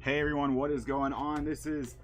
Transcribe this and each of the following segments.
Hey everyone, what is going on? This is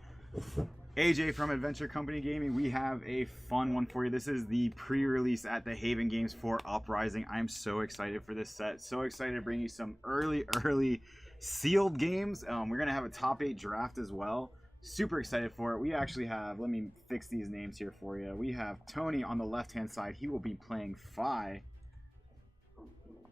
AJ from Adventure Company Gaming. We have a fun one for you. This is the pre-release at the Haven Games for Uprising. I'm so excited for this set. So excited to bring you some early sealed games. We're going to have a top 8 draft as well. Super excited for it. We actually have, let me fix these names here for you. We have Tony on the left-hand side. He will be playing Phi,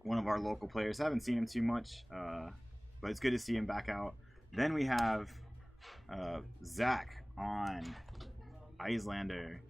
one of our local players. I haven't seen him too much, but it's good to see him back out. Then we have Zach on Icelander.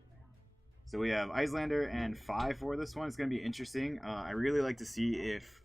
So we have Icelander and Phi for this one. It's going to be interesting. I really like to see if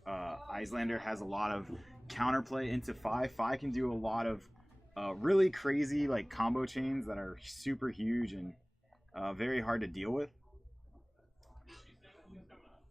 Icelander has a lot of counterplay into Phi. Phi can do a lot of really crazy like combo chains that are super huge and very hard to deal with.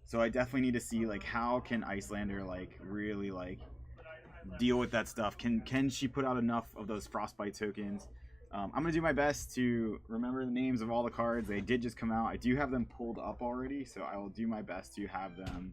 So I definitely need to see like how can Icelander like really like deal with that stuff. Can she put out enough of those frostbite tokens? I'm gonna do my best to remember the names of all the cards. They did just come out. I do have them pulled up already, so I will do my best to have them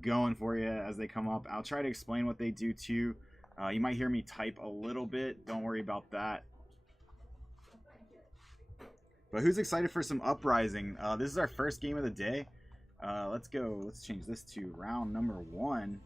going for you as they come up. I'll try to explain what they do too. You might hear me type a little bit, don't worry about that. But who's excited for some Uprising? This is our first game of the day. Let's go. Let's change this to round number 1.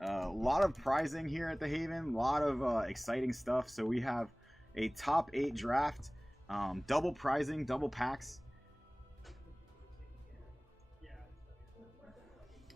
A lot of prizing here at the Haven, a lot of exciting stuff. So we have a top 8 draft, double prizing, double packs.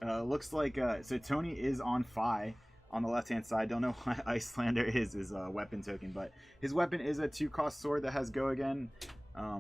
Looks like so Tony is on Phi on the left hand side. Don't know what Icelander is his weapon token, but his weapon is a 2-cost sword that has go again.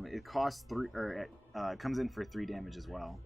It costs 3, or it comes in for 3 damage as well.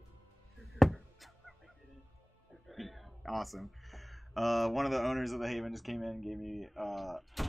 Awesome. One of the owners of the Haven just came in and gave me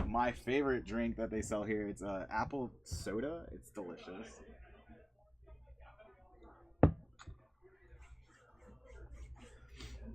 my favorite drink that they sell here. It's apple soda. It's delicious.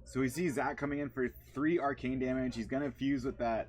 So we see Zach coming in for 3 arcane damage. He's gonna fuse with that.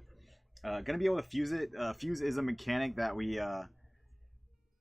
Gonna be able to fuse it. Fuse is a mechanic that we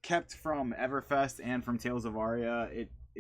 kept from Everfest and from Tales of Aria.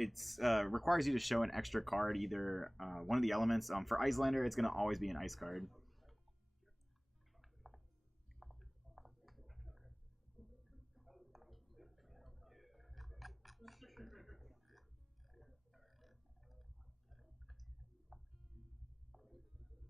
It requires you to show an extra card, either one of the elements. For Icelander, it's going to always be an ice card.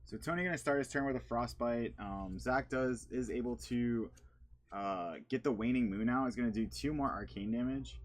So Tony going to start his turn with a Frostbite. Zach is able to get the Waning Moon out. He's going to do 2 more arcane damage.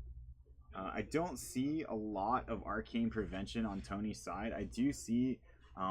I don't see a lot of arcane prevention on Tony's side. I do see,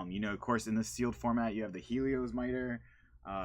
you know, of course, in the sealed format, you have the Helios Miter.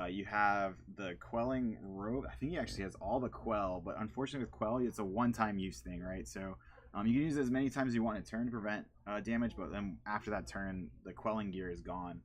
You have the Quelling Robe. I think he actually has all the Quell, but unfortunately with Quell, it's a one-time use thing, right? So you can use it as many times as you want in a turn to prevent damage, but then after that turn, the Quelling gear is gone.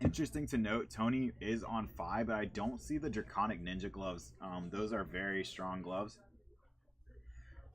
Interesting to note, Tony is on Phi, but I don't see the Draconic Ninja gloves. Those are very strong gloves.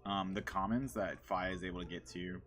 The commons that Phi is able to get to.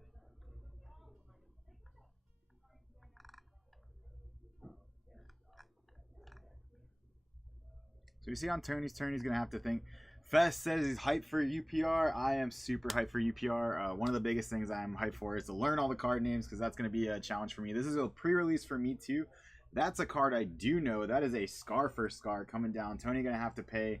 So you see on Tony's turn, he's going to have to think. Fest says he's hyped for UPR. I am super hyped for UPR. One of the biggest things I'm hyped for is to learn all the card names, because that's going to be a challenge for me. This is a pre-release for me too. That's a card I do know. That is a Scar for Scar coming down. Tony going to have to pay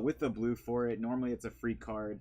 with the blue for it. Normally it's a free card,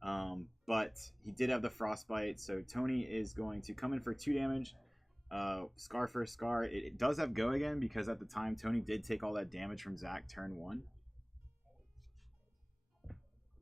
but he did have the Frostbite. So Tony is going to come in for 2 damage. Scar for Scar. It does have go again, because at the time Tony did take all that damage from Zach turn 1.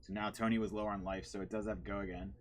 So now Tony was lower on life, so it does have go again.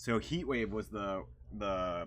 So Heat Wave was the the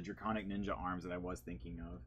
Draconic Ninja arms that I was thinking of.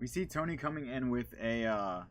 We see Tony coming in with a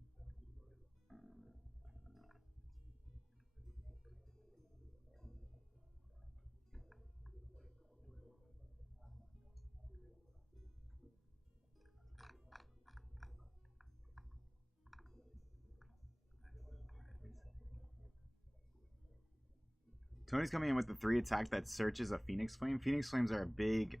Tony's coming in with the 3 attack that searches a Phoenix Flame. Phoenix Flames are a big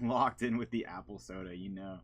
locked in with the apple soda, you know.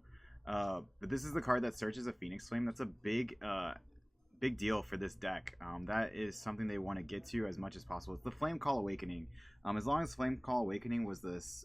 But this is the card that searches a Phoenix Flame. That's a big big deal for this deck. That is something they want to get to as much as possible. It's the Flame Call Awakening. As long as Flame Call Awakening was this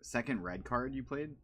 second red card you played,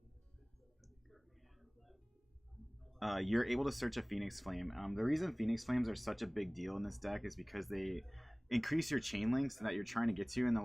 you're able to search a Phoenix Flame. The reason Phoenix Flames are such a big deal in this deck is because they increase your chain links that you're trying to get to, and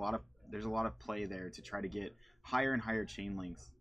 there's a lot of play there to try to get higher and higher chain links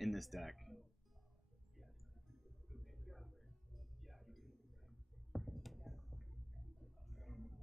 in this deck.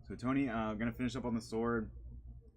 So Tony gonna finish up on the sword,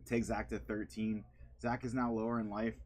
take Zach to 13. Zach is now lower in life.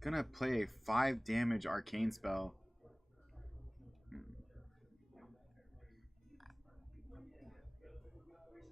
Gonna play a 5 damage arcane spell.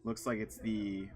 Looks like it's the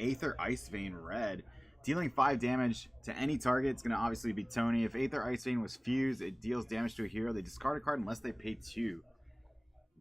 Aether Ice Vein red. Dealing 5 damage to any target. It's going to obviously be Tony. If Aether Ice Vein was fused, it deals damage to a hero. They discard a card unless they pay 2.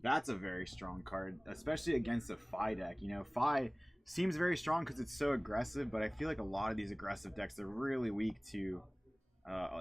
That's a very strong card, especially against a Phi deck. You know, Phi seems very strong because it's so aggressive, but I feel like a lot of these aggressive decks are really weak to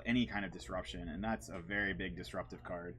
any kind of disruption, and that's a very big disruptive card.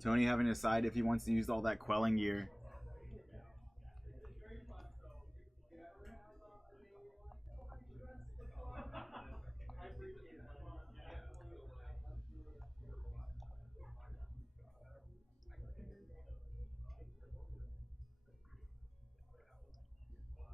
Tony having to decide if he wants to use all that quelling gear.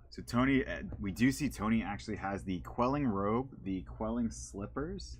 So Tony, we do see Tony actually has the quelling robe, the quelling slippers,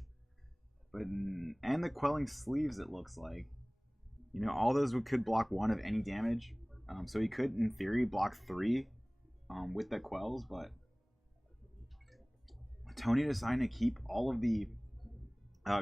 and the quelling sleeves. It looks like, you know, all those could block 1 of any damage. So he could, in theory, block 3 with the quells, but Tony decided to keep all of the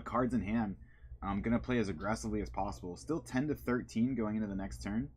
cards in hand. I'm gonna play as aggressively as possible. Still 10 to 13 going into the next turn.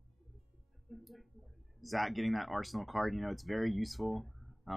Zach getting that Arsenal card, you know, it's very useful,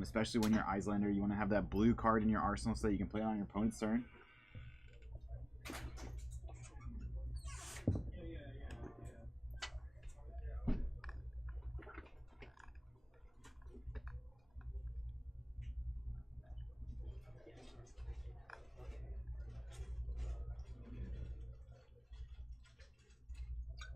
especially when you're Icelander. You want to have that blue card in your arsenal so that you can play it on your opponent's turn.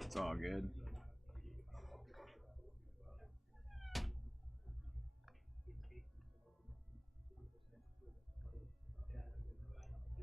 It's all good.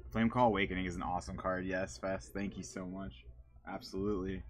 Flame Call Awakening is an awesome card. Yes, Fest. Thank you so much. Absolutely.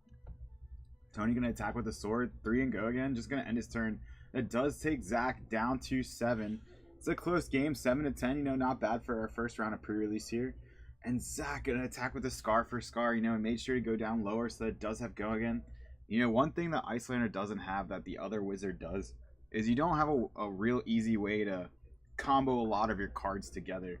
Tony gonna attack with the sword. 3 and go again. Just gonna end his turn. That does take Zach down to 7. It's a close game, 7 to 10. You know, not bad for our first round of pre-release here. And Zach gonna attack with a Scar for Scar, you know, and made sure to go down lower so that it does have go again. You know, one thing that Icelander doesn't have that the other wizard does is you don't have a real easy way to combo a lot of your cards together.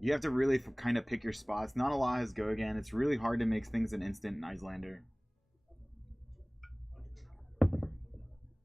You have to really kind of pick your spots. Not a lot has go again. It's really hard to make things an instant in Icelander.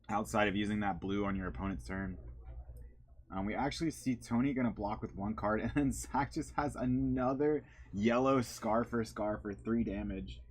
Outside of using that blue on your opponent's turn. We actually see Tony going to block with one card, and then Zach just has another yellow Scar for 3 damage.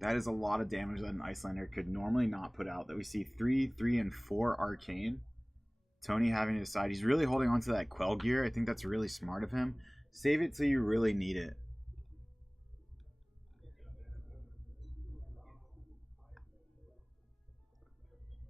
That is a lot of damage that an Icelander could normally not put out. That we see 3, 3, and 4 Arcane. Tony having to decide. He's really holding on to that Quell gear. I think that's really smart of him. Save it till you really need it.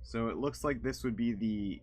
So it looks like this would be the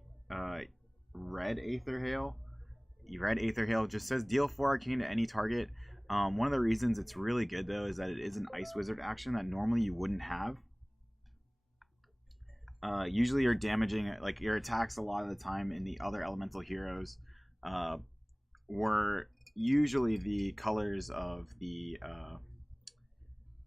red Aether Hail. Red Aether Hail just says deal 4 Arcane to any target. One of the reasons it's really good though is that it is an Ice Wizard action that normally you wouldn't have. Usually you're damaging, like your attacks a lot of the time in the other elemental heroes were usually the colors of the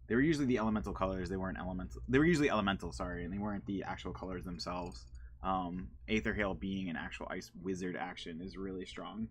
they were usually the elemental colors. They weren't elemental. They were usually elemental, sorry, and they weren't the actual colors themselves. Aether Hail being an actual Ice Wizard action is really strong.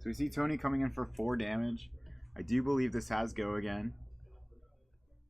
So we see Tony coming in for 4 damage. I do believe this has go again.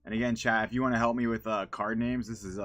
And again, chat, if you want to help me with card names, this is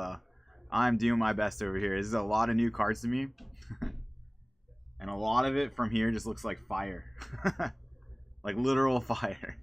I'm doing my best over here. This is a lot of new cards to me. And a lot of it from here just looks like fire. Like literal fire.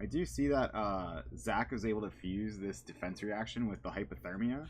I do see that Zach was able to fuse this defense reaction with the hypothermia.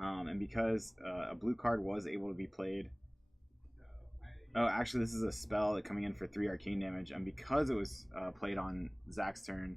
And because a blue card was able to be played. Oh, actually, this is a spell that coming in for 3 arcane damage. And because it was played on Zach's turn,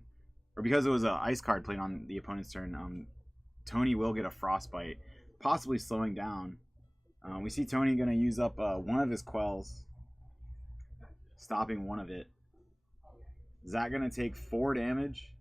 or because it was an ice card played on the opponent's turn, Tony will get a frostbite, possibly slowing down. We see Tony going to use up one of his quells, stopping one of it. Zach going to take 4 damage.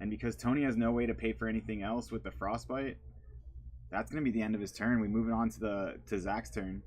And because Tony has no way to pay for anything else with the frostbite, that's going to be the end of his turn. We move on to Zach's turn.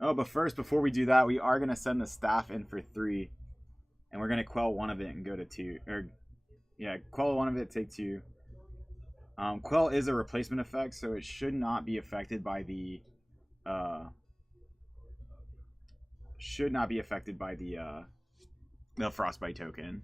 Oh, but first, before we do that, we are going to send the staff in for 3. And we're going to quell one of it and go to 2. Or, yeah, quell one of it, take 2. Quell is a replacement effect, so it should not be affected by the... the frostbite token.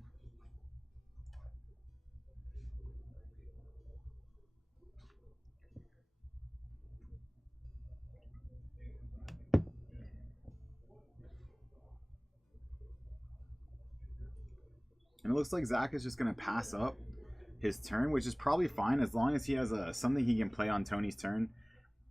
And it looks like Zach is just going to pass up his turn, which is probably fine as long as he has something he can play on Tony's turn.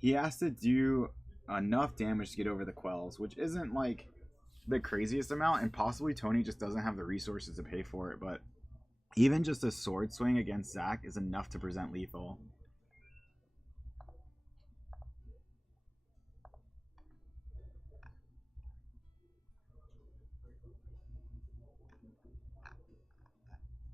He has to do enough damage to get over the quells, which isn't like the craziest amount, and possibly Tony just doesn't have the resources to pay for it, but even just a sword swing against Zach is enough to present lethal.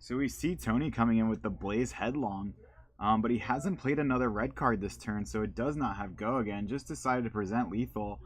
So we see Tony coming in with the Blaze Headlong, but he hasn't played another red card this turn, so it does not have go again. Just decided to present lethal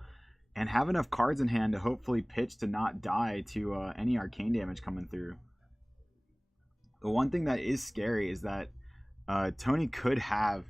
and have enough cards in hand to hopefully pitch to not die to any arcane damage coming through. The one thing that is scary is that Tony could have,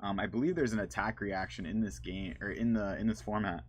I believe there's an attack reaction in this game, or in this format,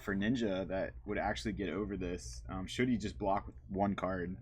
for Ninja that would actually get over this, should he just block with 1 card.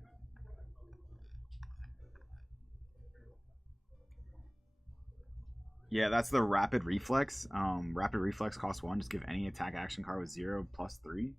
Yeah, that's the Rapid Reflex. Rapid Reflex costs 1. Just give any attack action card with 0 plus 3.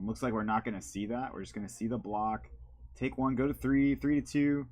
Looks like we're not going to see that. We're just going to see the block. Take 1, go to 3, 3 to 2.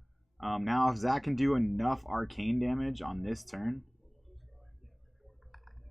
Now, if Zach can do enough arcane damage on this turn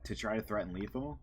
to try to threaten lethal,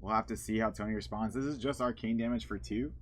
we'll have to see how Tony responds. This is just arcane damage for 2.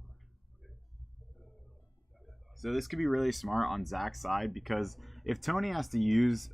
So this could be really smart on Zach's side, because if Tony has to use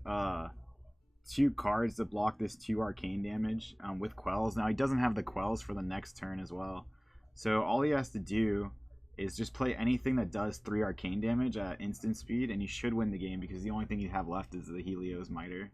2 cards to block this 2 arcane damage with quells. Now he doesn't have the quells for the next turn as well. So all he has to do is just play anything that does 3 arcane damage at instant speed, and he should win the game, because the only thing you have left is the Helios Miter.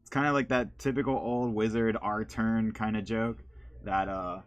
It's kind of like that typical old wizard R turn kind of joke that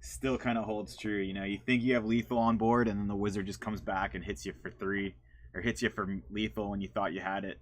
still kind of holds true. You know, you think you have lethal on board, and then the wizard just comes back and hits you for 3. Or hits you for lethal when you thought you had it.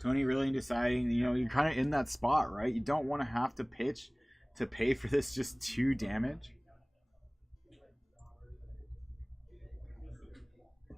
Tony really deciding, you know, you're kind of in that spot, right? You don't want to have to pitch to pay for this just 2 damage.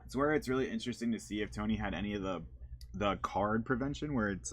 It's where it's really interesting to see if Tony had any of the card prevention, where it's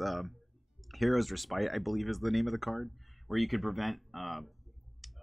Hero's Respite, I believe is the name of the card, where you could prevent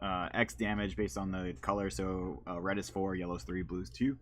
X damage based on the color. So red is 4, yellow is 3, blue is 2.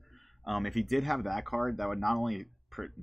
If he did have that card, that would not only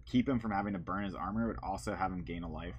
keep him from having to burn his armor, but also have him gain a life.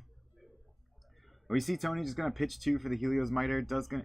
We see Tony just gonna pitch 2 for the Helios Miter.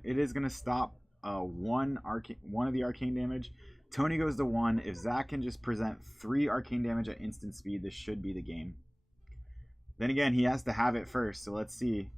It is gonna stop one of the arcane damage. Tony goes to 1. If Zach can just present 3 arcane damage at instant speed, this should be the game. Then again, he has to have it first, so let's see.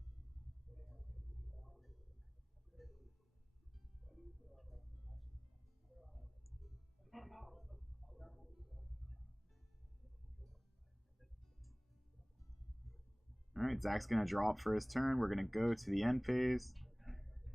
Alright, Zach's going to draw up for his turn. We're going to go to the end phase.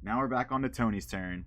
Now we're back on to Tony's turn.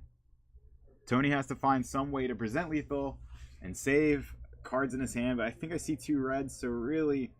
Tony has to find some way to present lethal and save cards in his hand, but I think I see 2 reds, so really,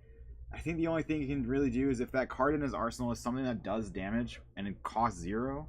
I think the only thing he can really do is if that card in his arsenal is something that does damage and it costs 0,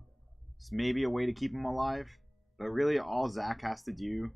it's maybe a way to keep him alive. But really, all Zach has to do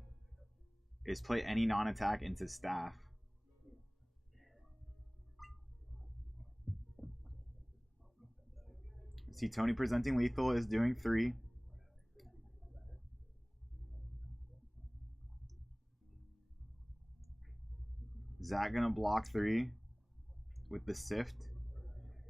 is play any non-attack into staff. See, Tony presenting lethal is doing 3. Zach gonna block 3 with the Sift.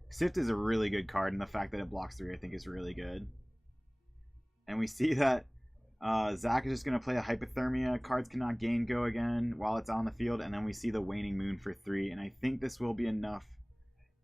Sift is a really good card, and the fact that it blocks 3 I think is really good. And we see that Zach is just gonna play a Hypothermia. Cards cannot gain go again while it's out on the field, and then we see the Waning Moon for 3, and I think this will be enough.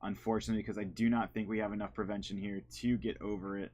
Unfortunately, because I do not think we have enough prevention here to get over it,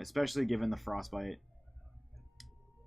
especially given the Frostbite.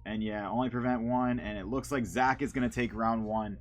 And yeah, only prevent 1, and it looks like Zach is going to take round 1.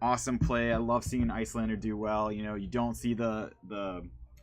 Awesome play. I love seeing Icelander do well. You know, you don't see the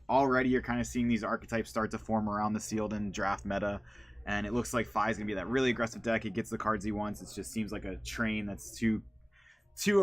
already you're kind of seeing these archetypes start to form around the sealed and draft meta, and it looks like Fi is going to be that really aggressive deck. He gets the cards he wants. It just seems like a train that's too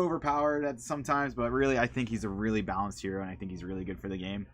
overpowered at sometimes, but really I think he's a really balanced hero, and I think he's really good for the game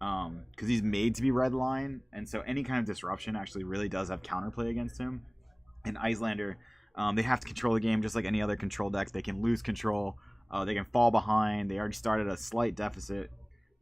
because he's made to be red line, and so any kind of disruption actually really does have counterplay against him. And Icelander, they have to control the game just like any other control decks. They can lose control, they can fall behind. They already started a slight deficit,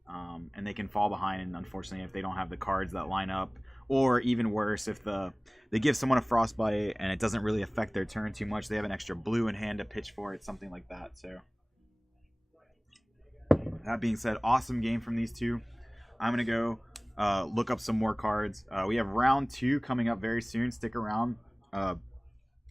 and they can fall behind, and unfortunately if they don't have the cards that line up, or even worse, if they give someone a Frostbite and it doesn't really affect their turn too much, they have an extra blue in hand to pitch for it, something like that. So that being said, awesome game from these two. I'm going to go look up some more cards. We have round 2 coming up very soon. Stick around.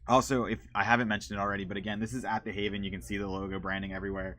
Also, if I haven't mentioned it already, but again, this is at the Haven. You can see the logo branding everywhere.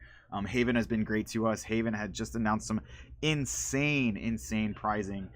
Haven has been great to us. Haven had just announced some insane prizing.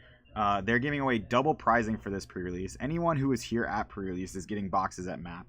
They're giving away double prizing for this pre-release. Anyone who is here at pre-release is getting boxes at map.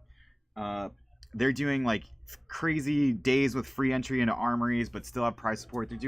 they're doing like crazy days with free entry into armories, but still have prize support. They're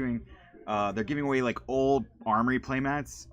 giving away like old armory playmats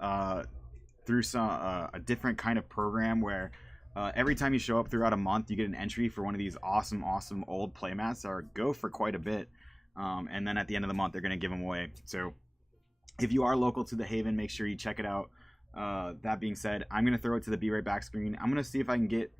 through a different kind of program where every time you show up throughout a month, you get an entry for one of these awesome old playmats that go for quite a bit. And then at the end of the month, they're going to give them away. So if you are local to the Haven, make sure you check it out. That being said, I'm going to throw it to the Be Right Back screen. I'm going to see if I can get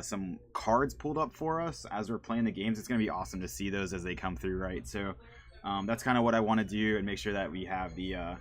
some cards pulled up for us as we're playing the games. It's going to be awesome to see those as they come through, right? So that's kind of what I want to do and make sure that we have the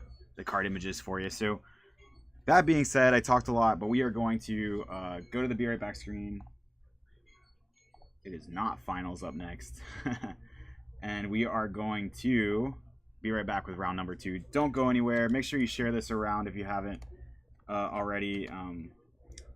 card images for you. So that being said, I talked a lot, but we are going to go to the Be Right Back screen. It is not finals up next. And we are going to be right back with round number 2. Don't go anywhere. Make sure you share this around if you haven't already.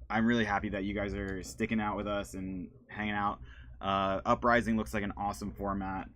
I'm really happy that you guys are sticking out with us and hanging out. Uprising looks like an awesome format.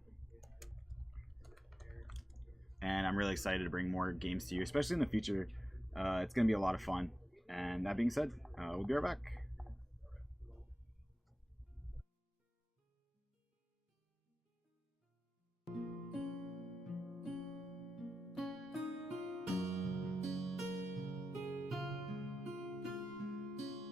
And I'm really excited to bring more games to you, especially in the future. It's going to be a lot of fun. And that being said, we'll be right back.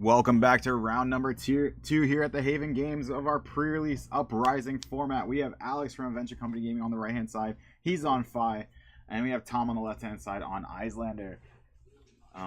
Welcome back to round number two here at the Haven Games of our pre-release Uprising format. We have Alex from Adventure Company Gaming on the right-hand side. He's on Fi. And we have Tom on the left-hand side on Icelander.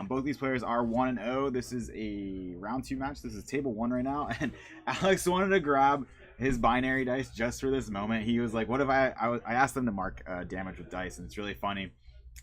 Both these players are 1-0. This is a round 2 match. This is table 1 right now. And Alex wanted to grab his binary dice just for this moment. He was like, what if I asked them to mark damage with dice, and it's really funny.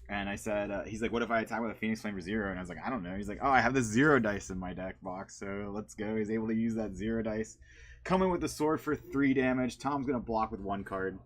And I said, he's like, what if I attack with a Phoenix Flame for 0? And I was like, I don't know. He's like, oh, I have this 0 dice in my deck box, so let's go. He's able to use that 0 dice. Coming with the sword for 3 damage. Tom's going to block with 1 card.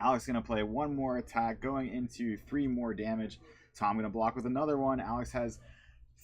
Alex going to play 1 more attack, going into 3 more damage. Tom going to block with another 1. Alex has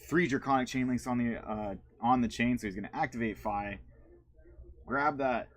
3 Draconic Chain Links on the chain, so he's going to activate Fi. Grab that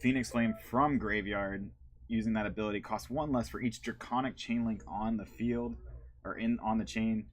Phoenix Flame from Graveyard. Using that ability, costs 1 less for each Draconic Chain Link on the field, or on the chain.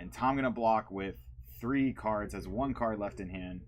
And Tom gonna block with 3 cards, has 1 card left in hand.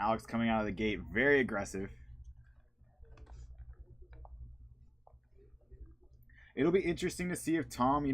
Alex coming out of the gate, very aggressive. It'll be interesting to see if Tom,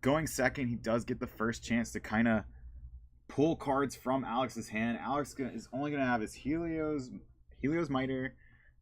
going second, he does get the first chance to kind of pull cards from Alex's hand. Alex is only gonna have his Helios Miter.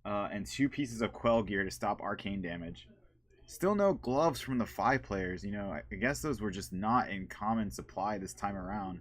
And 2 pieces of Quell gear to stop arcane damage. Still no gloves from the 5 players. I guess those were just not in common supply this time around.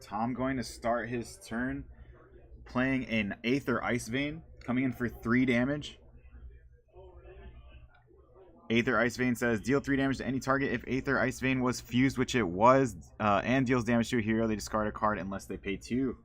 Tom going to start his turn playing an Aether Ice Vein, coming in for 3 damage. Aether Ice Vein says, deal 3 damage to any target. If Aether Ice Vein was fused, which it was, and deals damage to a hero, they discard a card unless they pay 2.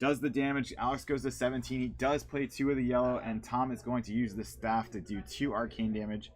Does the damage. Alex goes to 17. He does play 2 of the yellow, and Tom is going to use the staff to do 2 arcane damage.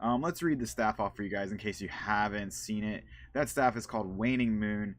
Let's read the staff off for you guys in case you haven't seen it. That staff is called Waning Moon.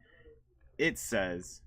It says,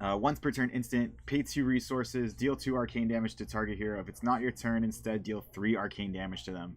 once per turn instant, pay 2 resources, deal 2 arcane damage to target hero. If it's not your turn, instead deal 3 arcane damage to them.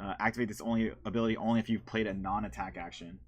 Activate this ability only if you've played a non-attack action.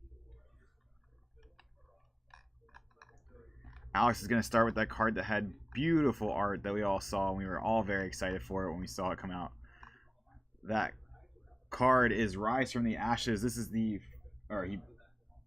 Alex is going to start with that card that had beautiful art that we all saw, and we were all very excited for it when we saw it come out. That card is Rise from the Ashes. This is he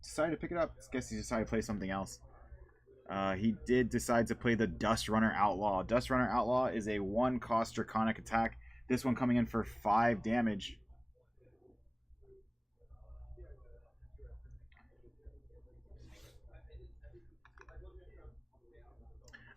decided to pick it up. I guess he decided to play something else. He did decide to play the Dust Runner Outlaw. Dust Runner Outlaw is a 1-cost Draconic attack. This one coming in for 5 damage.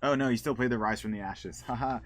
Oh no, he still played the Rise from the Ashes. Haha.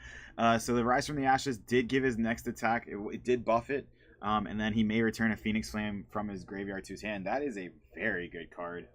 So the Rise from the Ashes did give his next attack. It did buff it. And then he may return a Phoenix Flame from his graveyard to his hand. That is a very good card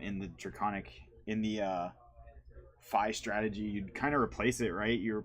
in the Draconic. In the Fi strategy, you'd kind of replace it, right? You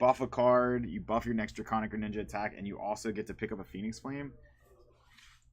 buff a card, you buff your next Draconic or Ninja attack, and you also get to pick up a Phoenix Flame.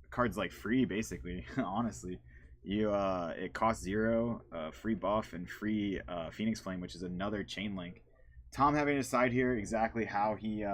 The card's like free, basically. Honestly, it costs 0, free buff, and free Phoenix Flame, which is another chain link. Tom having to decide here exactly how he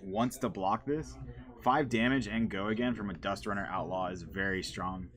wants to block this. 5 damage and go again from a Dust Runner Outlaw is very strong.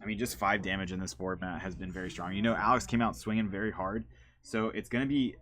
I mean, just 5 damage in this format has been very strong. Alex came out swinging very hard. So it's going to be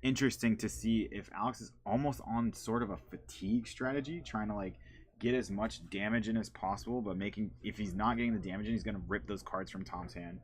interesting to see if Alex is almost on sort of a fatigue strategy, trying to get as much damage in as possible, but if he's not getting the damage in, he's going to rip those cards from Tom's hand.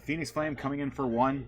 Phoenix Flame coming in for 1.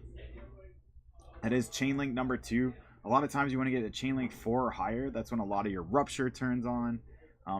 That is chain link number 2. A lot of times you want to get a chain link 4 or higher. That's when a lot of your rupture turns on.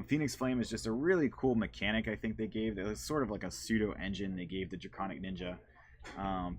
Phoenix Flame is just a really cool mechanic I think they gave. It was sort of like a pseudo engine they gave the Draconic Ninja.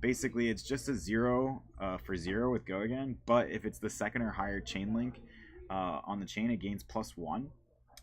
Basically, it's just a 0 for 0 with Go Again, but if it's the 2nd or higher chain link on the chain, it gains +1.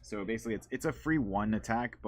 So basically, it's a free 1 attack,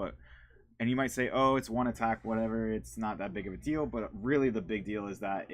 and you might say, oh, it's 1 attack, whatever, it's not that big of a deal, but really the big deal is that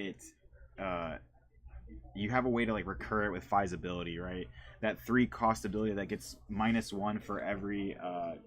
you have a way to recur it with Fi's ability, right? That 3-cost ability that gets -1 for every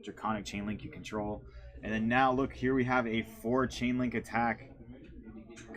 Draconic chain link you control. And then now look, here we have a 4 chain link attack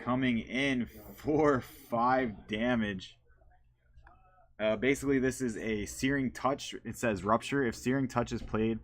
coming in for 5 damage. Basically, this is a Searing Touch. It says Rupture. If Searing Touch is played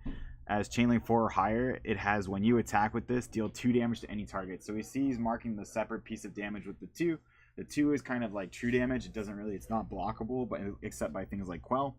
as Chainlink 4 or higher, it has, when you attack with this, deal 2 damage to any target. So we see he's marking the separate piece of damage with the 2. The 2 is kind of like true damage. It doesn't really, it's not blockable, but except by things like Quell.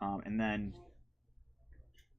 And then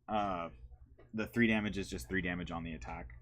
the 3 damage is just 3 damage on the attack.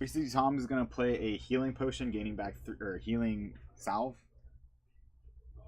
We see Tom is going to play a healing potion, gaining back or healing salve,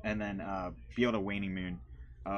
and then be able to Waning Moon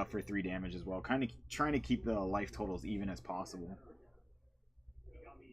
for 3 damage as well. Kind of trying to keep the life totals even as possible.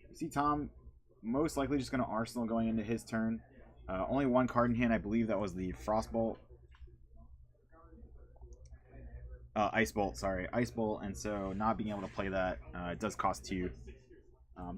We see Tom most likely just going to Arsenal going into his turn. Only 1 card in hand, I believe that was the Frostbolt. Ice Bolt, sorry. Ice Bolt, and so not being able to play that, it does cost 2.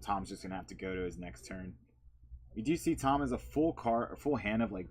Tom's just going to have to go to his next turn. We do see Tom has a full hand of like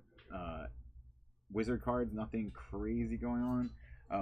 wizard cards, nothing crazy going on.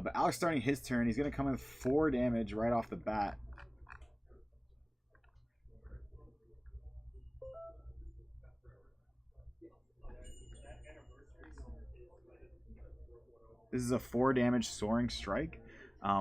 But Alex starting his turn, he's going to come in 4 damage right off the bat. This is a 4 damage Soaring Strike.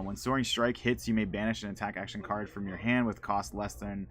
When Soaring Strike hits, you may banish an attack action card from your hand with cost less than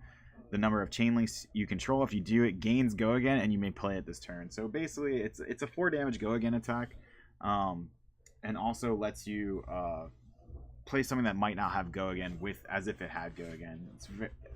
the number of chain links you control. If you do, it gains Go Again, and you may play it this turn. So basically, it's a 4 damage Go Again attack, and also lets you play something that might not have Go Again with as if it had Go Again.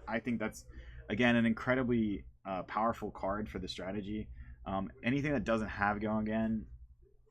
I think that's, again, an incredibly powerful card for the strategy. Anything that doesn't have Go Again,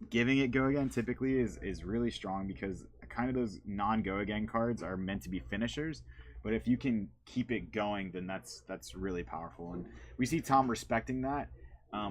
giving it Go Again typically is really strong, because kind of those non-Go Again cards are meant to be finishers. But if you can keep it going, then that's really powerful. And we see Tom respecting that.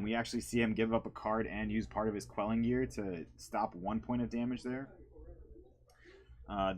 We actually see him give up a card and use part of his Quelling Gear to stop 1 point of damage there.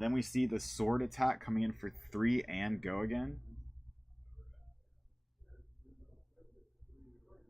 Then we see the Sword attack coming in for 3 and Go Again.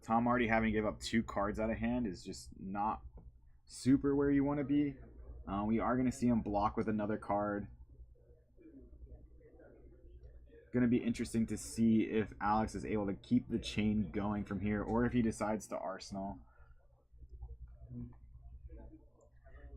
Tom already having to give up 2 cards out of hand is just not super where you want to be. We are going to see him block with another card. Going to be interesting to see if Alex is able to keep the chain going from here, or if he decides to Arsenal.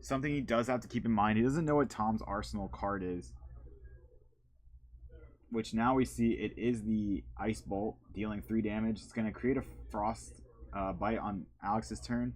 Something he does have to keep in mind, he doesn't know what Tom's Arsenal card is, which now we see it is the Ice Bolt, dealing 3 damage. It's going to create a Frost bite on Alex's turn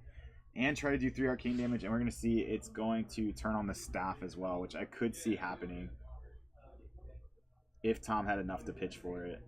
and try to do 3 arcane damage, and we're going to see it's going to turn on the staff as well, which I could see happening if Tom had enough to pitch for it.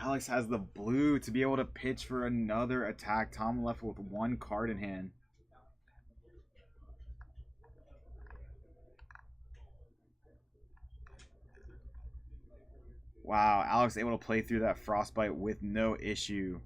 Alex has the blue to be able to pitch for another attack. Tom left with 1 card in hand. Wow, Alex able to play through that Frostbite with no issue.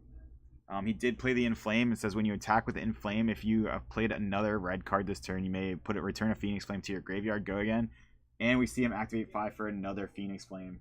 He did play the Inflame. It says when you attack with the Inflame, if you have played another red card this turn, you may return a Phoenix Flame to your graveyard. Go again. And we see him activate 5 for another Phoenix Flame.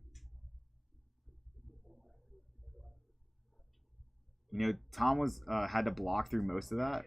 You know, Tom was had to block through most of that.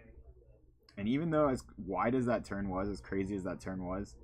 And even though as wide as that turn was, as crazy as that turn was,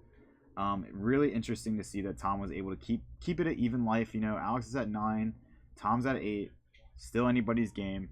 really interesting to see that Tom was able to keep it at even life. You know, Alex is at 9, Tom's at 8, still anybody's game.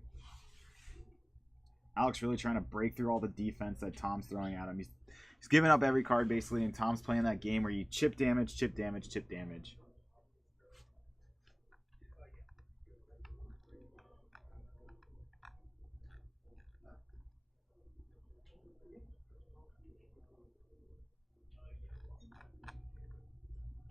Alex really trying to break through all the defense that Tom's throwing at him. He's giving up every card basically, and Tom's playing that game where you chip damage, chip damage, chip damage.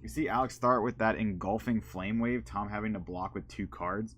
You see Alex start with that Engulfing Flame Wave, Tom having to block with 2 cards.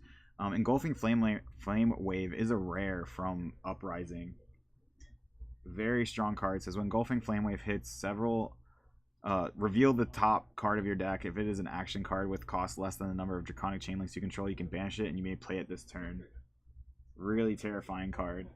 Engulfing Flame Wave is a rare from Uprising. Very strong card. It says when Engulfing Flame Wave hits, reveal the top card of your deck. If it is an action card with cost less than the number of Draconic Chain Links you control, you can banish it and you may play it this turn. Really terrifying card.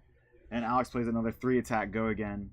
And Alex plays another 3 attack, Go Again.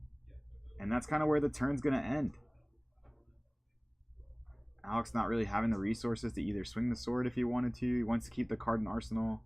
And that's kind of where the turn's going to end. Alex not really having the resources to either swing the sword if he wanted to. He wants to keep the card in arsenal.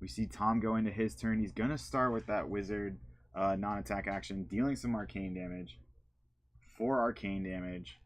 We see Tom go into his turn. He's going to start with that wizard non-attack action, dealing some arcane damage. 4 arcane damage.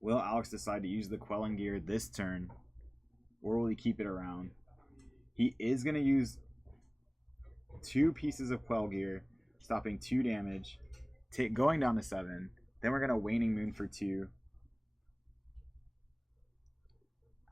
Will Alex decide to use the quelling gear this turn, or will he keep it around? He is going to use 2 pieces of quell gear, stopping 2 damage, going down to 7. Then we're going to Waning Moon for 2.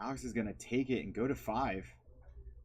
Alex is going to take it and go to 5.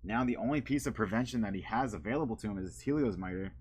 Now the only piece of prevention that he has available to him is Helios Miter.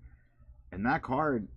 And that card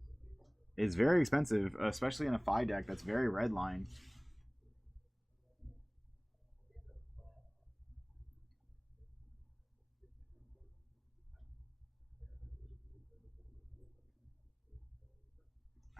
is very expensive, especially in a 5 deck that's very redline.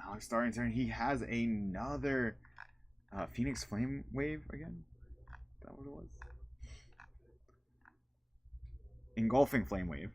Alex starting turn. He has another Phoenix Flame Wave again. Is that what it was? Engulfing Flame Wave.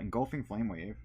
Engulfing Flame Wave.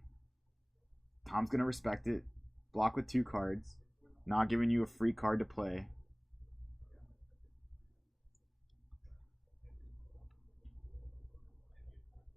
Tom's going to respect it. Block with 2 cards. Not giving you a free card to play.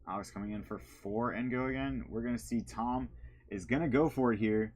Alex coming in for 4 and go again. We're going to see Tom is going to go for it here.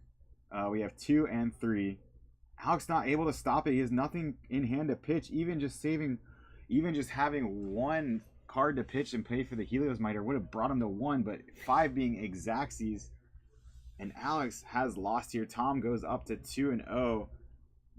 We have 2 and 3. Alex not able to stop it. He has nothing in hand to pitch. Even just having 1 card to pitch and pay for the Helios Miter would have brought him to 1, but 5 being Exacxies. And Alex has lost here. Tom goes up to 2-0.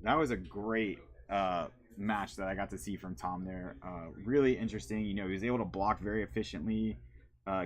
That was a great match that I got to see from Tom there. Really interesting. You know, he was able to block very efficiently,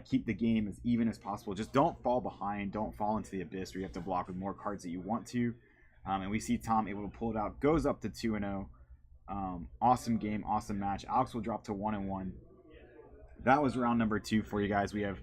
keep the game as even as possible. Just don't fall behind. Don't fall into the abyss where you have to block with more cards that you want to. And we see Tom able to pull it out. Goes up to 2-0. Awesome game. Awesome match. Alex will drop to 1-1. That was round number 2 for you guys. We have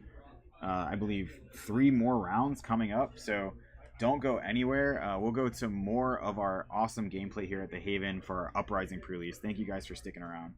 I believe 3 more rounds coming up, so don't go anywhere. We'll go to more of our awesome gameplay here at the Haven for our Uprising pre-release. Thank you guys for sticking around.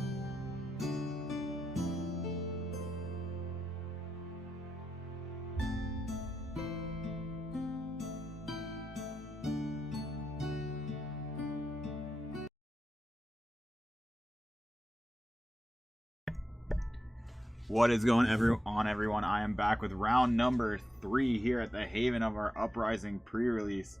What is going on, everyone? I am back with round number 3 here at the Haven of our Uprising pre-release.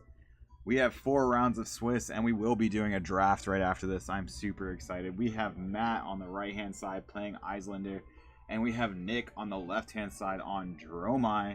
We have 4 rounds of Swiss, and we will be doing a draft right after this. I'm super excited. We have Matt on the right-hand side playing Icelander, and we have Nick on the left-hand side on Dromai.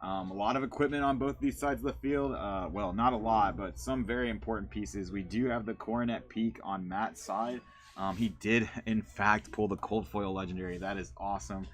A lot of equipment on both these sides of the field. Well, not a lot, but some very important pieces. We do have the Coronet Peak on Matt's side. He did, in fact, pull the Cold Foil Legendary. That is awesome.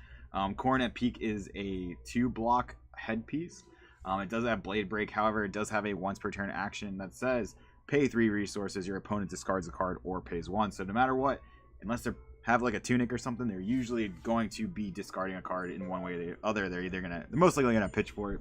Coronet Peak is a 2-block headpiece. It does have Blade Break. However, it does have a once per turn action that says pay 3 resources. Your opponent discards a card or pays 1. So no matter what, unless they have like a tunic or something, they're usually going to be discarding a card in one way or the other. They're most likely gonna pitch for it,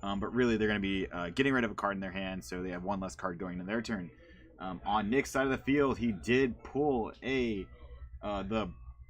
but really they're gonna be getting rid of a card in their hand, so they have one less card going in their turn. On Nick's side of the field, he did pull the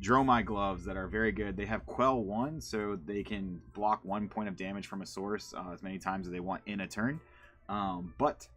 Dromai gloves that are very good. They have Quell 1, so they can block 1 point of damage from a source as many times as they want in a turn. But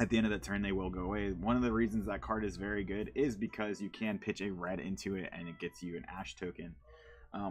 at the end of the turn, they will go away. One of the reasons that card is very good is because you can pitch a red into it, and it gets you an Ash token.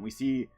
We see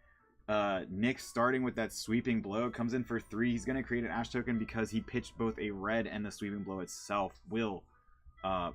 Nick starting with that Sweeping Blow. Comes in for 3. He's going to create an Ash token because he pitched both a red, and the Sweeping Blow itself will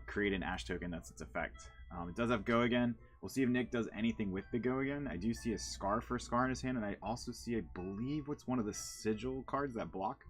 create an Ash token. That's its effect. It does have Go Again. We'll see if Nick does anything with the Go Again. I do see a Scar for Scar in his hand, and I also see, I believe, what's one of the Sigil cards that block.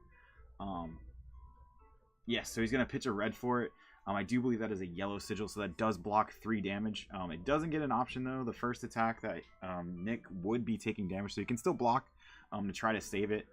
Yes, so he's going to pitch a red for it. I do believe that is a yellow Sigil, so that does block 3 damage. It doesn't get an option, though. The first attack that Nick would be taking damage, so he can still block to try to save it.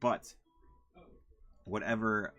But whatever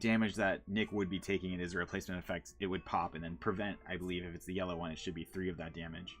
damage that Nick would be taking it is a replacement effect, it would pop and then prevent, I believe, if it's the yellow one, it should be 3 of that damage.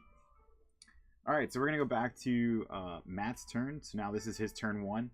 Alright, so we're going to go back to Matt's turn. So now this is his turn 1.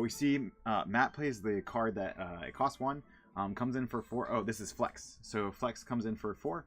We see Matt plays the card that it costs 1, comes in for 4. Oh, this is Flex. So Flex comes in for 4.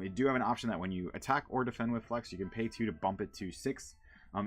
You do have an option that when you attack or defend with Flex, you can pay 2 to bump it to 6.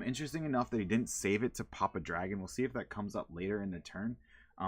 Interesting enough that he didn't save it to pop a dragon. We'll see if that comes up later in the turn.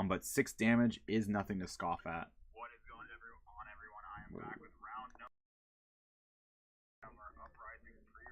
But 6 damage is nothing to scoff at. What is going on, everyone? I am back with round number of our Uprising pre.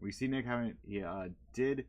We see Nick having, he did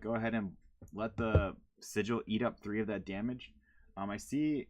go ahead and let the Sigil eat up 3 of that damage. I see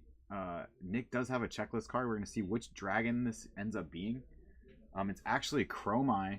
Nick does have a checklist card. We're going to see which dragon this ends up being. It's actually Chromai.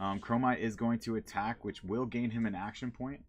Chromai is going to attack, which will gain him an action point.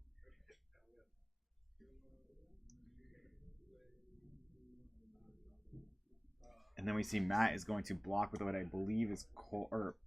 And then we see Matt is going to block with what I believe is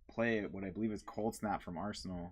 play what I believe is Cold Snap from Arsenal.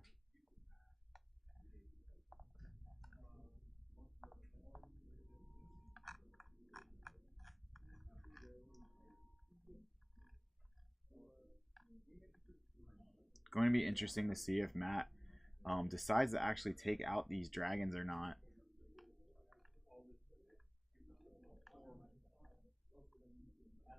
Going to be interesting to see if Matt decides to actually take out these dragons or not.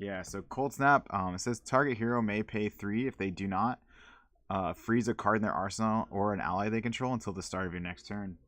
Yeah, so Cold Snap, it says target hero may pay 3 if they do not freeze a card in their arsenal or an ally they control until the start of your next turn.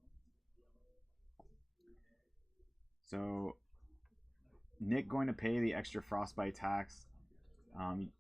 So Nick going to pay the extra Frostbite tax. And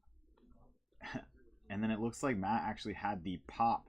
then it looks like Matt actually had the pop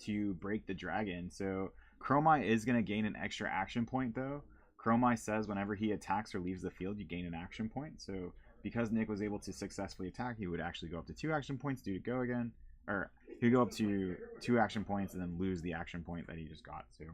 to break the dragon. So Chromai is going to gain an extra action point, though. Chromai says whenever he attacks or leaves the field, you gain an action point. So because Nick was able to successfully attack, he would actually go up to 2 action points due to Go Again. Or he would go up to 2 action points and then lose the action point that he just got. So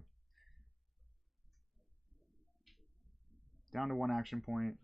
down to 1 action point.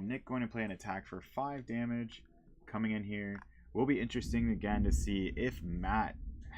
Nick going to play an attack for 5 damage. Coming in here. Will be interesting again to see if Matt,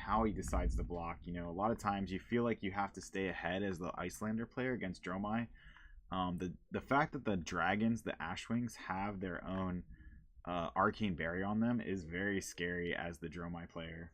how he decides to block. You know, a lot of times you feel like you have to stay ahead as the Icelander player against Dromai. The fact that the dragons, the Ashwings, have their own Arcane Barrier on them is very scary as the Dromai player.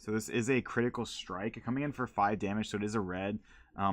So this is a critical strike coming in for 5 damage, so it is a red.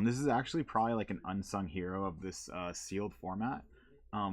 This is actually probably like an unsung hero of this sealed format.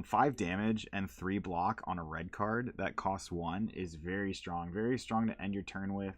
5 damage and 3 block on a red card that costs 1 is very strong. Very strong to end your turn with.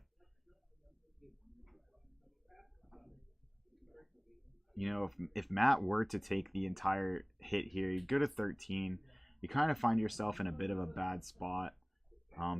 You know, if Matt were to take the entire hit here, you go to 13. You kind of find yourself in a bit of a bad spot.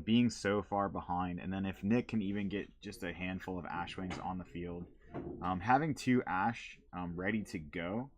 Being so far behind, and then if Nick can even get just a handful of Ash Wings on the field, having 2 Ash ready to go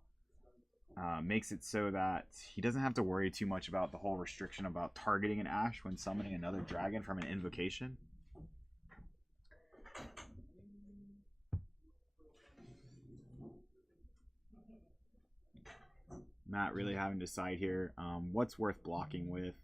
makes it so that he doesn't have to worry too much about the whole restriction about targeting an Ash when summoning another dragon from an invocation. Matt really having to decide here what's worth blocking with.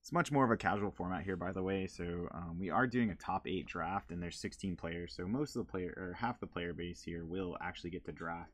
It's much more of a casual format here, by the way. So we are doing a top 8 draft, and there's 16 players. So most of the player, or half the player base here, will actually get to draft.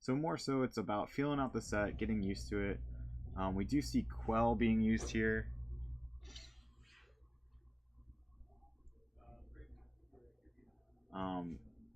So more so, it's about feeling out the set, getting used to it. We do see Quell being used here.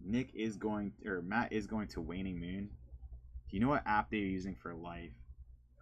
Nick is going, or Matt is going to Waning Moon. Do you know what app they're using for life?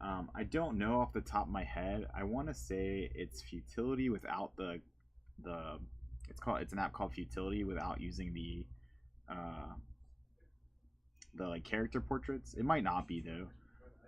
I don't know off the top of my head. I want to say it's Futility without the it's an app called Futility without using the like character portraits. It might not be though.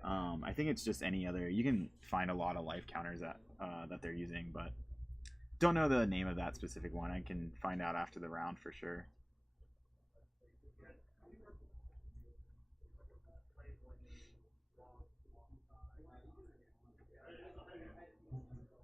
I think it's just any other. You can find a lot of life counters that they're using, but don't know the name of that specific one. I can find out after the round for sure.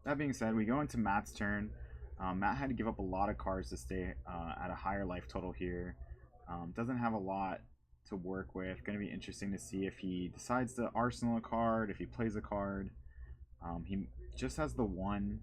That being said, we go into Matt's turn. Matt had to give up a lot of cards to stay at a higher life total here. Doesn't have a lot to work with. Going to be interesting to see if he decides to arsenal a card, if he plays a card. He just has the one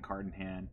card in hand.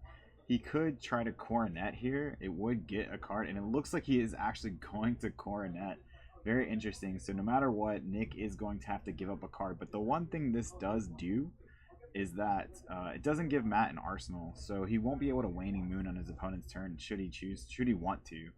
He could try to Coronet here. It would get a card, and it looks like he is actually going to Coronet. Very interesting. So no matter what, Nick is going to have to give up a card. But the one thing this does do is that it doesn't give Matt an arsenal, so he won't be able to Waning Moon on his opponent's turn should he want to.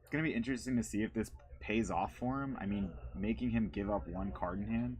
It's going to be interesting to see if this pays off for him. I mean, making him give up 1 card in hand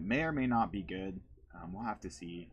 may or may not be good. We'll have to see.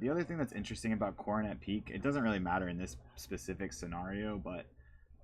The other thing that's interesting about Coronet Peak, it doesn't really matter in this specific scenario, but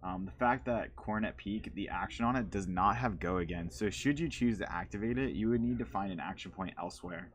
the fact that Coronet Peak, the action on it, does not have Go again. So should you choose to activate it, you would need to find an action point elsewhere.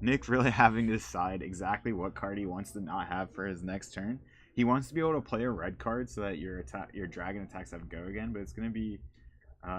Nick really having to decide exactly what card he wants to not have for his next turn. He wants to be able to play a red card so that your dragon attacks have Go again, but it's going to be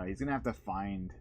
he's going to have to find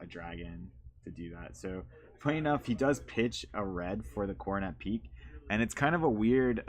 a dragon to do that. So funny enough, he does pitch a red for the Coronet Peak, and it's kind of a weird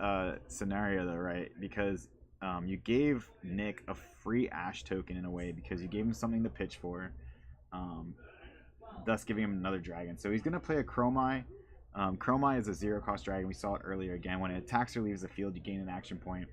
scenario though, right? Because you gave Nick a free Ash token in a way because you gave him something to pitch for, thus giving him another dragon. So he's going to play a Chromai. Chromai is a 0-cost dragon. We saw it earlier again. When it attacks or leaves the field, you gain an action point.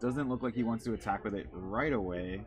Doesn't look like he wants to attack with it right away.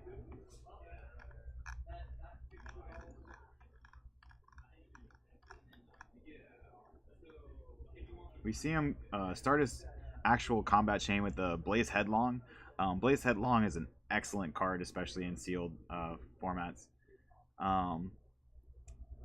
We see him start his actual combat chain with the Blaze Headlong. Blaze Headlong is an excellent card, especially in sealed formats. Um,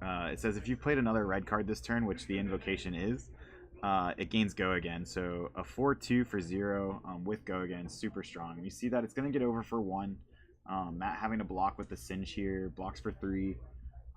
it says if you've played another red card this turn, which the invocation is, it gains Go Again. So a 4/2 for 0 with Go Again, super strong. You see that it's going to get over for 1. Matt having to block with the Singe here, blocks for 3.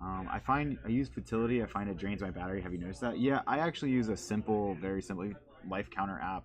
I use Fertility. I find it drains my battery. Have you noticed that? Yeah, I actually use a simple, very simply life counter app.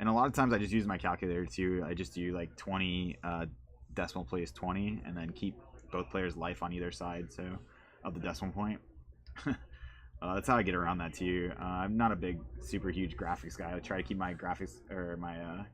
And a lot of times I just use my calculator too. I just do like 20 decimal place 20 and then keep both players' life on either side of the decimal point. That's how I get around that too. I'm not a big, super huge graphics guy. I try to keep my graphics or my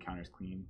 counters clean.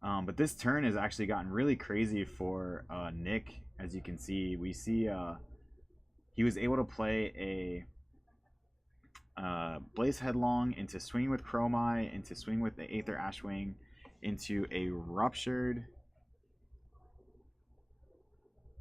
But this turn has actually gotten really crazy for Nick. As you can see, we see he was able to play a Blaze Headlong into Swing with Chromai, into Swing with the Aether Ashwing, into a Ruptured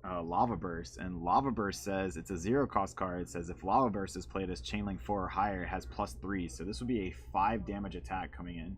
Lava Burst. And Lava Burst says it's a 0-cost card. It says if Lava Burst is played as Chainlink 4 or higher, it has +3. So this would be a 5 damage attack coming in.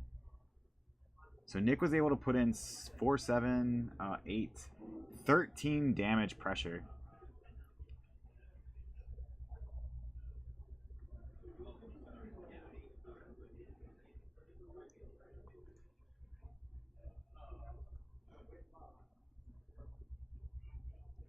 So Nick was able to put in 4, 7, 8, 13 damage pressure.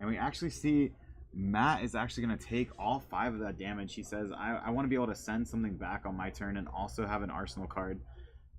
And we actually see Matt is actually going to take all 5 of that damage. He says, I want to be able to send something back on my turn and also have an arsenal card.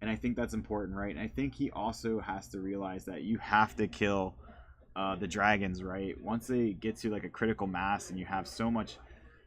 And I think that's important, right? And I think he also has to realize that you have to kill the dragons, right? Once they get to like a critical mass and you have so much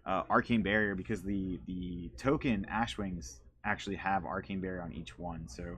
arcane barrier, because the token Ashwings actually have arcane barrier on each one. So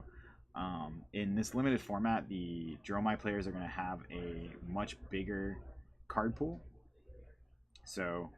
in this limited format, the Dromai players are going to have a much bigger card pool. So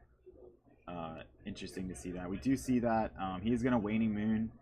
interesting to see that. We do see that he is going to Waning Moon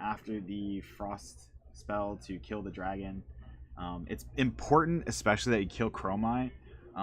after the Frost spell to kill the dragon. It's important, especially that you kill Chromai,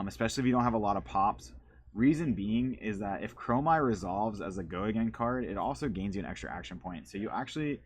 especially if you don't have a lot of pops. Reason being is that if Chromai resolves as a Go Again card, it also gains you an extra action point. So you actually,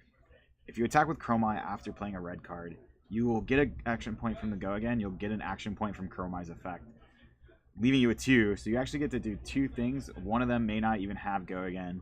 if you attack with Chromai after playing a red card, you will get an action point from the Go Again. You'll get an action point from Chromai's effect, leaving you with 2. So you actually get to do 2 things. One of them may not even have Go Again.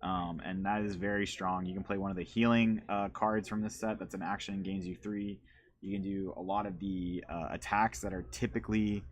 And that is very strong. You can play one of the healing cards from this set. That's an action, gains you 3. You can do a lot of the attacks that are typically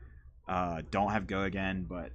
don't have Go Again, but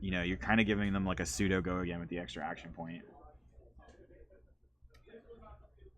you know, you're kind of giving them like a pseudo Go Again with the extra action point.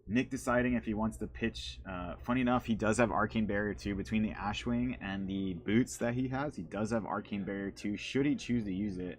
Nick deciding if he wants to pitch. Funny enough, he does have Arcane Barrier 2 between the Ashwing and the boots that he has. He does have Arcane Barrier 2 should he choose to use it.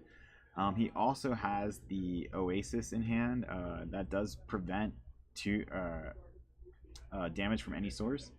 He also has the Oasis in hand that does prevent damage from any source.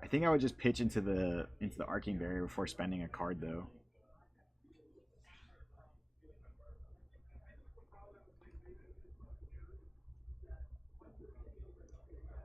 I think I would just pitch into the Arcane Barrier before spending a card though.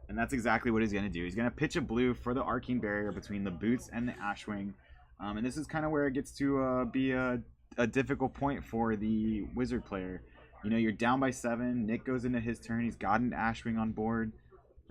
And that's exactly what he's going to do. He's going to pitch a blue for the Arcane Barrier between the boots and the Ashwing. And this is kind of where it gets to be a difficult point for the Wizard player. You know, you're down by 7. Nick goes into his turn. He's got an Ashwing on board.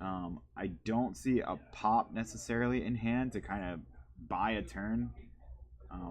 I don't see a pop necessarily in hand to kind of buy a turn.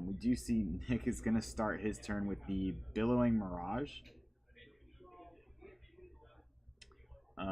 We do see Nick is going to start his turn with the Billowing Mirage.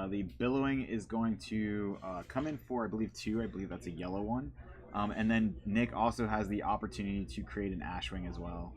The Billowing is going to come in for, I believe, 2. I believe that's a yellow one. And then Nick also has the opportunity to create an Ashwing as well,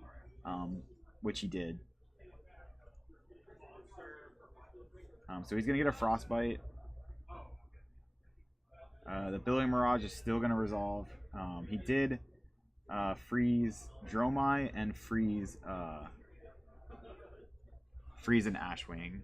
which he did. So he's going to get a Frostbite. The Billowing Mirage is still going to resolve. He did freeze Dromai and freeze an Ashwing.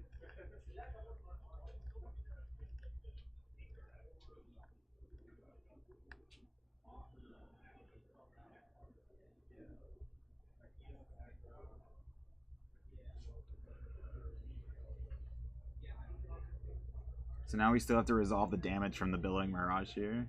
So now we still have to resolve the damage from the Billowing Mirage here.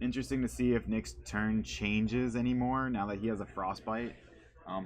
Interesting to see if Nick's turn changes anymore now that he has a Frostbite.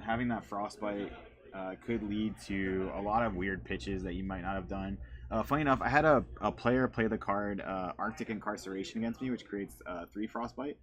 Having that frostbite could lead to a lot of weird pitches that you might not have done. Funny enough, I had a player play the card Arctic Incarceration against me, which creates 3 frostbite.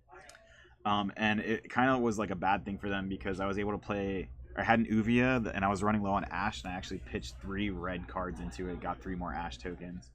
And it kind of was like a bad thing for them because I was able to play. I had an Uvia and I was running low on Ash, and I actually pitched 3 red cards into it, got 3 more Ash tokens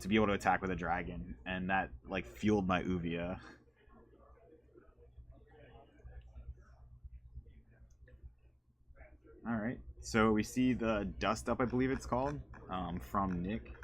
to be able to attack with a dragon, and that like fueled my Uvia. All right, so we see the Dust Up, I believe it's called, from Nick.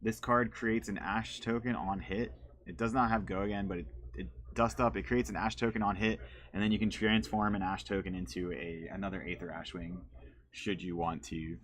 This card creates an Ash token on hit. It does not have Go Again, but it Dust Up. It creates an Ash token on hit, and then you can transform an Ash token into another Aether Ashwing, should you want to.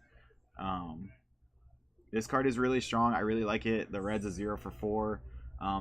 This card is really strong. I really like it. The red's a 0 for 4.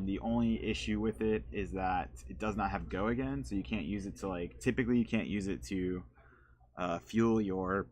The only issue with it is that it does not have Go Again, so you can't use it to like. Typically, you can't use it to fuel your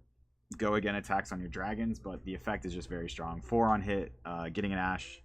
Go Again attacks on your dragons, but the effect is just very strong. 4 on hit, getting an Ash,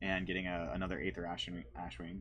and getting another Aether Ashwing.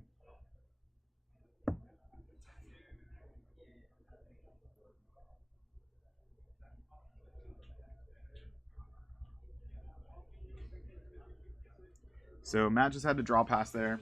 So Matt just had to draw past there.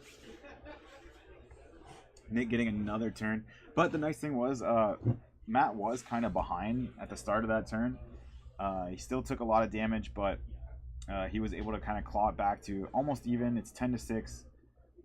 Nick getting another turn. But the nice thing was, Matt was kind of behind at the start of that turn. He still took a lot of damage, but he was able to kind of claw it back to almost even. It's 10-6.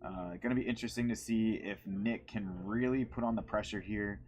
Going to be interesting to see if Nick can really put on the pressure here.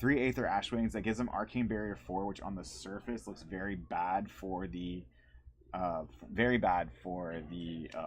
3 Aether Ashwings, that gives him Arcane Barrier 4, which on the surface looks very bad for the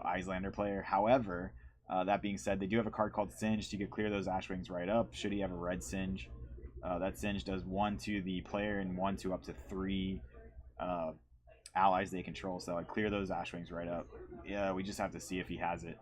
Icelander player. However, that being said, they do have a card called Singed. You could clear those Ashwings right up. Should he have a red Singe? That Singe does 1 to the player and 1 to up to 3 allies they control. So I'd clear those Ashwings right up. Yeah, we just have to see if he has it.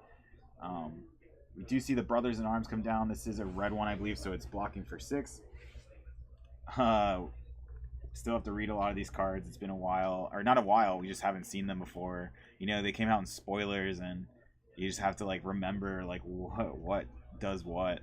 We do see the Brothers in Arms come down. This is a red one, I believe, so it's blocking for 6. Still have to read a lot of these cards. It's been a while, or not a while. We just haven't seen them before. You know, they came out in spoilers, and you just have to like remember like what does what.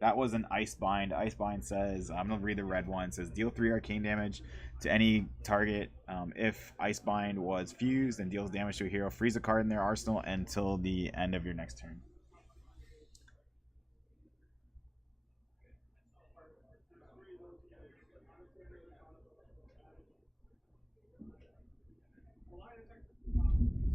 That was an Icebind. Icebind says, I'm gonna read the red one. It says deal 3 arcane damage to any target. If Icebind was fused and deals damage to a hero, freeze a card in their arsenal until the end of your next turn.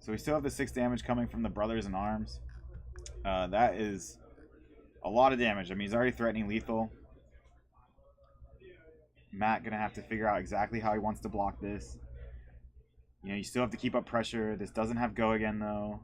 So we still have the 6 damage coming from the Brothers in Arms. That is a lot of damage. I mean, he's already threatening lethal. Matt gonna have to figure out exactly how he wants to block this. You know, you still have to keep up pressure. This doesn't have Go Again, though.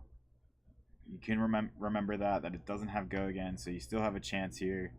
You can remember that it doesn't have Go Again, so you still have a chance here.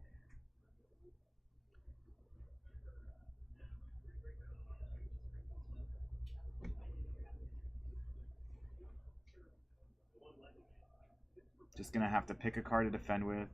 Just gonna have to pick a card to defend with.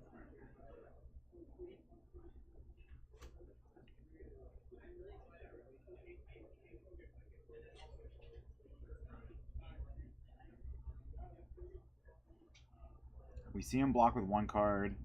We see him block with 1 card.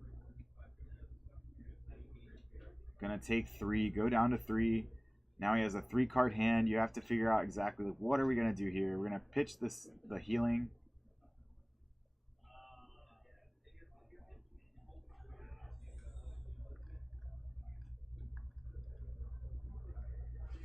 Gonna take 3, go down to 3. Now he has a 3-card hand. You have to figure out exactly like, what are we gonna do here. We're gonna pitch the healing.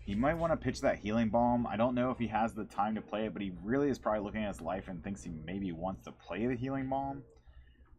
He might want to pitch that Healing Balm. I don't know if he has the time to play it, but he really is probably looking at his life and thinks he maybe wants to play the Healing Balm.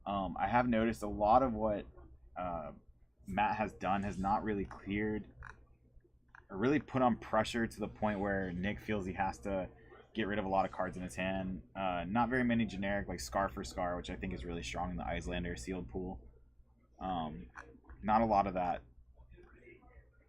I have noticed a lot of what Matt has done has not really cleared or really put on pressure to the point where Nick feels he has to get rid of a lot of cards in his hand. Not very many generic, like Scar for Scar, which I think is really strong in the Icelander sealed pool. Not a lot of that.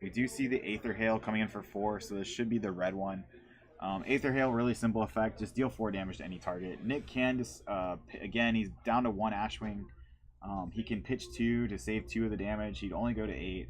We do see the Aether Hail coming in for 4, so this should be the red one. Aether Hail, really simple effect. Just deal 4 damage to any target. Nick can just, again, he's down to 1 Ashwing. He can pitch 2 to save 2 of the damage. He'd only go to 8.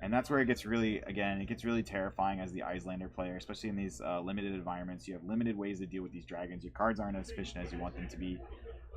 And that's where it gets really, again, it gets really terrifying as the Icelander player, especially in these limited environments. You have limited ways to deal with these dragons. Your cards aren't as efficient as you want them to be.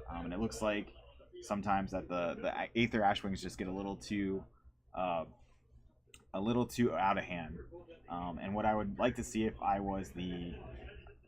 And it looks like sometimes that the Aether Ashwings just get uh, a little too out of hand. And what I would like to see if I was the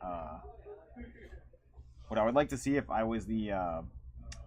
uh, what I would like to see if I was the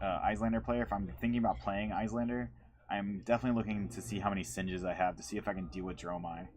Iyslander player, if I'm thinking about playing Iyslander, I'm definitely looking to see how many Singes I have to see if I can deal with Dromai.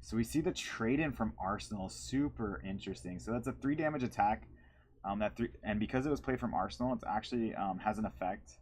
So we see the trade-in from Arsenal, super interesting. So that's a 3 damage attack. And because it was played from Arsenal, it's actually has an effect.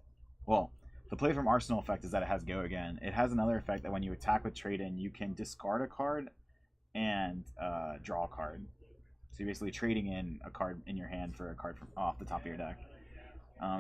Well, the play from Arsenal effect is that it has Go Again. It has another effect that when you attack with trade-in, you can discard a card and draw a card. So you're basically trading in a card in your hand for a card from off the top of your deck.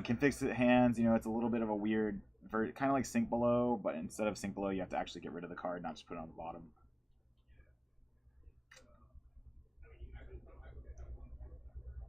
Can fix the hands. You know, it's a little bit of a weird, kind of like Sink Below, but instead of Sink Below, you have to actually get rid of the card, not just put it on the bottom.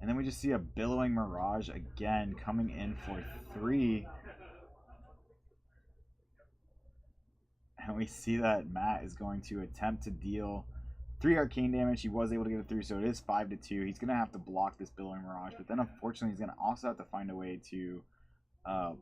And then we just see a Billowing Mirage again coming in for 3. And we see that Matt is going to attempt to deal 3 arcane damage. He was able to get it through, so it is 5-2. He's going to have to block this Billowing Mirage, but then unfortunately he's going to also have to find a way to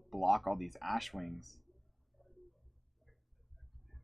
block all these Ashwings.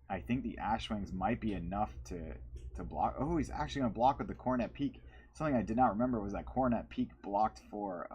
I think the Ashwings might be enough to block. Oh, he's actually going to block with the Coronet Peak. Something I did not remember was that Coronet Peak blocked for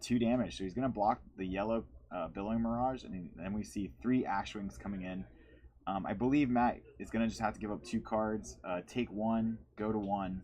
2 damage. So he's going to block the yellow Billowing Mirage, and then we see 3 Ashwings coming in. I believe Matt is going to just have to give up 2 cards, take 1, go to 1,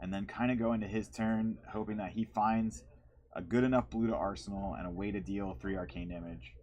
and then kind of go into his turn, hoping that he finds a good enough blue to Arsenal and a way to deal 3 arcane damage.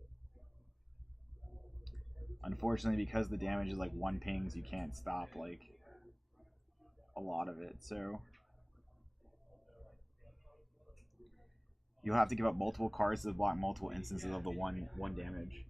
Unfortunately, because the damage is like 1 pings, you can't stop like a lot of it, so you'll have to give up multiple cards to block multiple instances of the one damage.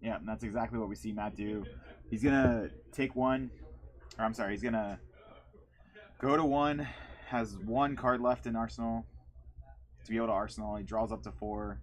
Yeah, and that's exactly what we see Matt do. He's gonna take 1, or I'm sorry, he's gonna go to 1, has 1 card left in Arsenal to be able to Arsenal. He draws up to 4.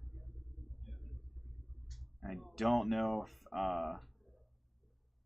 I don't know if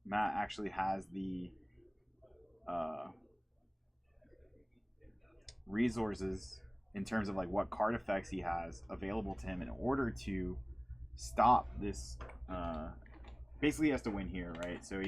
Matt actually has the resources in terms of like what card effects he has available to him in order to stop this. Basically, he has to win here, right? So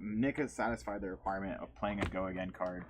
Nick has satisfied the requirement of playing a Go Again card.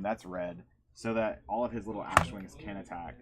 That's red, so that all of his little Ashwings can attack.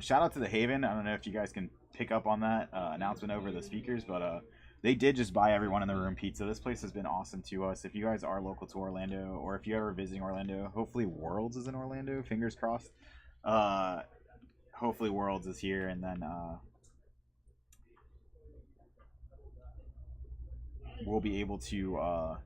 Shout out to the Haven. I don't know if you guys can pick up on that announcement over the speakers, but they did just buy everyone in the room pizza. This place has been awesome to us. If you guys are local to Orlando, or if you're ever visiting Orlando, hopefully Worlds is in Orlando. Fingers crossed. Hopefully Worlds is here, and then we'll be able to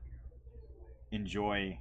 enjoy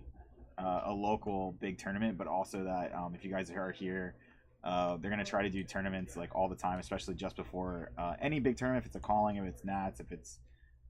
a local big tournament, but also that if you guys are here, they're going to try to do tournaments like all the time, especially just before any big tournament. If it's a calling, if it's Nats, if it's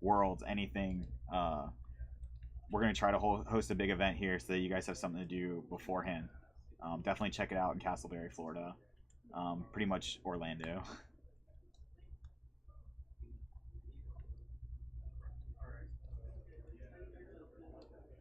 Worlds, anything, we're going to try to host a big event here so that you guys have something to do beforehand. Definitely check it out in Castleberry, Florida. Pretty much Orlando.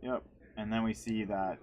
Yep. And then we see that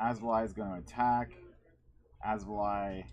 Asvalai is going to attack. Asvalai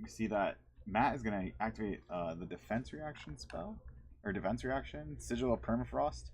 we see that Matt is going to activate the defense reaction spell, or defense reaction, Sigil of Permafrost.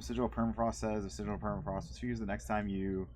Sigil of Permafrost says, if Sigil of Permafrost is used the next time you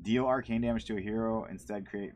deal arcane damage to a hero, instead create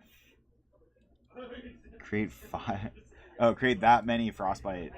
5. Oh, create that many Frostbite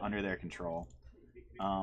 under their control.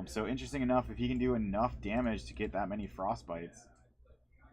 So interesting enough, if he can do enough damage to get that many Frostbites.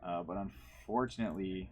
But unfortunately,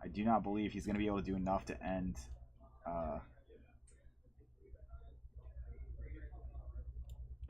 I do not believe he's going to be able to do enough to end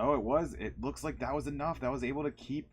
Oh, it was. It looks like that was enough. That was able to keep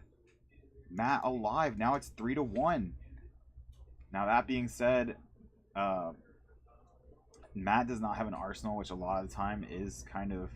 Matt alive. Now it's 3-1. Now that being said, uh, Matt does not have an arsenal, which a lot of the time is kind of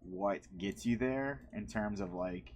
what gets you there in terms of like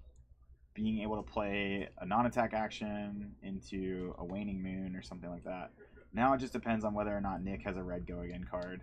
being able to play a non-attack action into a waning moon or something like that. Now it just depends on whether or not Nick has a red go again card.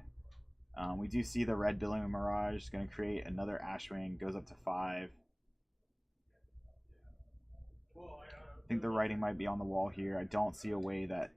We do see the red Billing Mirage is going to create another Ashwing, goes up to 5. I think the writing might be on the wall here. I don't see a way that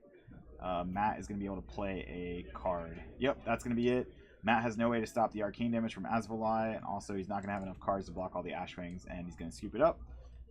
Matt is going to be able to play a card. Yep, that's going to be it. Matt has no way to stop the arcane damage from Asvalai, and also he's not going to have enough cards to block all the Ashwings, and he's going to scoop it up.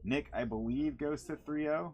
Nick, I believe, goes to 3-0.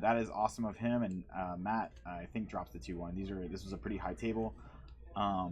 That is awesome of him, and Matt, I think, drops to 2-1. This was a pretty high table.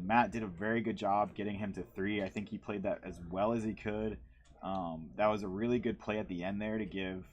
Matt did a very good job getting him to 3. I think he played that as well as he could. That was a really good play at the end there to give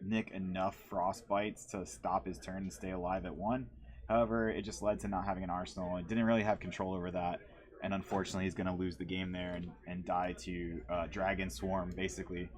Nick enough frostbites to stop his turn and stay alive at 1. However, it just led to not having an arsenal. It didn't really have control over that, and unfortunately he's going to lose the game there and die to Dragon Swarm, basically.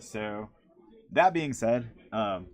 So that being said, I've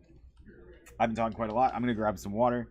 been talking quite a lot. I'm going to grab some water.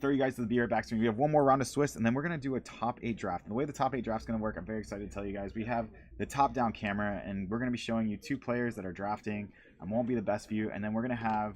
Throw you guys to the Be Right Back screen. We have one more round of Swiss, and then we're going to do a top 8 draft. And the way the top 8 draft is going to work, I'm very excited to tell you guys. We have the top-down camera, and we're going to be showing you 2 players that are drafting. Won't be the best view, and then we're going to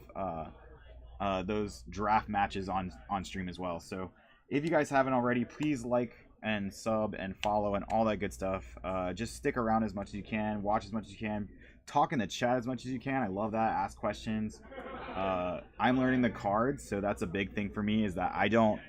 have those draft matches on stream as well. So if you guys haven't already, please like and sub and follow and all that good stuff. Just stick around as much as you can. Watch as much as you can. Talk in the chat as much as you can. I love that. Ask questions. I'm learning the cards, so that's a big thing for me, is that I don't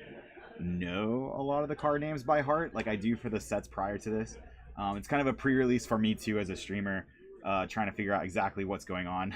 know a lot of the card names by heart like I do for the sets prior to this. It's kind of a pre-release for me too as a streamer, trying to figure out exactly what's going on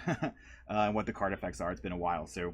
and what the card effects are. It's been a while. So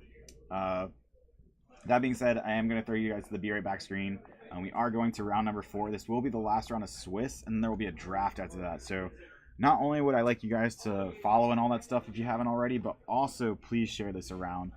that being said, I am going to throw you guys to the Be Right Back screen. We are going to round number 4. This will be the last round of Swiss, and then there will be a draft after that. So not only would I like you guys to follow and all that stuff if you haven't already, but also please share this around.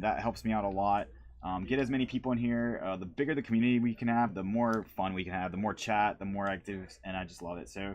That helps me out a lot. Get as many people in here. The bigger the community we can have, the more fun we can have, the more chat, the more active, and I just love it. So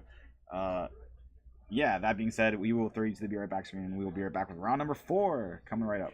yeah, that being said, we will throw you to the Be Right Back screen, and we will be right back with round number 4 coming right up.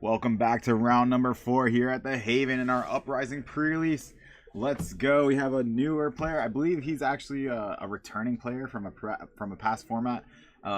Welcome back to round number 4 here at the Haven in our Uprising pre-release. Let's go. We have a newer player. I believe he's actually a returning player from a past format.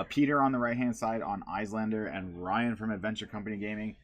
Peter on the right-hand side on Icelander, and Ryan from Adventure Company Gaming.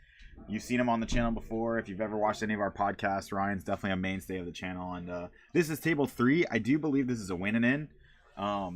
You've seen him on the channel before. If you've ever watched any of our podcasts, Ryan's definitely a mainstay of the channel. And this is table 3. I do believe this is a win and in.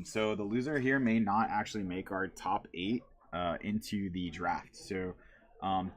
So the loser here may not actually make our top 8 into the draft. So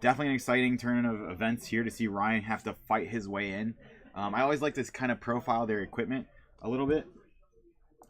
definitely an exciting turn of events here to see Ryan have to fight his way in. I always like to kind of profile their equipment a little bit.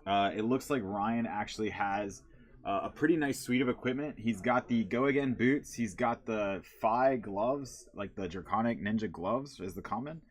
It looks like Ryan actually has a pretty nice suite of equipment. He's got the Go Again boots. He's got the Phi gloves, like the Draconic Ninja gloves is the common.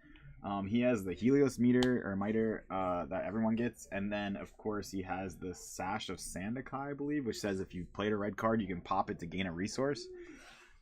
He has the Helios miter that everyone gets. And then, of course, he has the Sash of Sandakai, I believe, which says if you played a red card, you can pop it to gain a resource.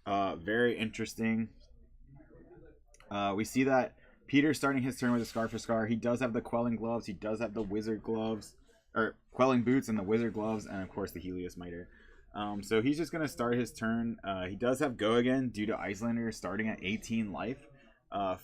Very interesting. We see that Peter's starting his turn with a Scar for Scar. He does have the Quelling gloves. He does have the Wizard gloves, or Quelling boots and the Wizard gloves, and of course the Helios miter. So he's just going to start his turn. He does have Go Again due to Icelander starting at 18 life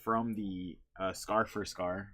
from the Scar for Scar.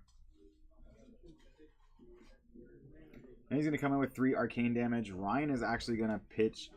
And he's going to come in with 3 arcane damage. Ryan is actually going to pitch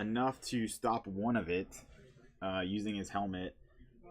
enough to stop one of it using his helmet.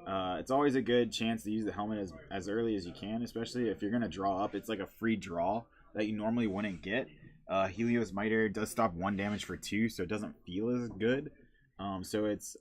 It's always a good chance to use the helmet as early as you can, especially if you're going to draw up. It's like a free draw that you normally wouldn't get. Helios miter does stop 1 damage for 2, so it doesn't feel as good. So it's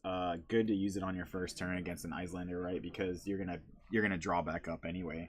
good to use it on your first turn against an Icelander, right? Because you're gonna draw back up anyway.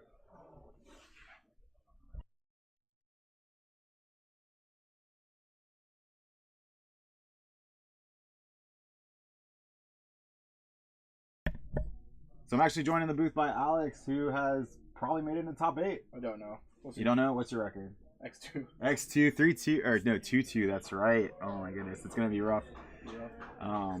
So I'm actually joined in the booth by Alex, who has probably made it in the top 8. I don't know. You don't know? What's your record? X2. X2, 3-2, or no, 2-2. That's right. Oh my goodness, it's gonna be rough. Yeah.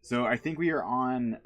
So I think we are on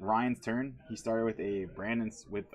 Ryan's turn. He started with a Brand with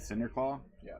Cinderclaw. Yeah.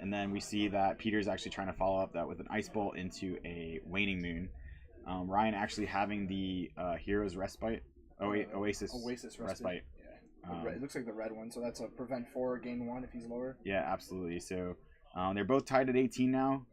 And then we see that Peter's actually trying to follow up that with an Ice Bolt into a Waning Moon. Ryan actually having the Hero's Respite. Oasis Respite. Yeah. It looks like the red one, so that's a prevent 4, gain 1 if he's lower. Yeah, absolutely. So they're both tied at 18 now.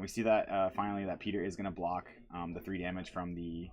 We see that finally that Peter is going to block the 3 damage from the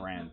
Brand.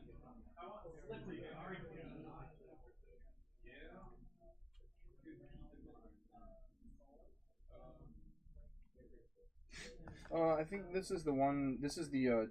I think this is the one. This is the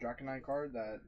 Draconite card that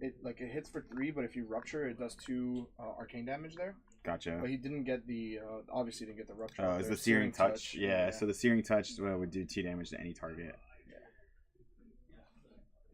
it hits for 3, but if you rupture, it does 2 arcane damage there. Gotcha. But he didn't get the obviously didn't get the rupture. Oh, it's the Searing Touch. Yeah, so the Searing Touch would do 2 damage to any target. Yeah.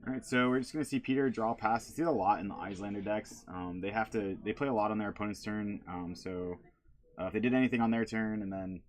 All right, so we're just gonna see Peter draw pass. You see a lot in the Icelander decks. They play a lot on their opponent's turn. So if they did anything on their turn, and then.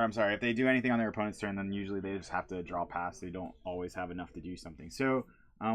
I'm sorry, if they do anything on their opponent's turn, then usually they just have to draw past. They don't always have enough to do something. So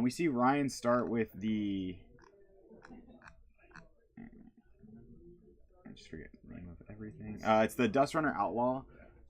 we see Ryan start with the... I just forget the name of everything. It's the Dust Runner Outlaw.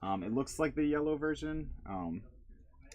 It looks like the yellow version.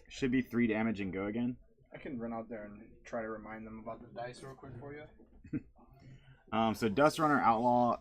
Should be 3 damage and Go Again. I can run out there and try to remind them about the dice real quick for you. So Dust Runner Outlaw,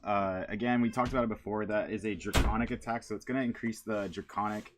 again, we talked about it before. That is a Draconic attack, so it's going to increase the Draconic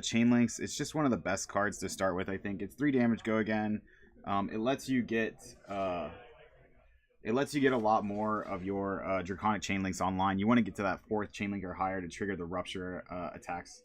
chain links. It's just one of the best cards to start with, I think. It's 3 damage, Go Again. It lets you get a lot more of your Draconic chain links online. You want to get to that 4th chain link or higher to trigger the Rupture attacks.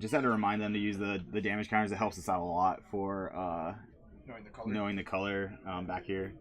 Just had to remind them to use the damage counters. It helps us out a lot for knowing the color back here.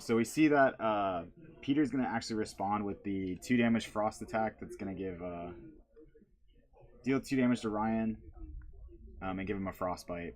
So we see that Peter's going to actually respond with the 2 damage Frost attack. That's going to give deal 2 damage to Ryan and give him a Frostbite.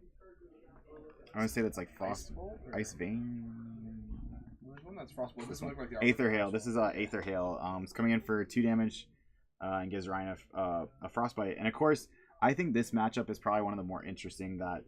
I want to say that's like Frost Ice Vein. There's one that's Frostbolt. This one looks like the Aether Hail. This is Aether Hail. It's coming in for 2 damage. And gives Ryan a Frostbite. And of course, I think this matchup is probably one of the more interesting that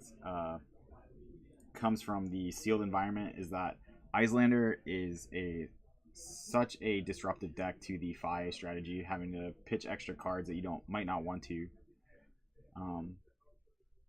comes from the sealed environment, is that Icelander is a such a disruptive deck to the Fi strategy, having to pitch extra cards that you might not want to.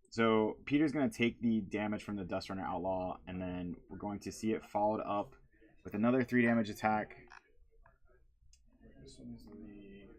So Peter's going to take the damage from the Dust Runner Outlaw, and then we're going to see it followed up with another 3 damage attack. This one's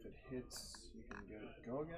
if it hits, you can get it go again.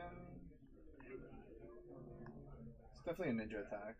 It's definitely a ninja attack.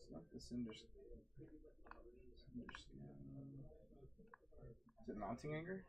It's not the Cinder. Is it Mounting Anger?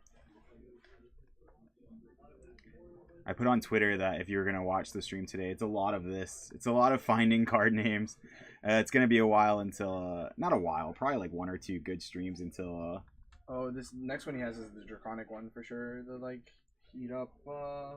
I put on Twitter that if you were going to watch the stream today, it's a lot of this. It's a lot of finding card names. It's going to be a while until, not a while, probably like 1 or 2 good streams until... Oh, this next one he has is the Draconic one for sure. The, like, heat up, I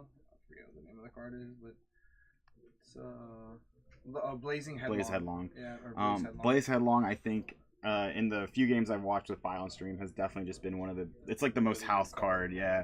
forget what the name of the card is, but it's, Blazing Headlong. Blaze Headlong. Yeah, or Blaze Headlong. Blaze Headlong, I think, in the few games I've watched with Fi on stream, has definitely just been one of the... It's like the most house card, yeah.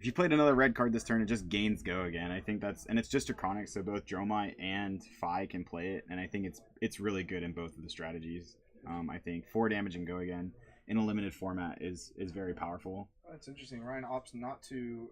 If you played another red card this turn, it just gains go again. I think that's, and it's just Draconic, so both Dromai and Fi can play it, and I think it's really good in both of the strategies. I think 4 damage and go again in a limited format is very powerful. That's interesting. Ryan opts not to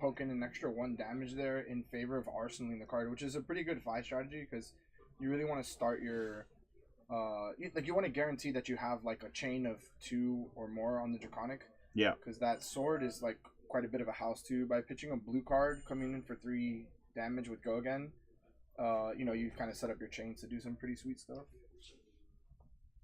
poke in an extra 1 damage there in favor of arsenaling the card, which is a pretty good Fi strategy because you really want to start your you want to guarantee that you have like a chain of 2 or more on the Draconic. Yeah. Because that sword is like quite a bit of a house too. By pitching a blue card coming in for 3 damage with go again, you kind of set up your chains to do some pretty sweet stuff.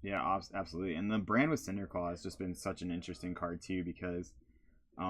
Yeah, absolutely. And the brand with Cinderclaw has just been such an interesting card too, because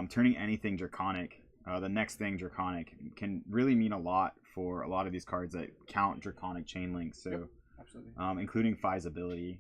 turning anything Draconic, the next thing Draconic, can really mean a lot for a lot of these cards that count Draconic chain links. So, yep, absolutely. Including Fi's ability.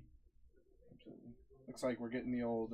Absolutely. Looks like we're getting the old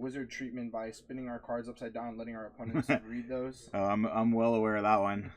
wizard treatment by spinning our cards upside down and letting our opponents read those. I'm well aware of that one.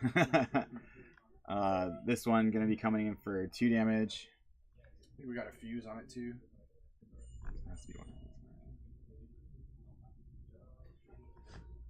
This one gonna be coming in for 2 damage. I think we got a fuse on it too. Has to be one.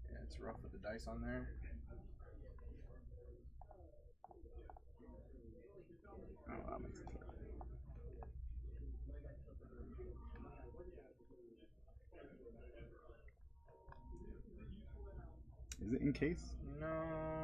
Yeah, it's rough with the dice on there. Oh, that makes sense. Is it in case? No,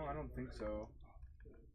I don't think so.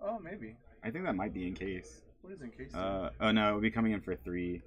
Oh, maybe. I think that might be in case. What is in case? Oh no, it'll be coming in for 3.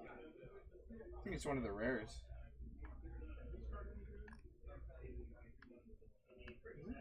I think it's one of the rares.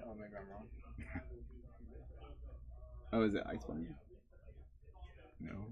Oh, maybe I'm wrong. Oh, is it Iceborne? No.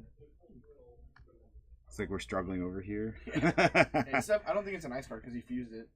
It's like we're struggling over here. Yeah. Except I don't think it's an ice card because he fused it.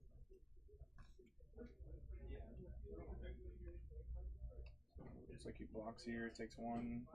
Looks like he blocks here, takes 1.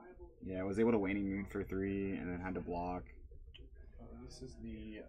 Yeah, I was able to Waning Moon for 3 and then had to block. This is the... I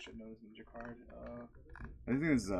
should know this ninja card. I think it's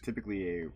typically a...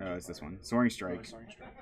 it's this one. Soaring Strike. Soaring Strike,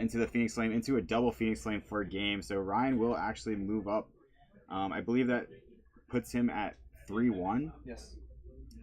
into the Phoenix Flame, into a double Phoenix Flame for a game. So Ryan will actually move up. I believe that puts him at 3-1. Yes.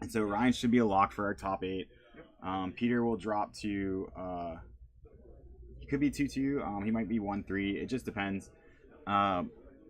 And so Ryan should be a lock for our top 8. Peter will drop to... he could be 2-2. He might be 1-3. It just depends.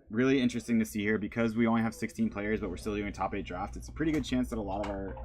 Really interesting to see here because we only have 16 players, but we're still doing a top 8 draft. It's a pretty good chance that a lot of our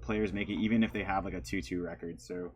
players make it, even if they have like a 2-2 record. So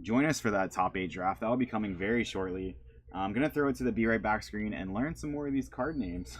join us for that top 8 draft. That'll be coming very shortly. I'm gonna throw it to the Be Right Back screen and learn some more of these card names.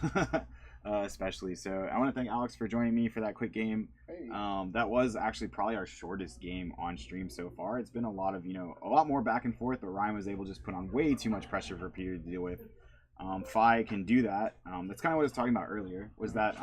Especially. So I want to thank Alex for joining me for that quick game. Hey. That was actually probably our shortest game on stream so far. It's been a lot of, a lot more back and forth, but Ryan was able to just put on way too much pressure for Peter to deal with. Fi can do that. That's kind of what I was talking about earlier, was that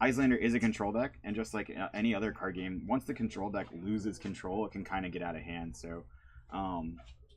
Icelander is a control deck, and just like any other card game, once the control deck loses control, it can kind of get out of hand. So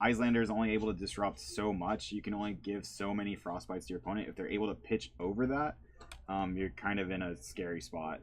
Icelander is only able to disrupt so much. You can only give so many Frostbites to your opponent. If they're able to pitch over that, you're kind of in a scary spot.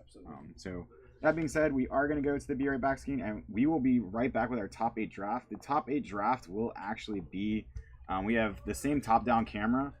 Absolutely. So that being said, we are going to go to the Be Right Back screen, and we will be right back with our top 8 draft. The top 8 draft will actually be, we have the same top-down camera,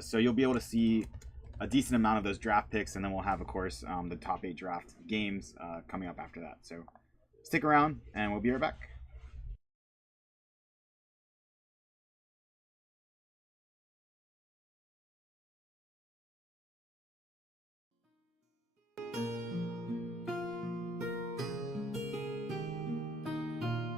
so you'll be able to see a decent amount of those draft picks, and then we'll have, of course, the top 8 draft games coming up after that. So stick around, and we'll be right back.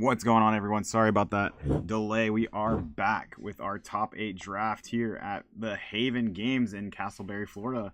What's going on, everyone? Sorry about that delay. We are back with our top 8 draft here at the Haven Games in Castleberry, Florida.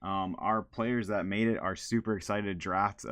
Our players that made it are super excited to draft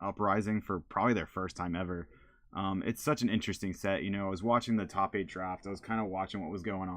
Uprising for probably their first time ever. It's such an interesting set. You know, I was watching the top 8 draft. I was kind of watching what was going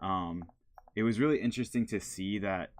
on. It was really interesting to see that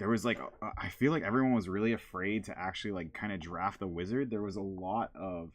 there was like, I feel like everyone was really afraid to actually like kind of draft the wizard. There was a lot of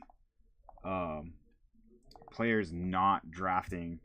players not drafting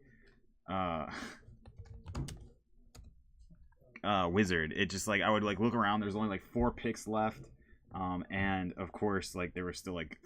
wizard. It just like, I would like look around, there's only like 4 picks left, and of course like there were still like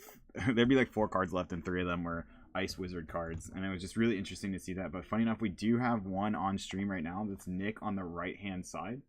there'd be like 4 cards left and 3 of them were ice wizard cards, and it was just really interesting to see that. But funny enough, we do have one on stream right now. That's Nick on the right hand side.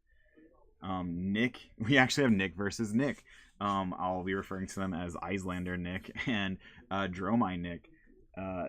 Nick, we actually have Nick versus Nick. I'll be referring to them as Icelander Nick and Dromai Nick.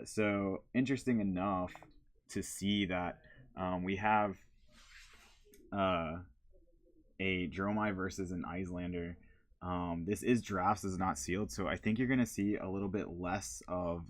So interesting enough to see that we have a Dromai versus an Icelander. This is drafts, this is not sealed, so I think you're gonna see a little bit less of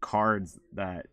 cards that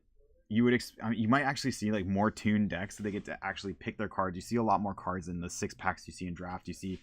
you would you might actually see like more tuned decks so they get to actually pick their cards. You see a lot more cards in the 6 packs you see in draft. You see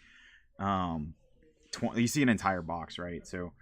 you see an entire box, right? So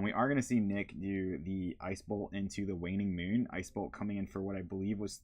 we are going to see Nick do the Ice Bolt into the Waning Moon. Ice Bolt coming in for what I believe was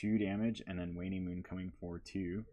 2 damage, and then Waning Moon coming for 2.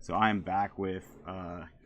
So I am back with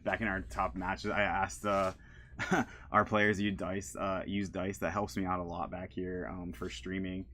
back in our top matches. I asked our players use dice. That helps me out a lot back here for streaming,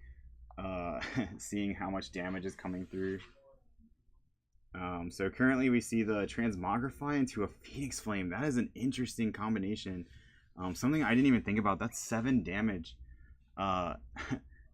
seeing how much damage is coming through. So currently we see the Transmogrify into a Phoenix Flame. That is an interesting combination. Something I didn't even think about. That's 7 damage.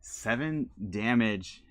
7 damage.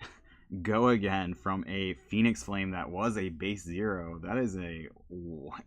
Go again from a Phoenix Flame that was a base 0. That is a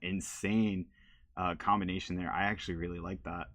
insane combination there. I actually really like that.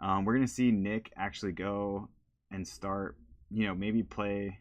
We're gonna see Nick actually go and start, you know, maybe play.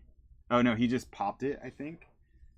Oh no, he just popped it, I think.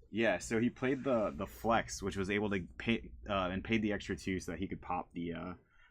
Yeah, so he played the flex, which was able to pay and paid the extra 2 so that he could pop the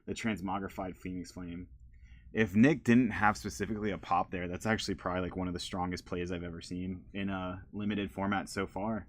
Transmogrified Phoenix Flame. If Nick didn't have specifically a pop there, that's actually probably like one of the strongest plays I've ever seen in a limited format so far.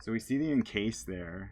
So we see the Encase there.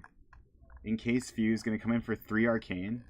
Encase Fuse going to come in for 3 Arcane.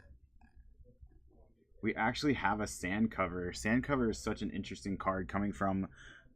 We actually have a Sand Cover. Sand Cover is such an interesting card coming from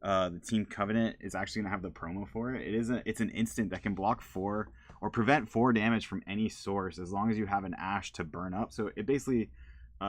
the Team Covenant. Is actually gonna have the promo for it. It's an instant that can block 4 or prevent 4 damage from any source as long as you have an Ash to burn up. So it basically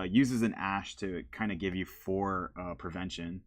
uses an Ash to kind of give you 4 prevention,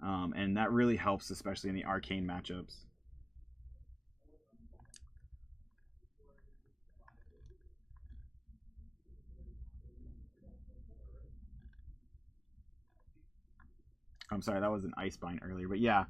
and that really helps, especially in the arcane matchups. I'm sorry, that was an Icebind earlier, but yeah,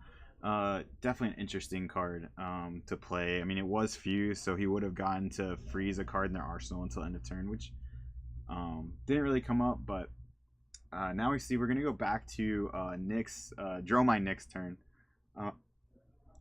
definitely an interesting card to play. I mean, it was Fuse, so he would have gotten to freeze a card in their arsenal until end of turn, which didn't really come up. But now we see we're gonna go back to Nick's Dromai Nick's turn,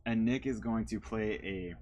and Nick is going to play a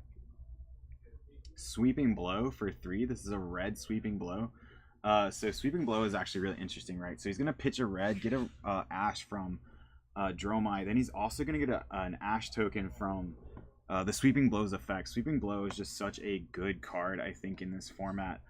Sweeping Blow for 3. This is a red Sweeping Blow. So Sweeping Blow is actually really interesting, right? So he's gonna pitch a red, get a Ash from Dromai. Then he's also gonna get an Ash token from the Sweeping Blow's effect. Sweeping Blow is just such a good card, I think, in this format.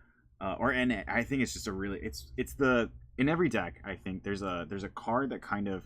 I think it's just a really it's the in every deck. I think there's a card that kind of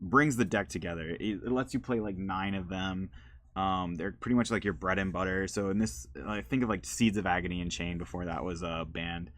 brings the deck together. It lets you play like 9 of them. They're pretty much like your bread and butter. So in this, I think of like Seeds of Agony and Chain before that was banned.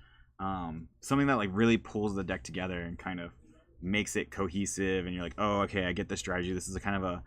Something that like really pulls the deck together and kind of makes it cohesive. And you're like, oh, okay, I get the strategy. This is a kind of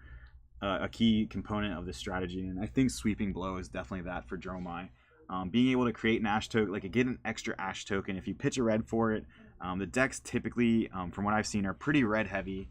a key component of the strategy. And I think Sweeping Blow is definitely that for Dromai. Being able to create an Ash token, like get an extra Ash token if you pitch a red for it. The decks typically, from what I've seen, are pretty red heavy.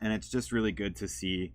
And it's just really good to see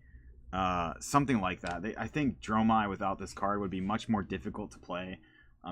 something like that. I think Dromai without this card would be much more difficult to play.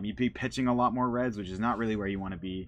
You'd be pitching a lot more reds, which is not really where you want to be.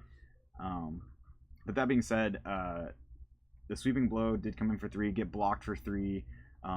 But that being said, the Sweeping Blow did come in for 3, get blocked for 3.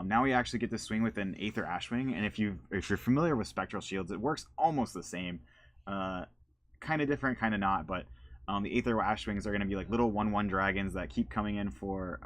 Now we actually get to swing with an Aether Ashwing, and if you're familiar with Spectral Shields, it works almost the same. Kind of different, kind of not, but the Aether Ashwings are going to be like little 1/1 dragons that keep coming in for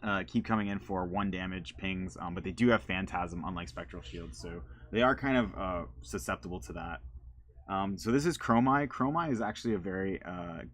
1 damage pings, but they do have Phantasm, unlike Spectral Shields, so they are kind of susceptible to that. So this is Chromai. Chromai is actually a very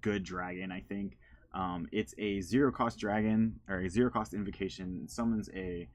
good dragon, I think. It's a 0-cost dragon, or a 0-cost invocation. It summons a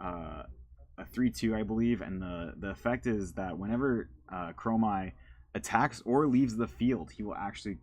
3/2, I believe, and the effect is that whenever Chromai attacks or leaves the field, he will actually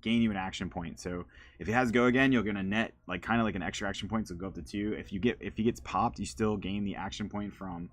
gain you an action point. So if he has Go Again, you're gonna net like kind of like an extra action point, so go up to 2. If he gets popped, you still gain the action point from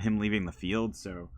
him leaving the field. So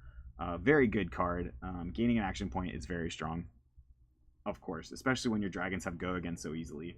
very good card. Gaining an action point is very strong, of course, especially when your dragons have Go Again so easily.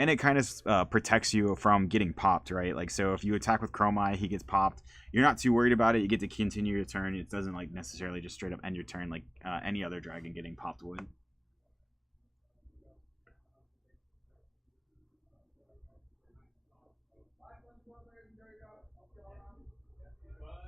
And it kind of protects you from getting popped, right? Like, so if you attack with Chromai, he gets popped. You're not too worried about it. You get to continue your turn. It doesn't like necessarily just straight up end your turn like any other dragon getting popped would.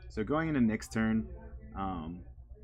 So going into Nick's turn,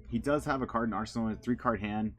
he does have a card in Arsenal, a 3-card hand.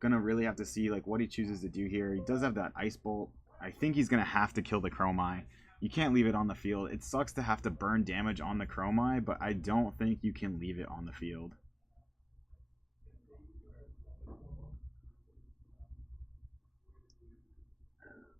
Gonna really have to see like what he chooses to do here. He does have that Ice Bolt. I think he's gonna have to kill the Chromai. You can't leave it on the field. It sucks to have to burn damage on the Chromai, but I don't think you can leave it on the field.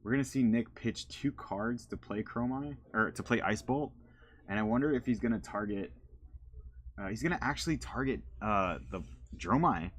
We're gonna see Nick pitch 2 cards to play Chromai, or to play Ice Bolt, and I wonder if he's gonna target. He's gonna actually target the Dromai.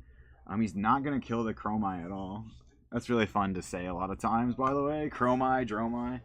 He's not gonna kill the Chromai at all. That's really fun to say a lot of times, by the way. Chromai, Dromai.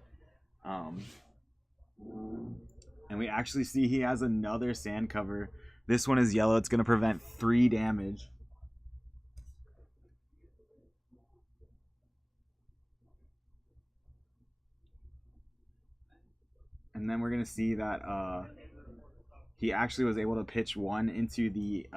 And we actually see he has another sand cover. This one is yellow. It's gonna prevent 3 damage. And then we're gonna see that he actually was able to pitch 1 into the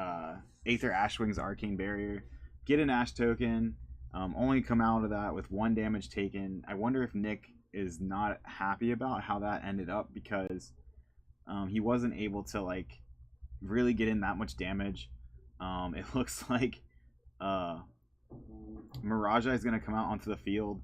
Aether Ashwing's Arcane Barrier, get an Ash token, only come out of that with 1 damage taken. I wonder if Nick is not happy about how that ended up, because he wasn't able to like really get in that much damage. It looks like Miraja is going to come out onto the field.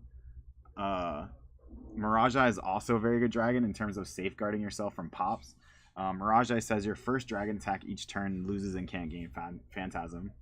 Miraja is also a very good dragon in terms of safeguarding yourself from pops. Miraja says your first dragon attack each turn loses and can't gain Phantasm.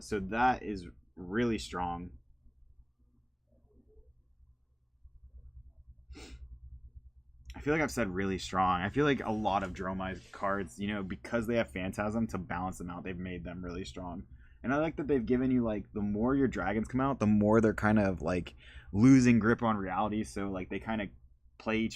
So that is really strong. I feel like I've said really strong. I feel like a lot of Dromai's cards, you know, because they have Phantasm to balance them out, they've made them really strong. And I like that they've given you, like, the more your dragons come out, the more they're kind of, like, losing grip on reality. So, like, they kind of play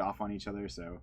off on each other. So,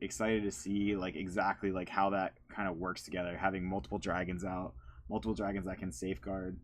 excited to see, like, exactly, like, how that kind of works together. Having multiple dragons out, multiple dragons that can safeguard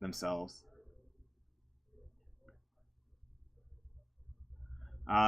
themselves.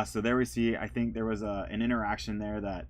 So there we see, I think there was an interaction there that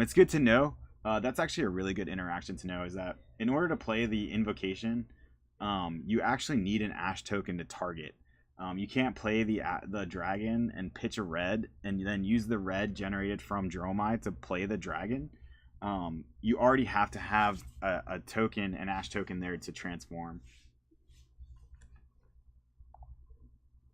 it's good to know. That's actually a really good interaction to know, is that in order to play the invocation, you actually need an Ash token to target. You can't play the dragon and pitch a red and then use the red generated from Dromai to play the dragon. you already have to have a token, an Ash token there to transform.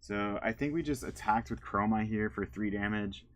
So I think we just attacked with Chroma here for 3 damage.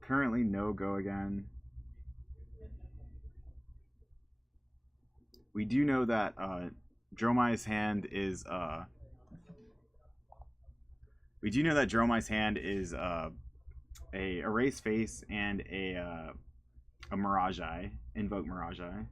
Currently no go again. We do know that Dromai's hand is a Erase Face and a Mirage Eye, Invoke Mirage Eye.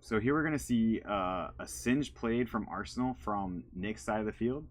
So here we're going to see a Singe played from Arsenal from Nick's side of the field.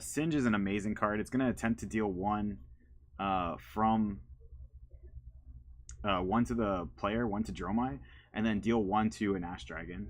Singe is an amazing card. It's going to attempt to deal 1 from 1 to the player, 1 to Dromai, and then deal 1 to an Ash Dragon.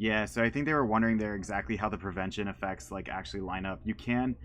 Yeah, so I think they were wondering there exactly how the prevention effects like actually line up. You can,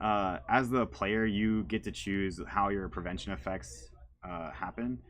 as the player, you get to choose how your prevention effects happen.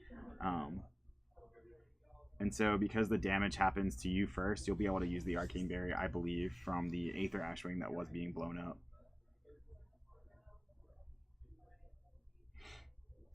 And so because the damage happens to you first, you'll be able to use the Arcane Barrier, I believe, from the Aether Ashwing that was being blown up.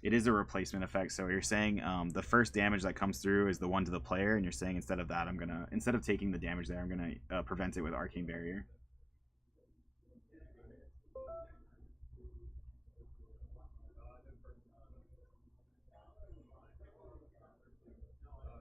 It is a replacement effect, so you're saying the first damage that comes through is the one to the player, and you're saying instead of that, instead of taking the damage there, I'm gonna prevent it with Arcane Barrier.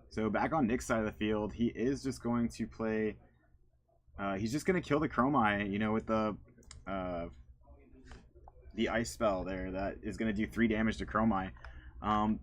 So back on Nick's side of the field, he is just going to play. He's just gonna kill the Chromai, you know, with the ice spell there that is going to do 3 damage to Chromai.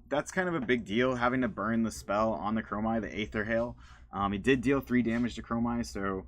That's kind of a big deal, having to burn the spell on the Chromai, the Aether Hail. It did deal 3 damage to Chromai, so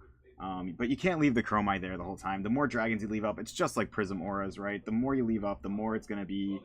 but you can't leave the Chromai there the whole time. The more dragons you leave up, it's just like Prism Auras, right? The more you leave up, the more it's going to be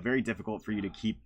very difficult for you to keep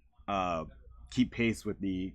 pace with the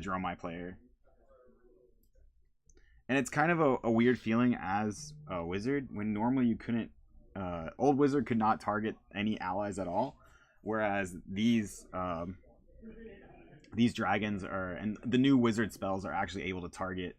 Dromai player. And it's kind of a weird feeling as a wizard when normally you couldn't. Old Wizard could not target any allies at all, whereas these dragons are, and the new wizard spells are actually able to target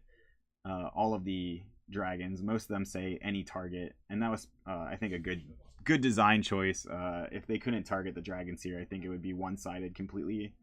all of the dragons. Most of them say any target, and that was I think a good design choice. If they couldn't target the dragons here, I think it would be one-sided completely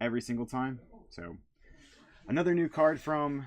every single time. So another new card from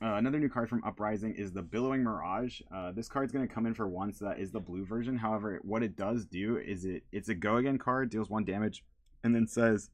Uprising is the Billowing Mirage. This card's going to come in for 1, so that is the blue version. However, what it does do is it's a go again card, deals 1 damage, and then says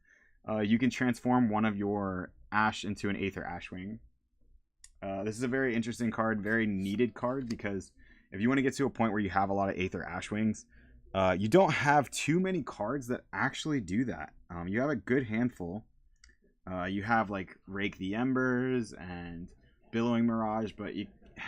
you can transform one of your Ash into an Aether Ashwing. This is a very interesting card, very needed card, because if you want to get to a point where you have a lot of Aether Ashwings, you don't have too many cards that actually do that. You have a good handful. You have like Rake the Embers and Billowing Mirage, but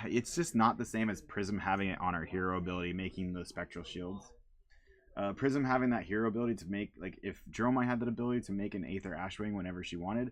it's just not the same as Prism having it on our hero ability, making the Spectral Shields. Prism having that hero ability to make, like, if Dromai had that ability to make an Aether Ashwing whenever she wanted,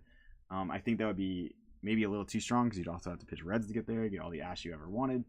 I think that would be maybe a little too strong, because you'd also have to pitch reds to get there, get all the Ash you ever wanted.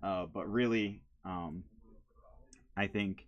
But really, I think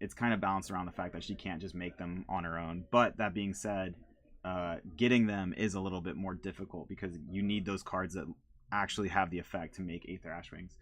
it's kind of balanced around the fact that she can't just make them on her own. But that being said, getting them is a little bit more difficult, because you need those cards that actually have the effect to make Aether Ashwings.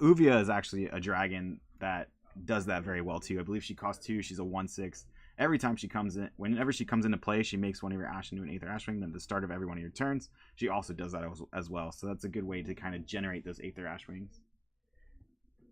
Uvia is actually a dragon that does that very well too. I believe she costs 2. She's a 1/6. Every time she comes in, whenever she comes into play, she makes one of your Ash into an Aether Ashwing. Then at the start of every one of your turns, she also does that as well. So that's a good way to kind of generate those Aether Ashwings.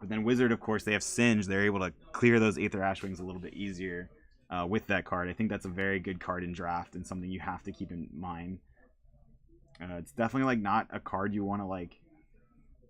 But then Wizard, of course, they have Singe. They're able to clear those Aether Ashwings a little bit easier with that card. I think that's a very good card in draft and something you have to keep in mind. It's definitely like not a card you want to like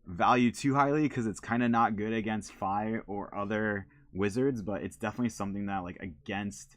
value too highly, because it's kind of not good against Fi or other wizards, but it's definitely something that like against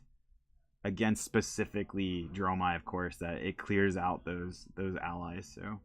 specifically Dromai, of course, that it clears out those allies. So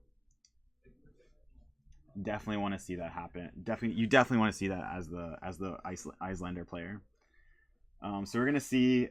definitely want to see that happen. You definitely want to see that as the Icelander player. So we're gonna see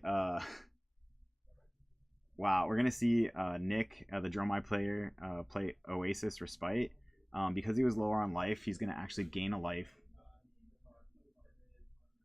wow, we're gonna see Nick, the Dromai player, play Oasis Respite. Because he was lower on life, he's gonna actually gain a life.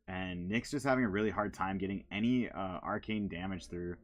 And Nick's just having a really hard time getting any arcane damage through.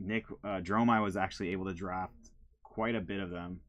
Dromai was actually able to draft quite a bit of them.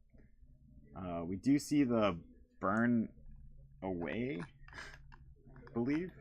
We do see the burn away, I believe.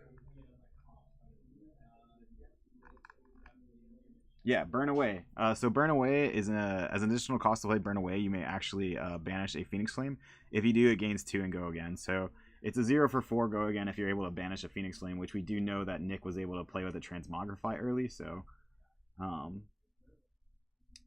Yeah, Burn Away. So Burn Away is as an additional cost to play Burn Away, you may actually banish a Phoenix Flame. If you do, it gains 2 and go again. So it's a 0 for 4 go again if you're able to banish a Phoenix Flame, which we do know that Nick was able to play with a Transmogrify early. So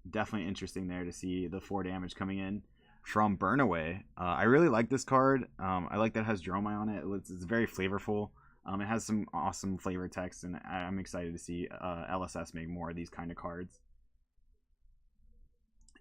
definitely interesting there to see the 4 damage coming in from Burn Away. I really like this card. I like that it has Dromai on it. It's very flavorful. It has some awesome flavor text, and I'm excited to see LSS make more of these kind of cards.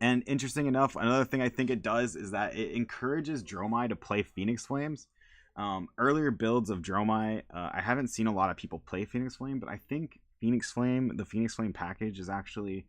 And interesting enough, another thing I think it does is that it encourages Dromai to play Phoenix Flames. Earlier builds of Dromai, I haven't seen a lot of people play Phoenix Flame, but I think the Phoenix Flame package is actually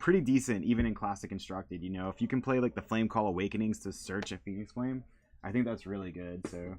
pretty decent, even in Classic Constructed. You know, if you can play like the Flame Call Awakenings to search a Phoenix Flame, I think that's really good. So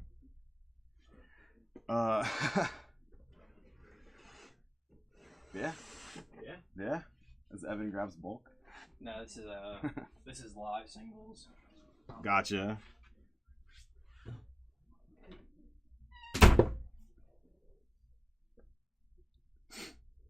yeah, as Evan grabs bulk. No, this is live singles. Gotcha.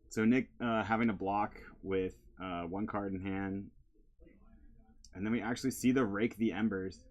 So Nick having to block with 1 card in hand, and then we actually see the Rake the Embers.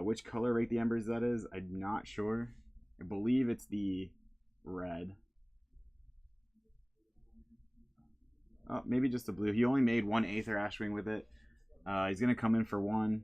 Which color Rake the Embers that is, I'm not sure. I believe it's the red. Oh, maybe just the blue. He only made 1 Aether Ashwing with it. He's going to come in for 1.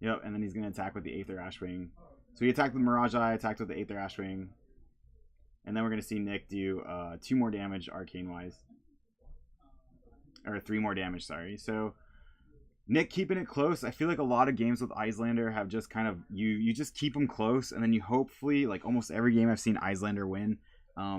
Yep, and then he's going to attack with the Aether Ashwing. So he attacked with Mirage Eye, attacked with the Aether Ashwing. And then we're going to see Nick do 2 more damage arcane-wise. Or 3 more damage, sorry. So Nick keeping it close. I feel like a lot of games with Iyslander have just kind of, you just keep them close, and then you hopefully, like almost every game I've seen Iyslander win,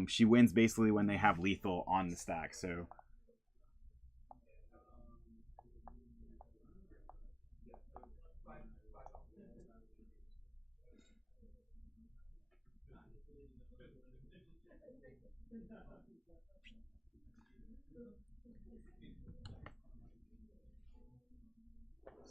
she wins basically when they have lethal on the stack. So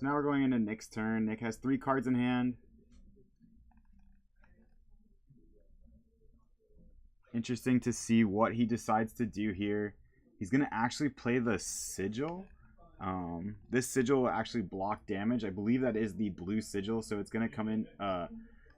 now we're going into Nick's turn. Nick has 3 cards in hand. Interesting to see what he decides to do here. He's going to actually play the Sigil. This Sigil will actually block damage. I believe that is the blue Sigil, so it's going to come in.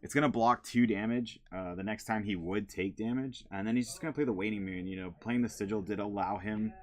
It's going to block 2 damage the next time he would take damage. And then he's just going to play the Waning Moon. You know, playing the Sigil did allow him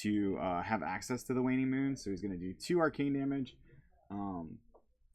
to have access to the Waning Moon, so he's going to do 2 arcane damage.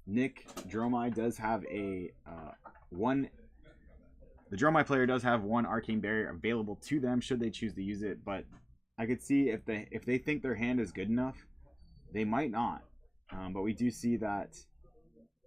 Nick Dromai does have a the Dromai player does have 1 arcane barrier available to them should they choose to use it, but I could see if they think their hand is good enough, they might not. But we do see that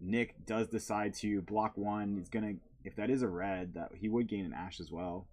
Nick does decide to block 1. He's gonna, if that is a red, that he would gain an Ash as well.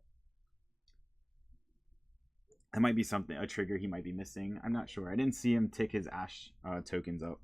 That might be something, a trigger he might be missing. I'm not sure. I didn't see him tick his Ash tokens up.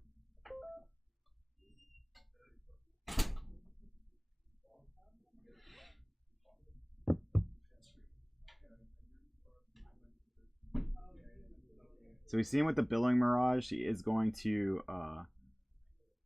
So we see him with the Billowing Mirage. He is going to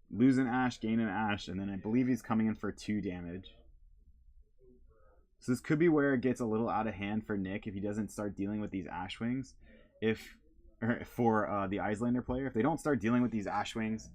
lose an Ash, gain an Ash, and then I believe he's coming in for 2 damage. So this could be where it gets a little out of hand for Nick if he doesn't start dealing with these Ashwings. For the Iyslander player, if they don't start dealing with these Ashwings,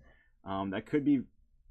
that could be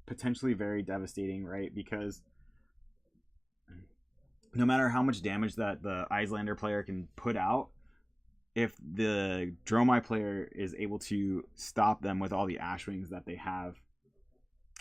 potentially very devastating, right? Because no matter how much damage that the Iyslander player can put out, if the Dromai player is able to stop them with all the Ashwings that they have,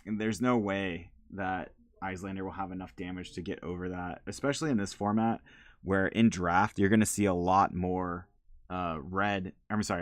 and there's no way that Iyslander will have enough damage to get over that, especially in this format where in draft you're going to see a lot more a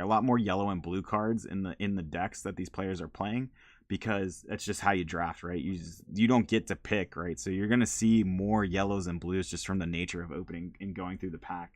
lot more yellow and blue cards in the decks that these players are playing, because that's just how you draft, right? You don't get to pick, right? So you're gonna see more yellows and blues just from the nature of opening and going through the pack.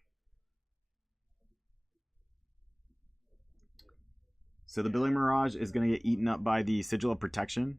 So the Billing Mirage is gonna get eaten up by the Sigil of Protection.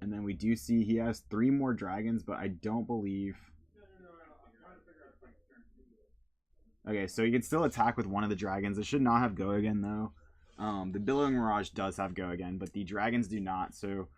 And then we do see he has 3 more dragons, but I don't believe... Okay, so you can still attack with one of the dragons. It should not have go again, though. The Billing Mirage does have go again, but the dragons do not. So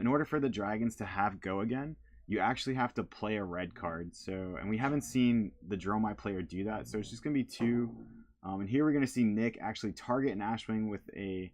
in order for the dragons to have go again, you actually have to play a red card. So, and we haven't seen the Dromai player do that, so it's just going to be 2. And here we're going to see Nick actually target an Ashwing with a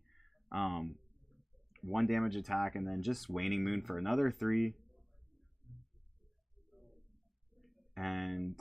1 damage attack, and then just Waning Moon for another 3. And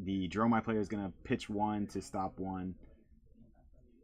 the Dromai player is going to pitch 1 to stop 1.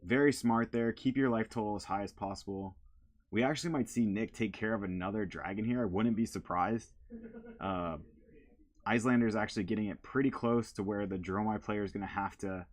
Very smart there. Keep your life total as high as possible. We actually might see Nick take care of another dragon here. I wouldn't be surprised. Icelander is actually getting it pretty close to where the Dromai player is going to have to...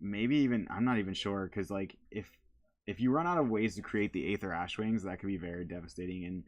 Maybe even... I'm not even sure, because like if you run out of ways to create the Aether Ashwings, that could be very devastating. And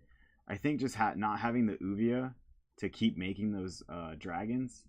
I think just not having the Uvia to keep making those dragons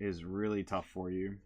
is really tough for you.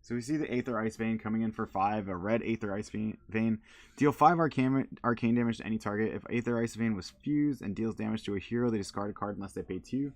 So we see the Aether Ice Vein coming in for 5, a red Aether Ice Vein. Deal 5 arcane damage to any target. If Aether Ice Vein was fused and deals damage to a hero, they discard a card unless they pay 2.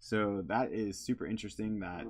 So that is super interesting that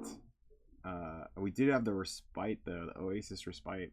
we did have the Respite, the Oasis Respite.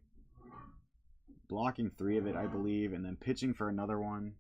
Blocking 3 of it, I believe, and then pitching for another one.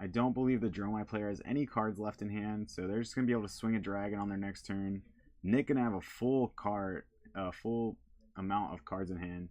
I don't believe the Dromai player has any cards left in hand, so they're just going to be able to swing a dragon on their next turn. Nick going to have a full amount of cards in hand.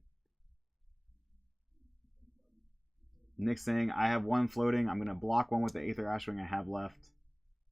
Nick saying, I have 1 floating. I'm going to block 1 with the Aether Ashwing I have left.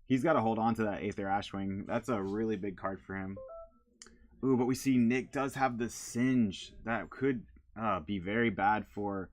He's got to hold on to that Aether Ashwing. That's a really big card for him. Ooh, but we see Nick does have the Singe. That could be very bad for...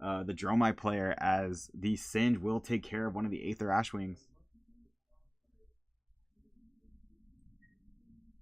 the Dromai player, as the Singe will take care of one of the Aether Ashwings.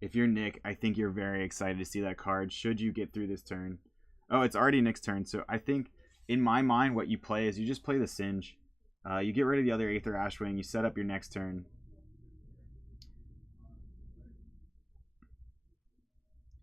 If you're Nick, I think you're very excited to see that card should you get through this turn. Oh, it's already Nick's turn, so I think in my mind what you play is you just play the Singe. You get rid of the other Aether Ashwing, you set up your next turn.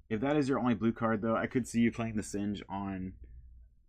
If that is your only blue card, though, I could see you playing the Singe on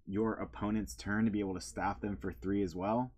your opponent's turn to be able to staff them for 3 as well.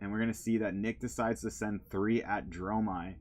And we're going to see that Nick decides to send 3 at Dromai.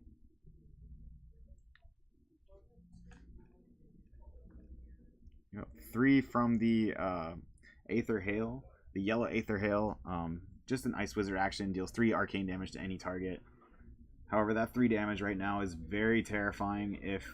You know, 3 from the Aether Hail, the yellow Aether Hail. Just an Ice Wizard action, deals 3 arcane damage to any target. However, that 3 damage right now is very terrifying. If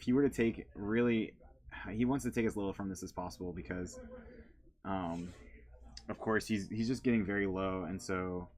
he were to take he wants to take as little from this as possible, because of course he's just getting very low. And so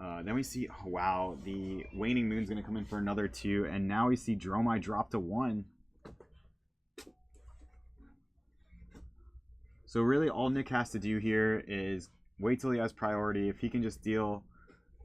then we see, oh, wow, the Waning Moon's gonna come in for another 2, and now we see Dromai drop to 1. So really all Nick has to do here is wait till he has priority. If he can just deal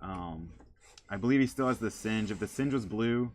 I believe he still has the Singe. If the Singe was blue,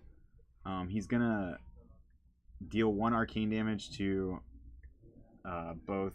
he's gonna deal 1 arcane damage to both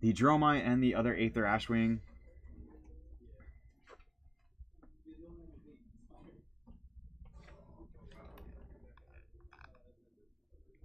the Dromai and the other Aether Ashwing.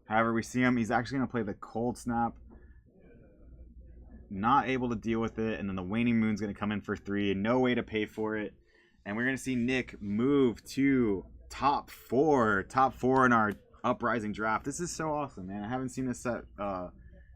However, we see him, he's actually gonna play the Cold Snap. Not able to deal with it, and then the Waning Moon's gonna come in for 3, no way to pay for it. And we're gonna see Nick move to top 4 in our Uprising draft. This is so awesome, man. I haven't seen this set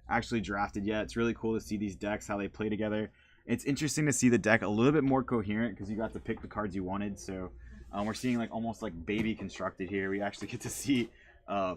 actually drafted yet. It's really cool to see these decks, how they play together. It's interesting to see the deck a little bit more coherent because you got to pick the cards you wanted. So we're seeing like almost like baby constructed here. We actually get to see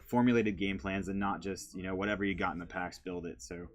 formulated game plans and not just, you know, whatever you got in the packs, build it. So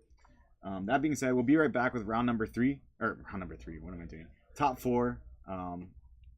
that being said, we'll be right back with round number 3. Or round number 3, what am I doing? Top 4.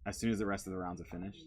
as soon as the rest of the rounds are finished.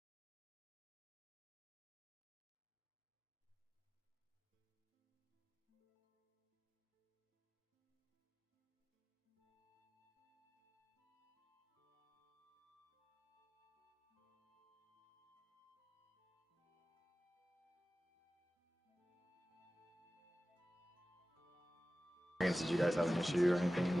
Did you guys have an issue or anything?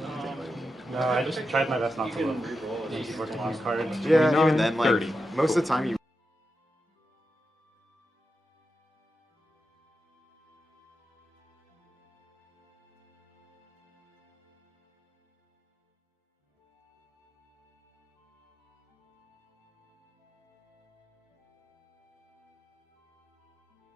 No, I just tried my best not to look before taking cards. Yeah, even then, like 30. most of the time you.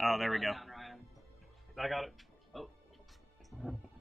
Oh, there we go. I got it. Oh.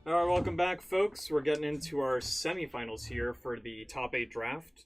Alright, welcome back, folks. We're getting into our semifinals here for the top 8 draft.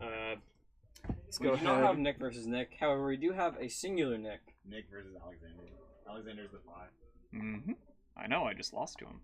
Let's We go do not ahead. have Nick versus Nick. However, we do have a singular Nick. Nick versus Alexander. Alexander's the 5. Mm-hmm. I know, I just lost to him.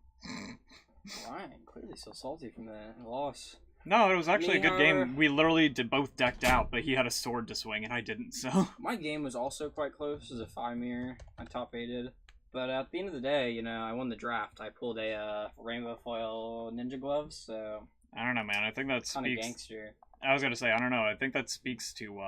Ryan, clearly so salty from that loss. No, it was actually a good however- game. We literally did both decked out, but he had a sword to swing and I didn't, so. My game was also quite close as a 5-mirror. I top 8'd. But at the end of the day, you know, I won the draft. I pulled a rainbow foil ninja gloves, so I don't know, man. I think that kind of speaks. gangster. I was gonna say, I don't know. I think that speaks to,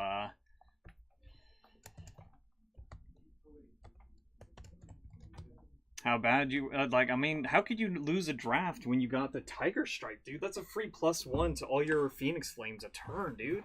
how bad you, like, I mean, how could you lose a draft when you got the Tiger Strike, dude? That's a free +1 to all your Phoenix Flames a turn, dude.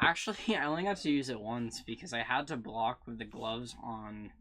Actually, I only got to use it once because I had to block with the gloves on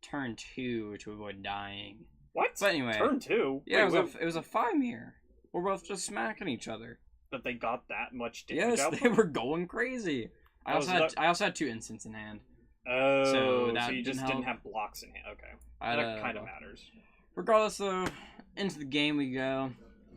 turn 2 to avoid dying. What? But anyway. Turn 2? Yeah, Wait, it was a 5-mirror. We're both just smacking each other. But they got that much damage Yes, out? they were going crazy. I Oh, also so had that- I also had 2 instants in hand. Oh, So so that you just didn't didn't help. have blocks in hand. Okay. I That kind of matters. Regardless, though, into the game we go.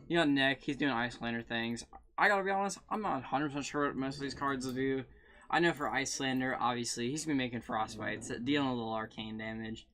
You got Nick. He's doing Icelander things. I gotta be honest, I'm not 100% sure what most of these cards will do. I know for Icelander, obviously, he's gonna be making Frostbites, dealing a little arcane damage.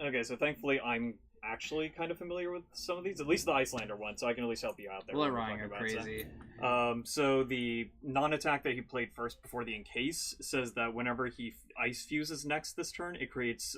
Okay, so thankfully I'm actually kind of familiar with some of these, at least the Icelander one, so I can at least help you out there. We'll let when we're Ryan go talking about crazy. So the non-attack that he played first before the encase says that whenever he ice fuses next this turn, it creates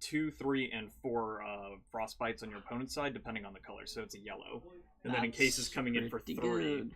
2, 3, and 4 frostbites on your opponent's side, depending on the color. So it's a yellow, and then encase is coming in for 3. Pretty good.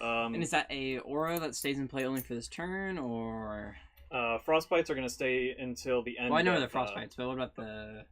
And is that a aura that stays in play only for this turn, or? Frostbites are going to stay until the end. Well, I know of, the Frostbites, but what about the?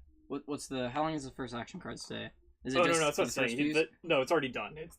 What's the? How long does the first action card stay? Is Oh, just no, that's what I'm the first saying. fuse? No, it's already done. That's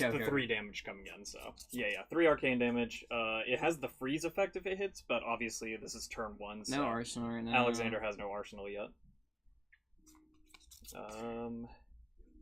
okay, the okay. 3 damage coming in, so... Yeah, 3 arcane damage. It has the freeze effect if it hits, but obviously this is turn 1, so... No arsenal right now. Alexander has no arsenal yet.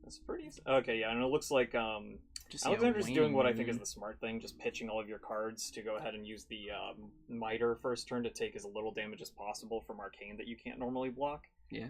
That's pretty... Okay, yeah, and it looks like, Just see a Alexander's doing what I think win. is the smart thing, just pitching all of your cards to go ahead and use the, Miter first turn to take as little damage as possible from arcane that you can't normally block. Yeah.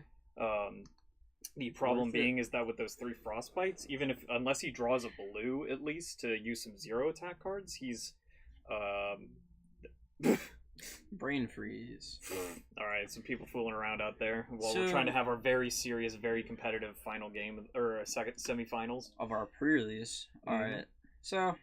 The problem Worth it. being is that with those 3 frostbites, unless he draws a blue at least to use some 0 attack cards, he's Brain freeze. Alright, some people fooling around out there while So- we're trying to have our very serious, very competitive final game or second semifinals. Of our pre-release. Alright. So,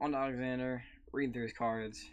on to Alexander, reading through his cards.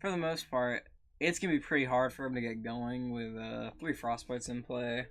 For the most part, it's going to be pretty hard for him to get going with 3 Frostbites in play.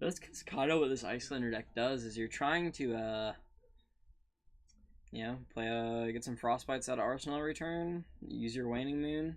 That's kind of what this Icelander deck does, is you're trying to, play get some Frostbites out of Arsenal every turn, use your Waning Moon,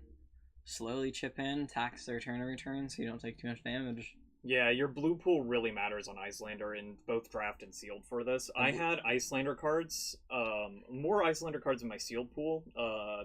slowly chip in, tax their turn every turn so you don't take too much damage. Yeah, your blue pool really matters on Icelander in both draft and sealed for this. I had Icelander cards, more Icelander cards in my sealed pool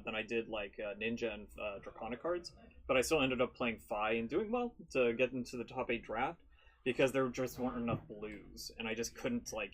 than I did like Ninja and Draconic cards, but I still ended up playing Fi and doing well to get into the top 8 draft because there just weren't enough blues, and I just couldn't like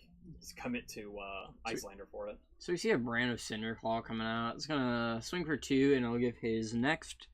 commit to Icelander for it. So we see a brand of Cinderclaw coming out. It's gonna swing for 2, and it'll give his next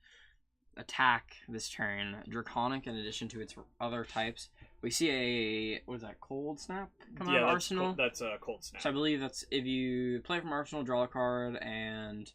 attack this turn Draconic in addition to its other types. We see a Cold Snap come out of Arsenal. That's a Cold Snap. So I believe that's if you play from Arsenal, draw a card, and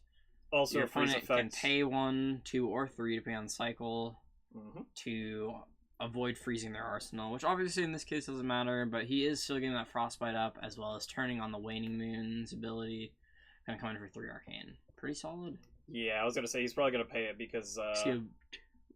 Also, your a freeze opponent effect. can pay 1, 2, or 3 depending on cycle Mm-hmm. to avoid freezing their arsenal, which obviously in this case doesn't matter, but he is still getting that frostbite up as well as turning on the Waning Moon's ability. Gonna come in for 3 arcane. Pretty solid. Yeah, I was gonna say he's probably gonna pay it because See a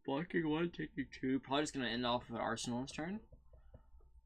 blocking 1, taking 2. Probably just gonna end off of an arsenal this turn.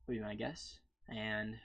Would be my guess. And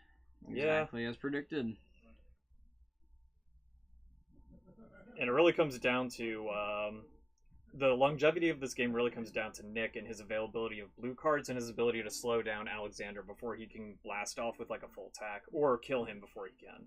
exactly as predicted. And it really comes down to the longevity of this game really comes down to Nick and his availability of blue cards and his ability to slow down Alexander before he can blast off with like a full attack or kill him before he can.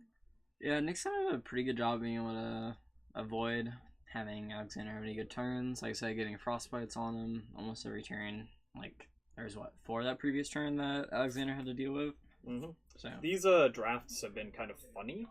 Yeah, Nick's done a pretty good job being able to avoid having Alexander have any good turns. Like I said, getting frostbites on him almost every turn. Like, there's 4 that previous turn that Alexander had to deal with. Mm-hmm. So these drafts have been kind of funny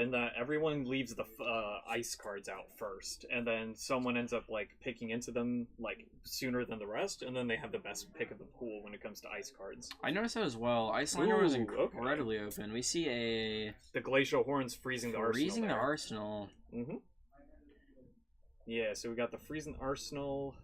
in that everyone leaves the ice cards out first, and then someone ends up like picking into them like sooner than the rest, and then they have the best pick of the pool when it comes to ice cards. I noticed that as well. Icelander was Ooh, incredibly open. We see the Glacial Horns freezing the arsenal. Freezing the arsenal. Mm-hmm. Yeah, so we got the freezing arsenal,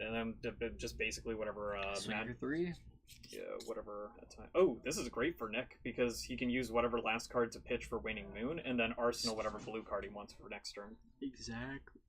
and then just basically whatever. Swing for 3. Yeah, whatever. Oh, this is great for Nick because he can use whatever last card to pitch for Waning Moon, and then arsenal whatever blue card he wants for next turn. Exactly.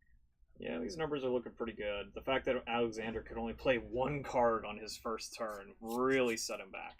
Yeah, these numbers are looking pretty good. The fact that Alexander could only play 1 card on his first turn really set him back.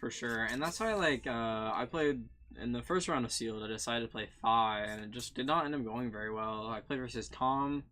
For sure, and that's why I played in the first round of Sealed. I decided to play 5, and it just did not end up going very well. I played versus Tom,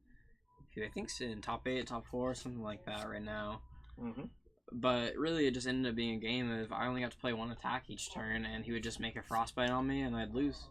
who I think's in top 8, top 4, something like that right now. Mm-hmm. But really, it just ended up being a game of I only got to play 1 attack each turn, and he would just make a frostbite on me, and I'd lose.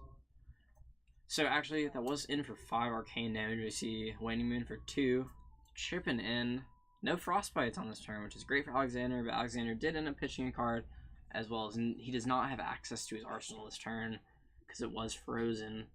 So actually, that was in for 5 arcane damage. We see Waning Moon for 2, chipping in. No frostbites on this turn, which is great for Alexander, but Alexander did end up pitching a card, as well as he does not have access to his arsenal this turn, because it was frozen.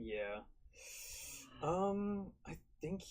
Yeah. I think,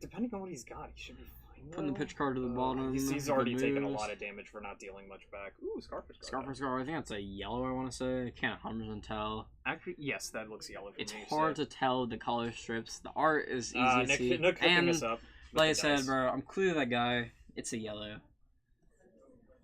depending on what he's got, he should be fine. Putting the pitch card to the bottom. He's already taken a lot of damage for not dealing much back. Ooh, Scar for Scar. Scar for Scar, I think that's a yellow, I want to say. I can't 100% tell. Actually, yes, that looks yellow for It's me. hard to tell the color strips. The art is easy to see. Nick hooking and us up. like I said, bro, I'm clearly that guy. It's a yellow.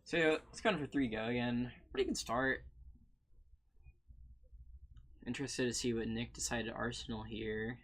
So yeah, let's go for 3 go again. Pretty good start. Interested to see what Nick decided to arsenal here.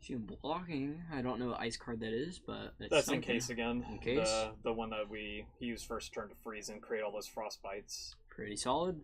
See him blocking. I don't know what ice card that is, but that's something. in case again. In case. The one that he used first turn to freeze and create all those frostbites. Pretty solid.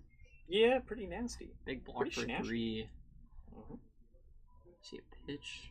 Yeah, pretty nasty. Big block Pretty for snatchy. 3. Mm-hmm. See a pitch.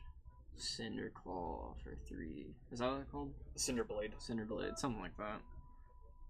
Cinder Claw for 3. Is that what it's called? Cinderblade. Cinderblade, something like that.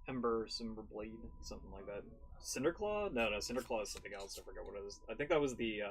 Cinderblade, something like that. Cinderclaw? No, Cinderclaw is something else. I forgot what it is. I think that was the,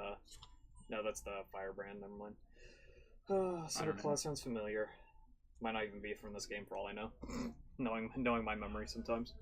no, that's the Firebrand, never mind. Cinderclaw sounds familiar. Might not even be from this game for all I know. knowing my memory sometimes.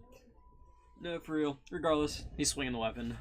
No, for real. Regardless, he's swinging the weapon.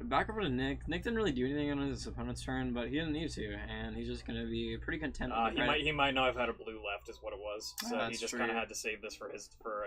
Back over to Nick. Nick didn't really do anything on his opponent's turn, but he didn't need to, and he's just going to be pretty content with the he might not have had a blue left, is what it was. So he just kind of had to save this for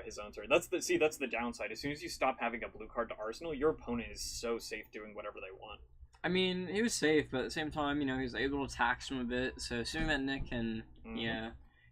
his own turn. That's the downside. As soon as you stop having a blue card to arsenal, your opponent is so safe doing whatever they want. I mean, he was safe, but at the same time, he was able to tax him a bit. So assuming that Nick can,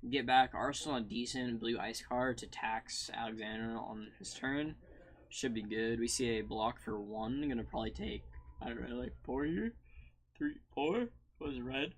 get back arsenal a decent blue ice card to tax Alexander on his turn, should be good. We see a block for 1. Gonna probably take, I don't know, like 4 here? 3, 4? What is red?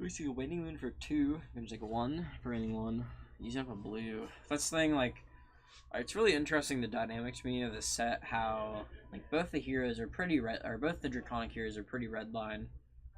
We see a Waning Moon for 2. Gonna take 1, preventing 1. Using up a blue. That's the thing, it's really interesting the dynamic to me of this set, how, both the heroes are pretty red, or both the Draconic heroes are pretty red line,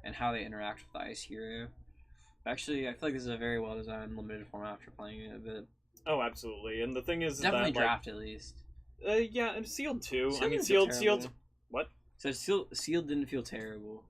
and how they interact with the Ice hero. Actually, I feel like this is a very well designed limited format after playing it a bit. Oh, absolutely. And the thing is definitely that, draft at least. Yeah, and sealed too. Sealed I mean, didn't feel sealed. What? So sealed didn't feel terrible.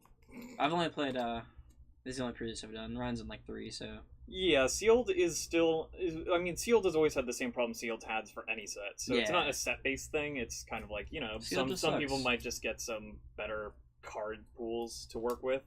I've only played this is the only previous I've done. Ryan's in 3, so. Yeah, sealed is still. I mean, sealed has always had the same problem sealed has for any set. So it's not a set based thing. It's kind of like some people might just get some better card pools to work with.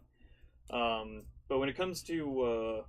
But when it comes to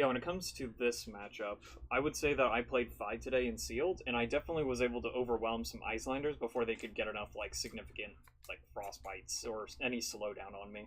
Yeah, when it comes to this matchup, I would say that I played Fi today in Sealed, and I definitely was able to overwhelm some Icelanders before they could get enough, like, significant, like, frostbites or any slowdown on me.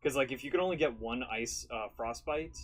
Because, like, if you could only get one ice frostbite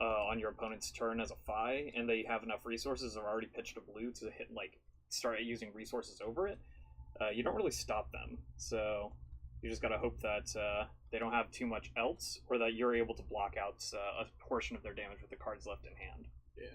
on your opponent's turn as a Fi, and they have enough resources or already pitched a blue to hit, like, start using resources over it, you don't really stop them. So you just gotta hope that they don't have too much else, or that you're able to block out a portion of their damage with the cards left in hand. Yeah.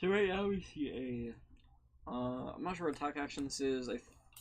So right now we see a, I'm not sure what attack action this is.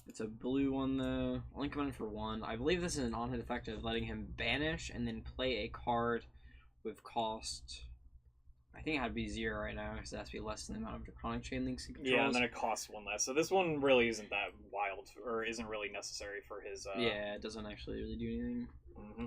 It's a blue one though. Only coming in for 1. I believe this is an on-hit effect of letting him banish and then play a card with cost. I think it had to be 0 right now, because it has to be less than the amount of Draconic Chain Links he controls. Yeah, and then it costs 1 less. So this one really isn't that wild, or isn't really necessary for his... Yeah, it doesn't actually really do anything. Mm-hmm.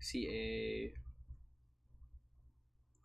See a...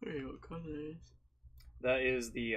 Wait, what color is? That is the,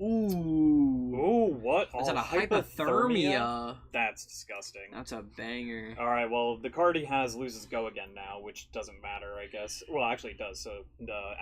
Ooh! Ooh, what? Is that a hypothermia? That's disgusting. That's a banger. Alright, well, the card he has loses Go Again now, which doesn't matter, I guess. Well, actually it does, so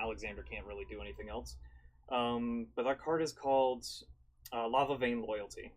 Alexander can't really do anything else. But that card is called Lava Vein Loyalty.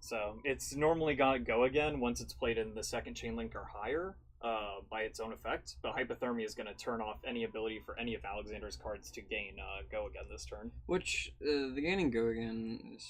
So, it's normally got Go Again once it's played in the second chain link or higher, by its own effect, but Hypothermia is going to turn off any ability for any of Alexander's cards to gain Go Again this turn. Which, the gaining Go Again is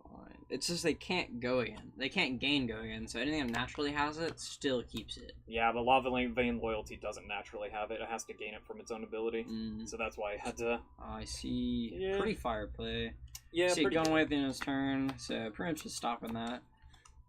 fine. It's just they can't Go Again. They can't gain Go Again, so anything that naturally has it still keeps it. Yeah, but Lava Vein Loyalty doesn't naturally have it. It has to gain it from its own ability. So that's why I had to... I see. Yeah. Pretty fire play. Yeah, see it going away at the end of his turn, so pretty much just stopping that.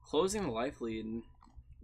Closing the life lead.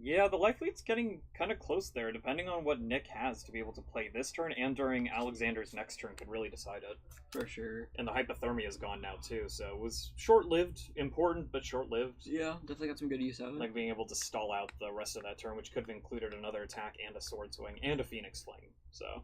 Yeah, the life lead's getting kind of close there, depending on what Nick has to be able to play this turn, and during Alexander's next turn could really decide it. For sure. And the Hypothermia is gone now, too, so it was short-lived, important, but short-lived. Yeah, definitely got some good use of it. Like being able to stall out the rest of that turn, which could have included another attack and a Sword Swing and a Phoenix Fling, so...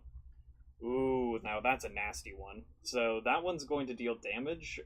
Ooh, now that's a nasty one. So that one's going to deal damage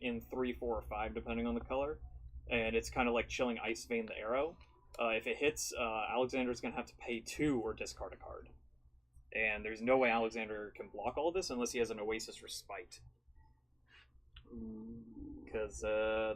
in 3, 4, or 5, depending on the color. And it's kind of like chilling Ice Vein the Arrow. If it hits, Alexander's going to have to pay 2 or discard a card. And there's no way Alexander can block all this unless he has an Oasis Respite. Because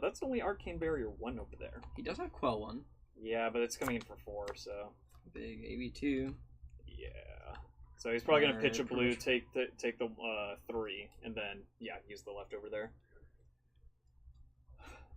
that's only Arcane Barrier 1 over there. He does have Quell 1. Yeah, but it's coming in for 4, so... Big AB2. Yeah. So he's probably going to pitch a blue, take the 3, and then, yeah, use the leftover there.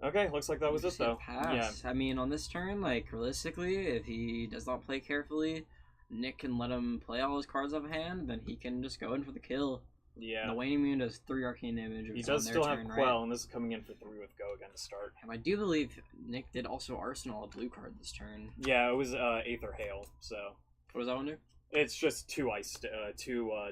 Okay, looks like that was it, though. Yeah. I mean, on this turn, like, realistically, if he does not play carefully, Nick can let him play all his cards off hand, then he can just go in for the kill. Yeah. And the Waning Moon does 3 arcane damage. He does still have Quell, and this is coming in for 3 with Go Again to start. And I do believe Nick did also Arsenal a blue card this turn. Yeah, it was Aether Hail, so... What does that one do? It's just 2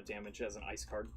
damage as an ice card.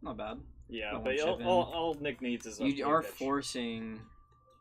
Not bad. Yeah, but all Nick needs is a You are forcing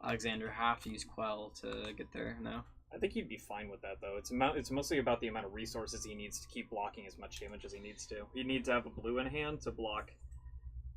Alexander have to use Quell to get there now. I think he'd be fine with that, though. It's mostly about the amount of resources he needs to keep blocking as much damage as he needs to. He'd need to have a blue in hand to block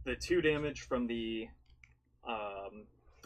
the 2 damage from the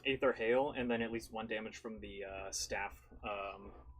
Aether Hail, and then at least 1 damage from the staff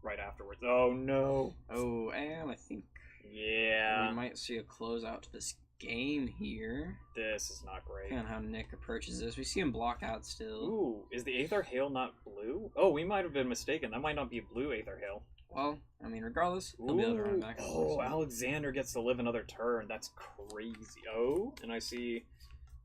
right afterwards. Oh, no. Oh, and I think we might see a closeout to this game here. This is not great. Depending on how Nick approaches this. We see him block out still. Ooh, is the Aether Hail not blue? Oh, we might have been mistaken. That might not be blue Aether Hail. Well, I mean, regardless, he'll be able to run back. Oh, Alexander gets to live another turn. That's crazy. Oh, and I see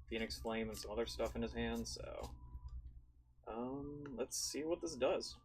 Phoenix Flame and some other stuff in his hand, so... let's see what this does.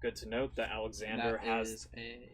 Good to note that Alexander has a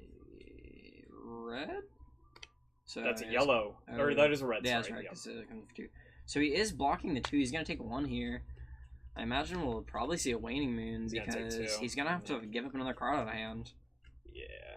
red. So that's a yellow, or that is a red. Yeah, sorry. that's right. Because it comes for 2. So he is blocking the 2. He's gonna take 1 here. I imagine we'll probably see a Waning Moon because he's gonna have to give up another card out of hand. Yeah,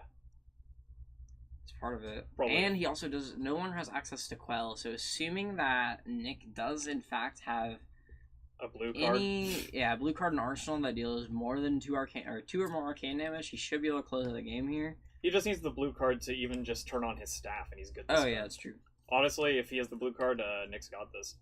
it's part of it. Probably. And he also does. No one has access to Quell. So assuming that Nick does in fact have a blue card, blue card in Arsenal that deals more than 2 arcane or 2 or more arcane damage, he should be able to close out the game here. He just needs the blue card to even just turn on his staff, and he's good. Yeah, that's true. Honestly, if he has the blue card, Nick's got this.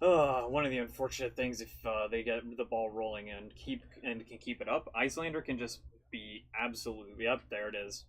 One of the unfortunate things if they get the ball rolling and can keep it up, Icelander can just be absolutely up. There it is.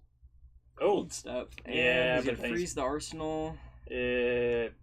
Oh, step. Yeah, he's but gonna freeze the Arsenal. Yeah, it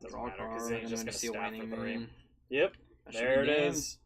doesn't Draw matter because card, he's and just then gonna see a staff waning for 3. moon. Yep, That should there be it game. is.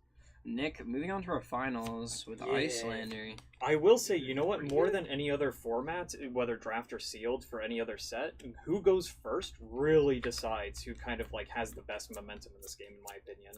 Nick, moving on to our finals with Yeah. Icelander. I will say, you know what? More than any other format, whether draft or sealed for any other set, who goes first really decides who kind of like has the best momentum in this game, in my opinion.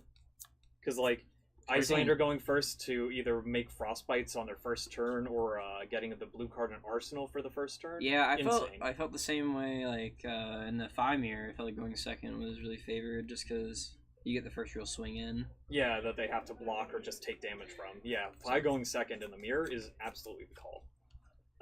Because like Icelander going first to either make frostbites on their first turn or getting the blue card in Arsenal for the first turn. Yeah, Insane. I felt the same way. Like in the 5-mirror, I felt like going second was really favored just because you get the first real swing in. Yeah, that they have to block or just take damage from. Yeah, Fi going second in the mirror is absolutely the call.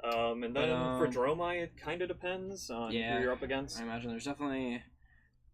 And then for Dromai, it kind of depends on who you're up against. I imagine there's definitely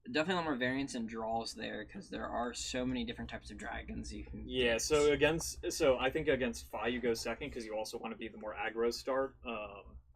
a lot more variance and draws there because there are so many different types of dragons you can. Yeah, get. so I think against Fi you go second because you also want to be the more aggro start.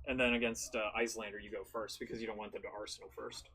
And then against Icelander you go first because you don't want them to Arsenal first.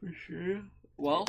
For sure. Well,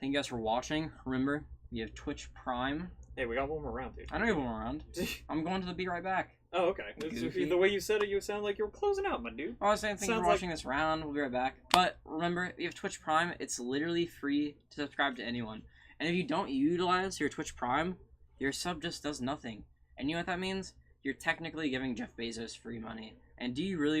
thank you guys for watching. Remember, you have Twitch Prime. Hey, we got one more round, dude. I know you have one more round. I'm going to the Be Right Back. Oh, okay. The way you said it, you sound like you were closing out, my dude. I was saying, thank you for watching this round. We'll be right back. But remember, you have Twitch Prime. It's literally free to subscribe to anyone. And if you don't utilize your Twitch Prime, your sub just does nothing. And you know what that means? You're technically giving Jeff Bezos free money. And do you really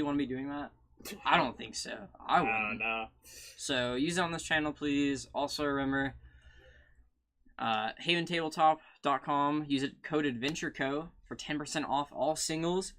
want to be doing that? I don't think so. I wouldn't. Nah. So use it on this channel, please. Also remember, haventabletop.com. Use it code AdventureCo for 10% off all singles.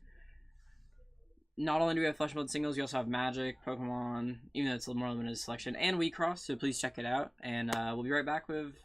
Not only do we have Flesh Mode singles, we also have Magic, Pokemon, even though it's a little more limited selection, and WeCross, so please check it out. And we'll be right back with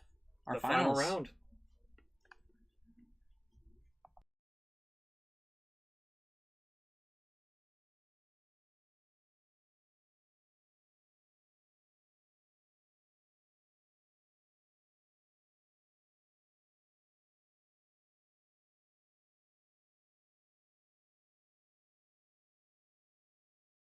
our the final finals. round.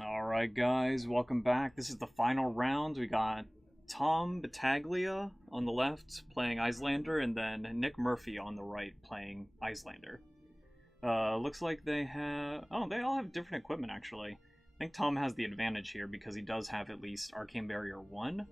Alright guys, welcome back. This is the final round. We got Tom Battaglia on the left playing Icelander, and then Nick Murphy on the right playing Icelander. Looks like they have... Oh, they all have different equipment actually. I think Tom has the advantage here because he does have at least Arcane Barrier 1.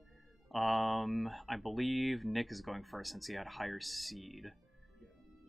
I believe Nick is going first since he had higher seed.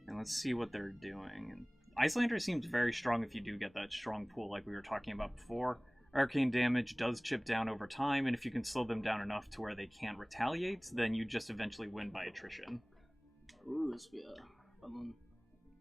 And let's see what they're doing. Icelander seems very strong if you do get that strong pool like we were talking about before. Arcane damage does chip down over time, and if you can slow them down enough to where they can't retaliate, then you just eventually win by attrition. Ooh, this will be a fun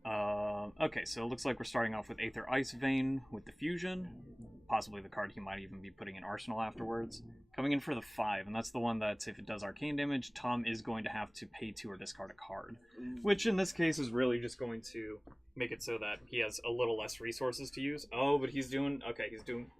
one. Okay, so it looks like we're starting off with Aether Ice Vein with the Fusion. Possibly the card he might even be putting in Arsenal afterwards. Coming in for the 5, and that's the one that if it does Arcane damage, Tom is going to have to pay 2 or discard a card. Which in this case is really just going to make it so that he has a little less resources to use. Oh, but he's doing... Okay, he's doing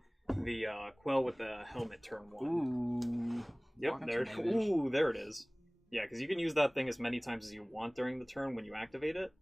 the Quell with the Helmet turn 1. Ooh. Yep, there, ooh, there it is. Yeah, because you can use that thing as many times as you want during the turn when you activate it.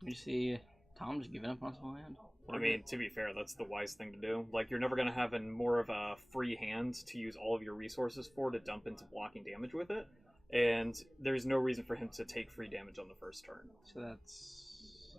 You see Tom just giving up on his whole hand. I mean, to be fair, that's the wise thing to do. Like, you're never going to have more of a free hand to use all of your resources for to dump into blocking damage with it. And there's no reason for him to take free damage on the first turn. So that's...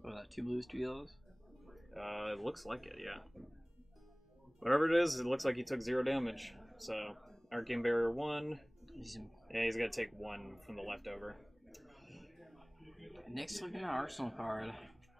What was that, 2 blues, 2 yellows? It looks like it, yeah. Whatever it is, it looks like he took 0 damage. So, Arcane Barrier 1. And he's going to take 1 from the leftover. Next, looking at Arsenal card.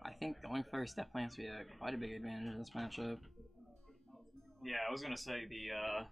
I think going first definitely has to be quite a big advantage in this matchup. Yeah, I was going to say the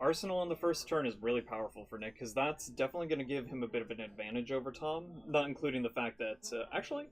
Arsenal on the first turn is really powerful for Nick, because that's definitely going to give him a bit of an advantage over Tom, not including the fact that, actually,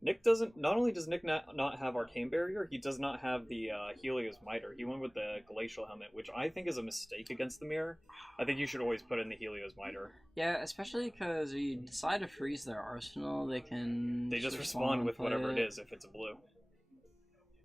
Nick doesn't, not only does Nick not have Arcane Barrier, he does not have the Helios Miter. He went with the Glacial Helmet, which I think is a mistake against the mirror. I think you should always put in the Helios Miter. Yeah, especially because you decide to freeze their Arsenal, they can... They just respond with whatever it is if it's a blue.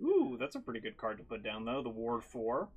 Ooh, that's a pretty good card to put down, though, the Ward 4.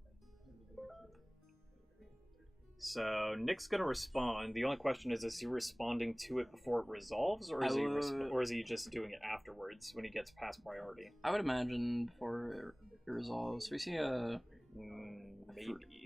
So, Nick's going to respond. The only question is he responding to it before it resolves, or is he just doing it afterwards when he gets past priority? I would imagine before it resolves. We see a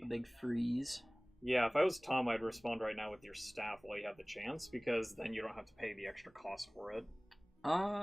big freeze. Yeah, if I was Tom, I'd respond right now with your staff while you have the chance, because then you don't have to pay the extra cost for it.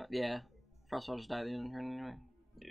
Yeah. Frost will just die at the end of the turn anyway. Yeah.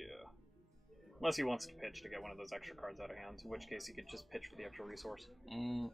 Unless he wants to pitch to get one of those extra cards out of hand, in which case he could just pitch for the extra resource.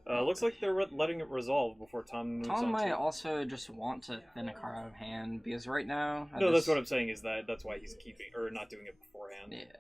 Looks like they're letting it resolve before Tom moves on. Tom might also just want to thin a card out of hand, because right now... No, that's what I'm saying, is that's why he's keeping, or not doing it beforehand. Yeah.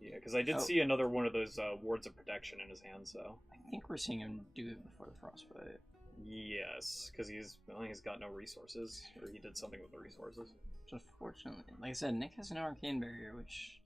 Yeah, because I did see another one of those wards of protection in his hand, so... I think we're seeing him do it before the frostbite. Yes, because he's got no resources, or he did something with the resources. Unfortunately, like I said, Nick has no Arcane Barrier, which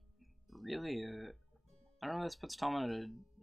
really, I don't know. This puts Tom on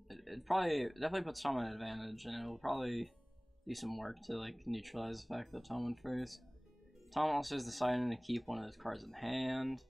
it definitely puts Tom on an advantage, and it will probably do some work to like neutralize the fact that Tom went first. Tom also is deciding to keep one of those cards in hand,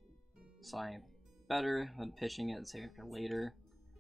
something better than pitching it and saving it for later.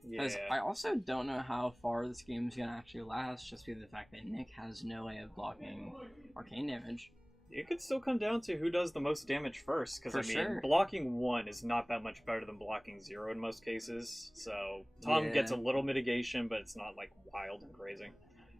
Because I also don't know how far this game is gonna actually last, just because of the fact that Nick has no way of blocking arcane damage. It could still come down to who does the most damage first, because I mean, blocking 1 is not that much better than blocking 0 in most cases, so Tom gets a little mitigation, but it's not like wild and crazy.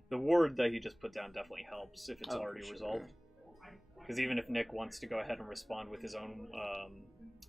The ward that he just put down definitely helps if it's already resolved. Because even if Nick wants to go ahead and respond with his own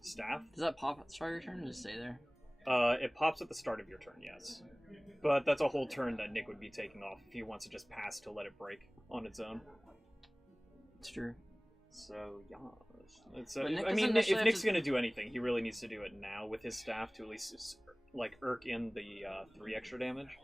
staff... Does that pop at the start of your turn, or just stay there? It pops at the start of your turn, yes. But that's a whole turn that Nick would be taking off if he wants to just pass to let it break on its own. It's true. So, yeah. I mean, if Nick's going to do anything, he really needs to do it now with his staff to at least, like, irk in the 3 extra damage.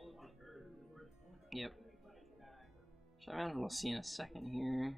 Yep. So I imagine we'll see in a second here.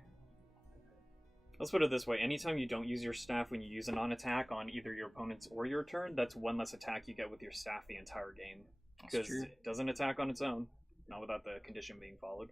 Let's put it this way. Anytime you don't use your staff when you use a non-attack on either your opponent's or your turn, that's one less attack you get with your staff the entire game. Because it doesn't attack on its own. Not without the condition being followed.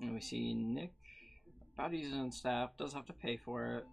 And we see Nick about to use his own staff, does have to pay for it.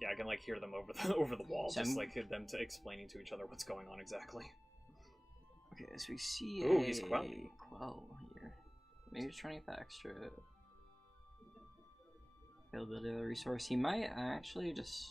Yeah, I can like hear them over the wall, just like them explaining to each other what's going on exactly. Okay, so we see Ooh, he's Quell. Quell here. Maybe he's trying to get that extra availability of the resource. He might actually just...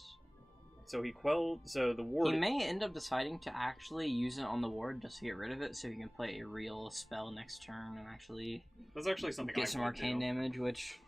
So he quelled. So the ward. He may end up deciding to actually use it on the ward just to get rid of it, so he can play a real spell next turn and actually That's actually something get I some would arcane do. damage, which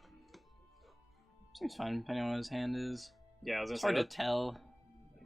seems fine depending on what his hand is. Yeah, I was gonna It's say hard to that. tell,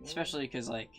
especially because like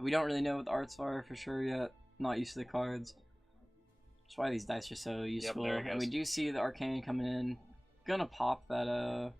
we don't really know what the arts are for sure yet. Not used to the cards. That's why these dice are so useful. there it And we goes. do see the arcane coming in. Gonna pop that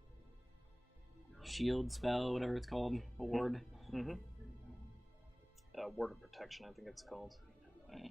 shield spell, whatever it's called, ward. Mm-hmm. Ward of protection, I think it's called. And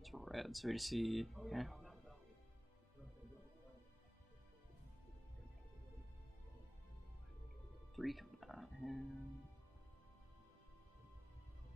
it's red, so we just see yeah. Three coming out. And...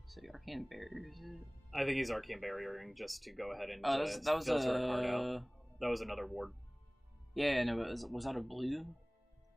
So the arcane barriers it. I think he's arcane barriering just to go ahead and Oh, that was filter a card out. That was another ward. Yeah, no, but was that a blue?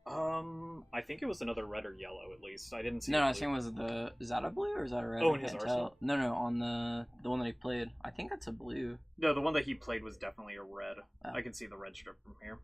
I think it was another red or yellow at least. I didn't see. No, a I blue. think it was the. Is that a blue or is that a red? Oh, I in his can't arsenal? tell. No, on the one that he played. I think that's a blue. No, the one that he played was definitely a red. Oh. I can see the red strip from here.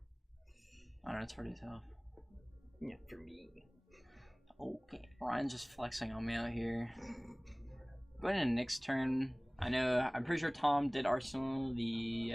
I don't know, it's hard to tell. Yeah, for me. Okay, Ryan's just flexing on me out here. Going into Nick's turn. I'm pretty sure Tom did Arsenal the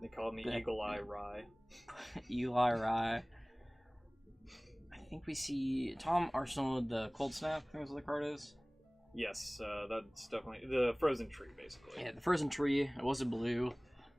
They call him the The- Eagle Eye Rye. Eli Rye. I think we see Tom Arsenal the Cold Snap. I think that's what the card is. Yes, that's definitely the frozen tree, basically. Yeah, the Frozen Tree. It was a blue.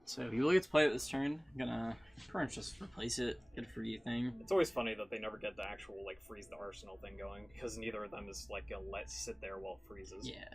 So he will get to play it this turn. Gonna pretty much just replace it. Get a free thing. It's always funny that they never get the actual like freeze the arsenal thing going because neither of them is like gonna let sit there while it freezes. Yeah.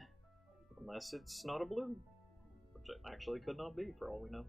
Unless it's not a blue, which it actually could not be for all we know.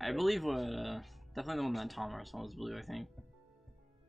I Okay. believe definitely the one that Tom Arsenal was blue, I think.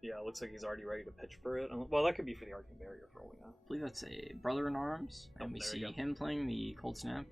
Yeah, it looks like he's already ready to pitch for it. Well, that could be for the Arcane Barrier for all we know. I believe that's a Brother in Arms. Oh, And we there see you go. him playing the Cold Snap.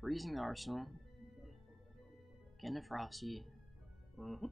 Freezing the Arsenal. Getting a Frosty. Mm-hmm.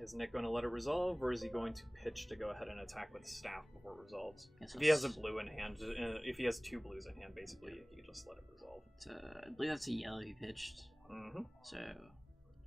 Is Nick going to let it resolve, or is he going to pitch to go ahead and attack with staff before it resolves? Guess If he has a that's- blue in hand, if he has two blues in hand, basically, he can just let it resolve. it's, I believe that's a yellow he pitched. Mm-hmm. So,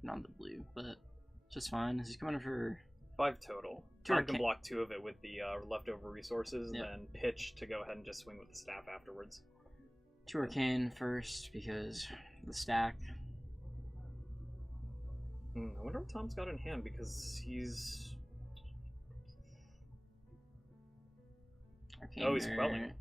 not the blue, but just fine. He's coming in for 5 total. Two Tom can arcane- block 2 of it with the leftover resources, and Yep. then pitch to go ahead and just swing with the staff afterwards. 2 Arcane first because the stack. I wonder what Tom's got in hand, because he's... Arcane Oh, he's Barrier. quelling.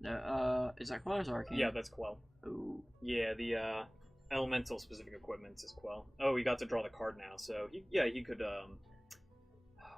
No, is that Quell or is it Arcane? Yeah, that's Quell. Ooh. Yeah, the elemental specific equipment is Quell. Oh, he got to draw the card now, so he could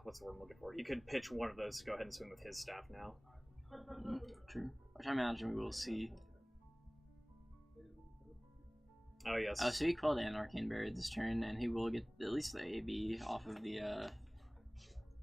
what's the word I'm looking for? He could pitch one of those to go ahead and swing with his staff now. True. Which I imagine we will see. Oh yes. So he quelled and Arcane Barrier this turn, and he will get at least the AB off of the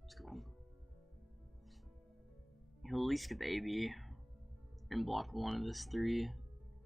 what's it called? He'll at least get the AB and block one of this 3.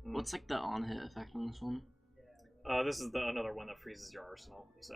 Mm. What's like the on hit effect on this one? This is another one that freezes your arsenal. So,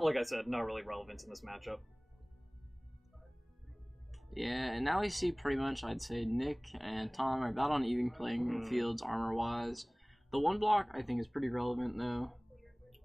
like I said, not really relevant in this matchup. Yeah, and now we see pretty much, I'd say, Nick and Tom are about on even playing fields armor-wise. The one block, I think, is pretty relevant, though.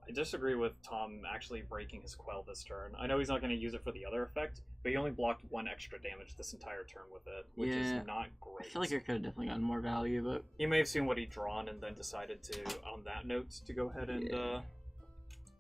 I disagree with Tom actually breaking his Quell this turn. I know he's not going to use it for the other effect, but he only blocked 1 extra damage this entire turn with it, which Yeah, is not I great. feel like it could have definitely gotten more value, but... He may have seen what he'd drawn and then decided to, on that note, to go ahead and, Yeah.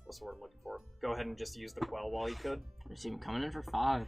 what's the word I'm looking for? Go ahead and just use the Quell while he could. I see him coming in for 5.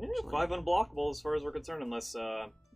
Yeah, 5 unblockable as far as we're concerned, unless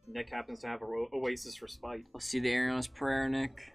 Nick happens to have a Oasis for Spite. Let's see the Ariana's Prayer, Nick.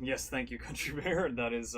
Yes, thank you, Country Bear. That is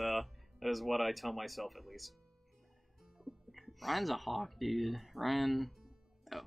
what I tell myself, at least. Ryan's a hawk, dude. Ryan... Oh.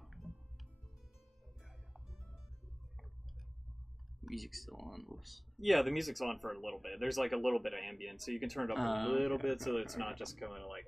Music's still on. Whoops. Yeah, the music's on for a little bit. There's like a little bit of ambient, so you can turn it up a little Okay, bit so that it's not just going to like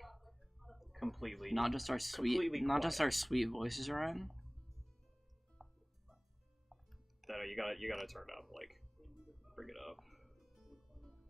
completely. Not just our Completely sweet... Not just quiet. our sweet voices, Ryan. That you gotta turn it up, like bring it up.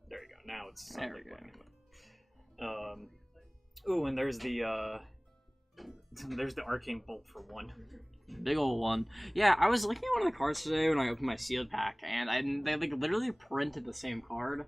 There you go. Now it's There suddenly we go. playing. Ooh, and there's the arcane bolt for 1. Big old one. Yeah, I was looking at one of the cards today when I opened my sealed pack, and they like literally printed the same card,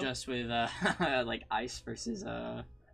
just with like ice versus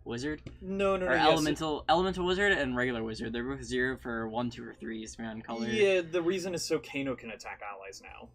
wizard. No. Or elemental wizard and regular wizard. They're both 0 for 1, 2, or 3s, depending on color. Yeah, the reason is so Kano can attack allies now.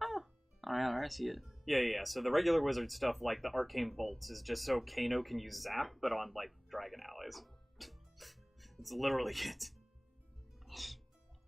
Oh, alright, I see it. Yeah. So the regular wizard stuff, like the arcane bolts, is just so Kano can use zap, but on like dragon allies. It's literally it.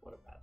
What a bad.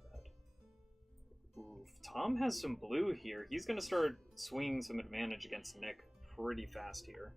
Oof. Tom has some blue here. He's gonna start swinging some advantage against Nick pretty fast here.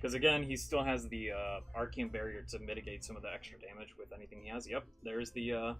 Because again, he still has the arcane barrier to mitigate some of the extra damage with anything he has. Yep, there's the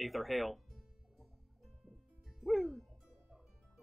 Aether Hail. Woo!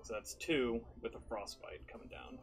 So that's 2 with a Frostbite coming down.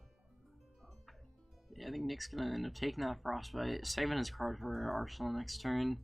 Yeah, I think Nick's gonna end up taking that Frostbite, saving his card for Arsenal next turn.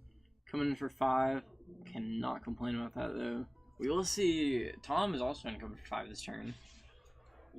Coming in for 5. Cannot complain about that, though. We will see. Tom is also gonna come for 5 this turn.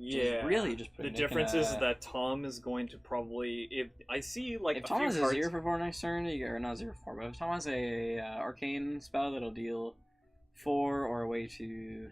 Yeah, really just put the Nick difference in is that Tom is going to probably, if I see like if a Tom few has cards, a 0 for 4 next turn, or not 0 for 4, but if Tom has a arcane spell that'll deal 4 or a way to,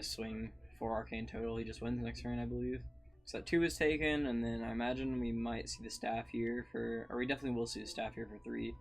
swing 4 arcane total, he just wins next turn, I believe. So that 2 is taken, and then I imagine we might see the staff here or we definitely will see the staff here for 3.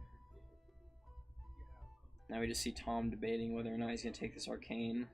Now we just see Tom debating whether or not he's gonna take this arcane.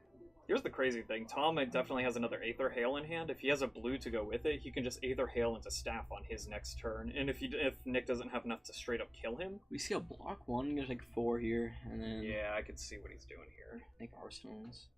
Here's the crazy thing. Tom definitely has another Aether Hail in hand. If he has a blue to go with it, he can just Aether Hail into staff on his next turn. And if Nick doesn't have enough to straight up kill him... We see a block 1, gonna take 4 here, and then... Yeah, I can see what he's doing here. I think Arsenal's...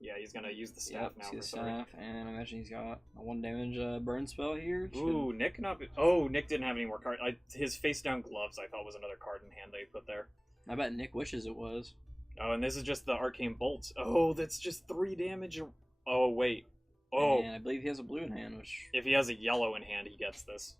Yeah, he's gonna use the staff now. See the staff, and I imagine he's got a 1 damage burn spell here. Ooh, Nick not... Oh, Nick didn't have any more cards. His face down gloves, I thought, was another card in hand that he put there. I bet Nick wishes it was. Oh, and this is just the arcane bolts. Oh, that's just 3 damage. Oh, wait. Oh. And I believe he has a blue in hand, which... If he has a yellow in hand, he gets this.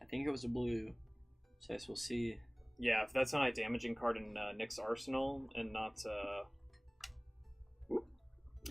I think it was a blue. So I guess we'll see. Yeah, if that's not a damaging card in Nick's arsenal, and not...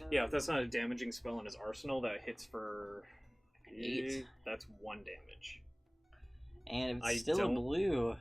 Yeah, if that's not a damaging spell in his arsenal that hits for... 8. That's 1 damage. And if it's still a blue,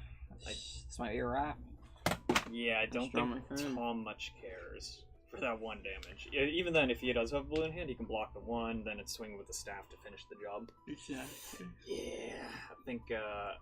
this might be a wrap. Yeah, I don't think Tom much cares for that 1 damage. Even then, if he does have blue in hand, he can block the 1, then it's swing with the staff to finish the job. Exactly. Yeah, I think We're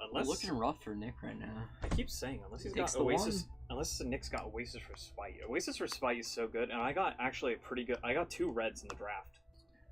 unless looking rough for Nick right now. I keep saying unless he's got Oasis, unless Nick's got Oasis for Spite. Oasis for Spite is so good, and I got actually a pretty good. I got 2 reds in the draft.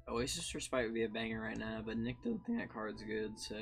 Oasis for Spite would be a banger right now, but Nick doesn't think that card's good, so.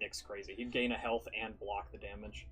Nick's crazy. He'd gain a health and block the damage.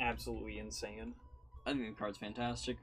Absolutely insane. I think the card's fantastic.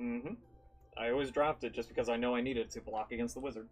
Mm-hmm. I always draft it just because I know I need it to block against the wizard.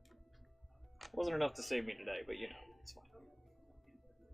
Wasn't enough to save me today, but it's fine.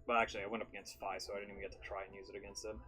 But actually, I went up against Phi, so I didn't even get to try and use it against him.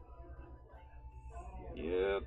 Yep.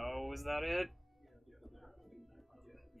Oh, is that it?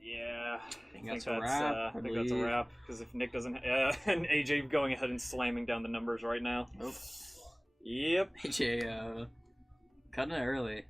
Yeah, I think that's a wrap. I think that's a wrap. Because if Nick doesn't, and AJ going ahead and slamming down the numbers right now. Nope. Yep. AJ, cutting it early.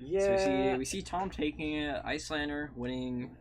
Yeah. So we see Tom taking it. Icelander winning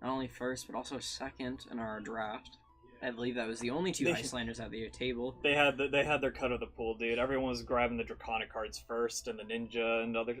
not only first but also second in our draft. I believe that was the only 2 Icelanders at the table. They had their cut of the pool, dude. Everyone was grabbing the Draconic cards first, and the Ninja, and other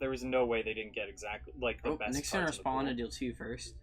there was no way they didn't get exactly the best. Nick's gonna respond and deal 2 first.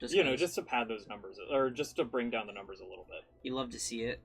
Just to pad those numbers, or just to bring down the numbers a little bit. You love to see it.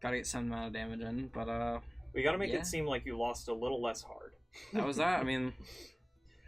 Gotta get some amount of damage in, but we gotta make it seem like you lost a little less hard. That was that. I mean,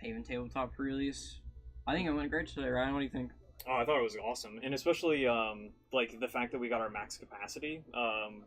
Haven tabletop pre-release. I think it went great today, Ryan. What do you think? Oh, I thought it was awesome, and especially the fact that we got our max capacity,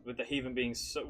with the Haven being so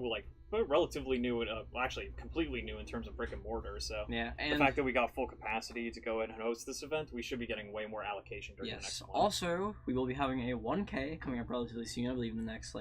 relatively new, actually completely new in terms of brick and mortar. So yeah, and the fact that we got full capacity to go ahead and host this event, we should be getting way more allocation during the next month. Also, we will be having a 1K coming up relatively soon. I believe in the next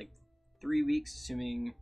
3 weeks, assuming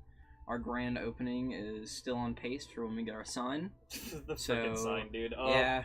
our grand opening is still on pace for when we get our sign. The freaking sign, dude. Yeah.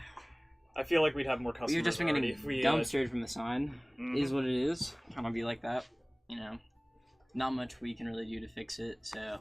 I feel like we'd have more customers. We've just been getting dumpstered from the sign. Mm-hmm. Is what it is. Kind of be like that. Not much we can really do to fix it. So,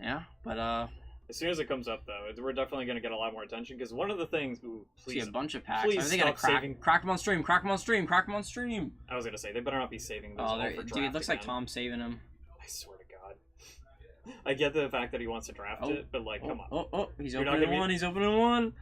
yeah. But As soon as it comes up, though, we're definitely going to get a lot more attention, because one of the things... Ooh, See please, a bunch of packs. please Are they gonna stop saving... crack them on stream? Crack them on stream. Crack them on stream. I was going to say, they better not be saving those Oh, all for draft dude, it looks like again. Tom's saving him. I swear to God. I get the fact that he wants to draft it, but, like, come on. Oh, he's You're not opening gonna be- one. He's opening one.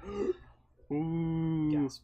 Ooh. Gasp.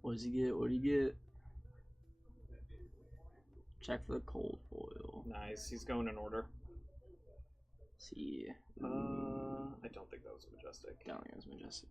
What does he get? What do you get? Check for the cold foil. Nice. He's going in order. See. I don't think that was Majestic. Down against Majestic.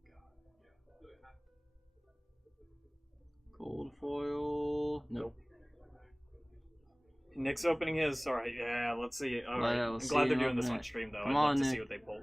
Cold foil. Nope. Nick's opening his. Alright, yeah, let's see. Alright. Yeah, I'm let's glad see they're him doing this open on it. stream, though. Come I'd love on, to Nick. see what they pull.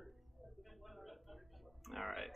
Alright.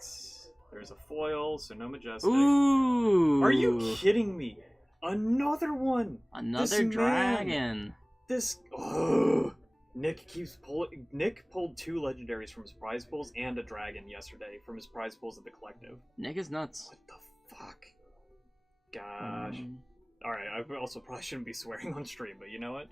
There's a foil, so no Majestic. Ooh. Are you kidding me? Another one! Another This man. dragon. This. Oh, Nick keeps pulling. Nick pulled 2 legendaries from his prize pools and a dragon yesterday from his prize pools at the collective. Nick is nuts. What the fuck? Gosh. Alright, I also probably shouldn't be swearing on stream, but you know what?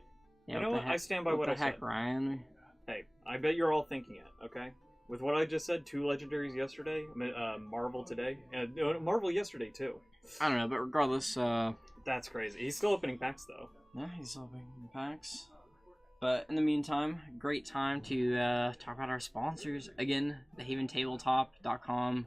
Yeah, You know the what? I heck- stand by what the I heck, said. Ryan? Hey, I bet you're all thinking it, okay? With what I just said, 2 legendaries yesterday, Marvel today, and Marvel yesterday too. I don't know, but regardless, That's crazy. He's still opening packs though. yeah, he's opening packs. But in the meantime, great time to talk about our sponsors. Again, thehaventabletop.com.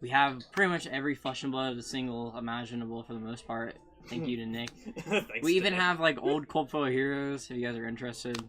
We have pretty much every Flesh and Blood single imaginable for the most part. Thank you to Nick. Thanks, We even Nick. have like old Cold Foil Heroes. If you guys are interested,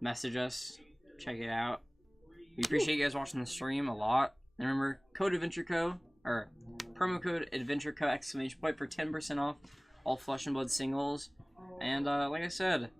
message us. Check it out. We appreciate you guys watching the stream a lot. And remember, code AdventureCo, or promo code AdventureCo ! For 10% off all Flesh and Blood singles. And like I said,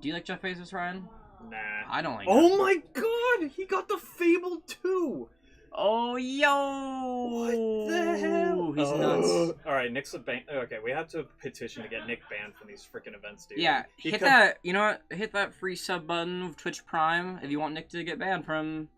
do you like Jeff Bezos, Ryan? Nah. I don't like Oh him. my god! He got the Fable 2! Oh, yo! What the hell? He's nuts. Alright, Nick's a ban. Okay, we have to petition to get Nick banned from these freaking events, dude. Yeah, He hit come- that, you know what? Hit that free sub button with Twitch Prime if you want Nick to get banned from.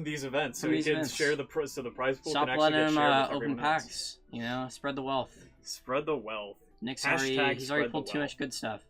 these events, so From he these can events. share the so the prize pool Stop can actually letting get him shared with open everyone else. packs. You know, spread the wealth. Spread the wealth. Nick's Hashtag he's already spread pulled the too wealth. much good stuff.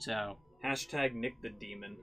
So, Hashtag Nick the Demon.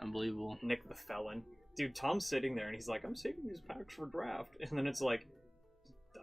unbelievable. Nick the Felon. Dude, Tom's sitting there and he's like, I'm saving these packs for draft. And then it's like,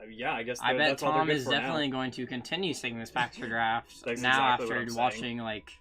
yeah, I guess I bet that's all they're Tom good is for now. definitely going to continue saving his packs for draft That's now exactly what after I'm watching like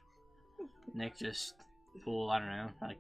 Nick just pull, I don't know, like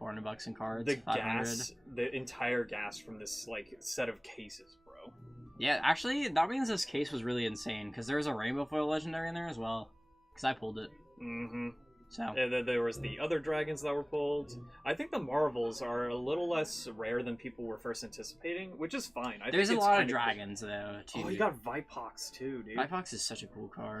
$400 in cards, The 500. gas, the entire gas from this like set of cases, bro. Yeah, actually, that means this case was really insane because there's a rainbow foil legendary in there as well. Because I pulled it. Mm-hmm. So And then there was the other dragons that were pulled. I think the Marvels are a little less rare than people were first anticipating, which is fine. I there's a think it's lot of kinda cool. dragons though too. Oh, he got Vipox too, dude. Vipox is such a cool card.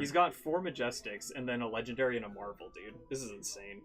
He's got 4 Majestics and then a Legendary and a Marvel, dude. This is insane.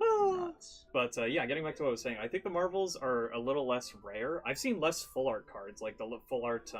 nuts. But yeah, getting back to what I was saying, I think the Marvels are a little less rare. I've seen less full art cards, like the full art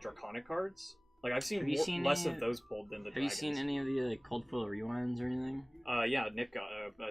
Draconic cards. Like I've seen, Have you seen less any- of those pulled than the Have you dragons. seen any of the like cold foil rewinds or anything? Yeah, Nick got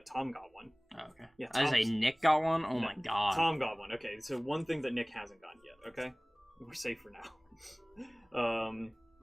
Tom got one. Oh, okay. Yeah, I was Tom's- like, Nick got one. Oh No, my god. Tom got one. Okay, so one thing that Nick hasn't gotten yet. Okay, we're safe for now.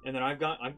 And then I'm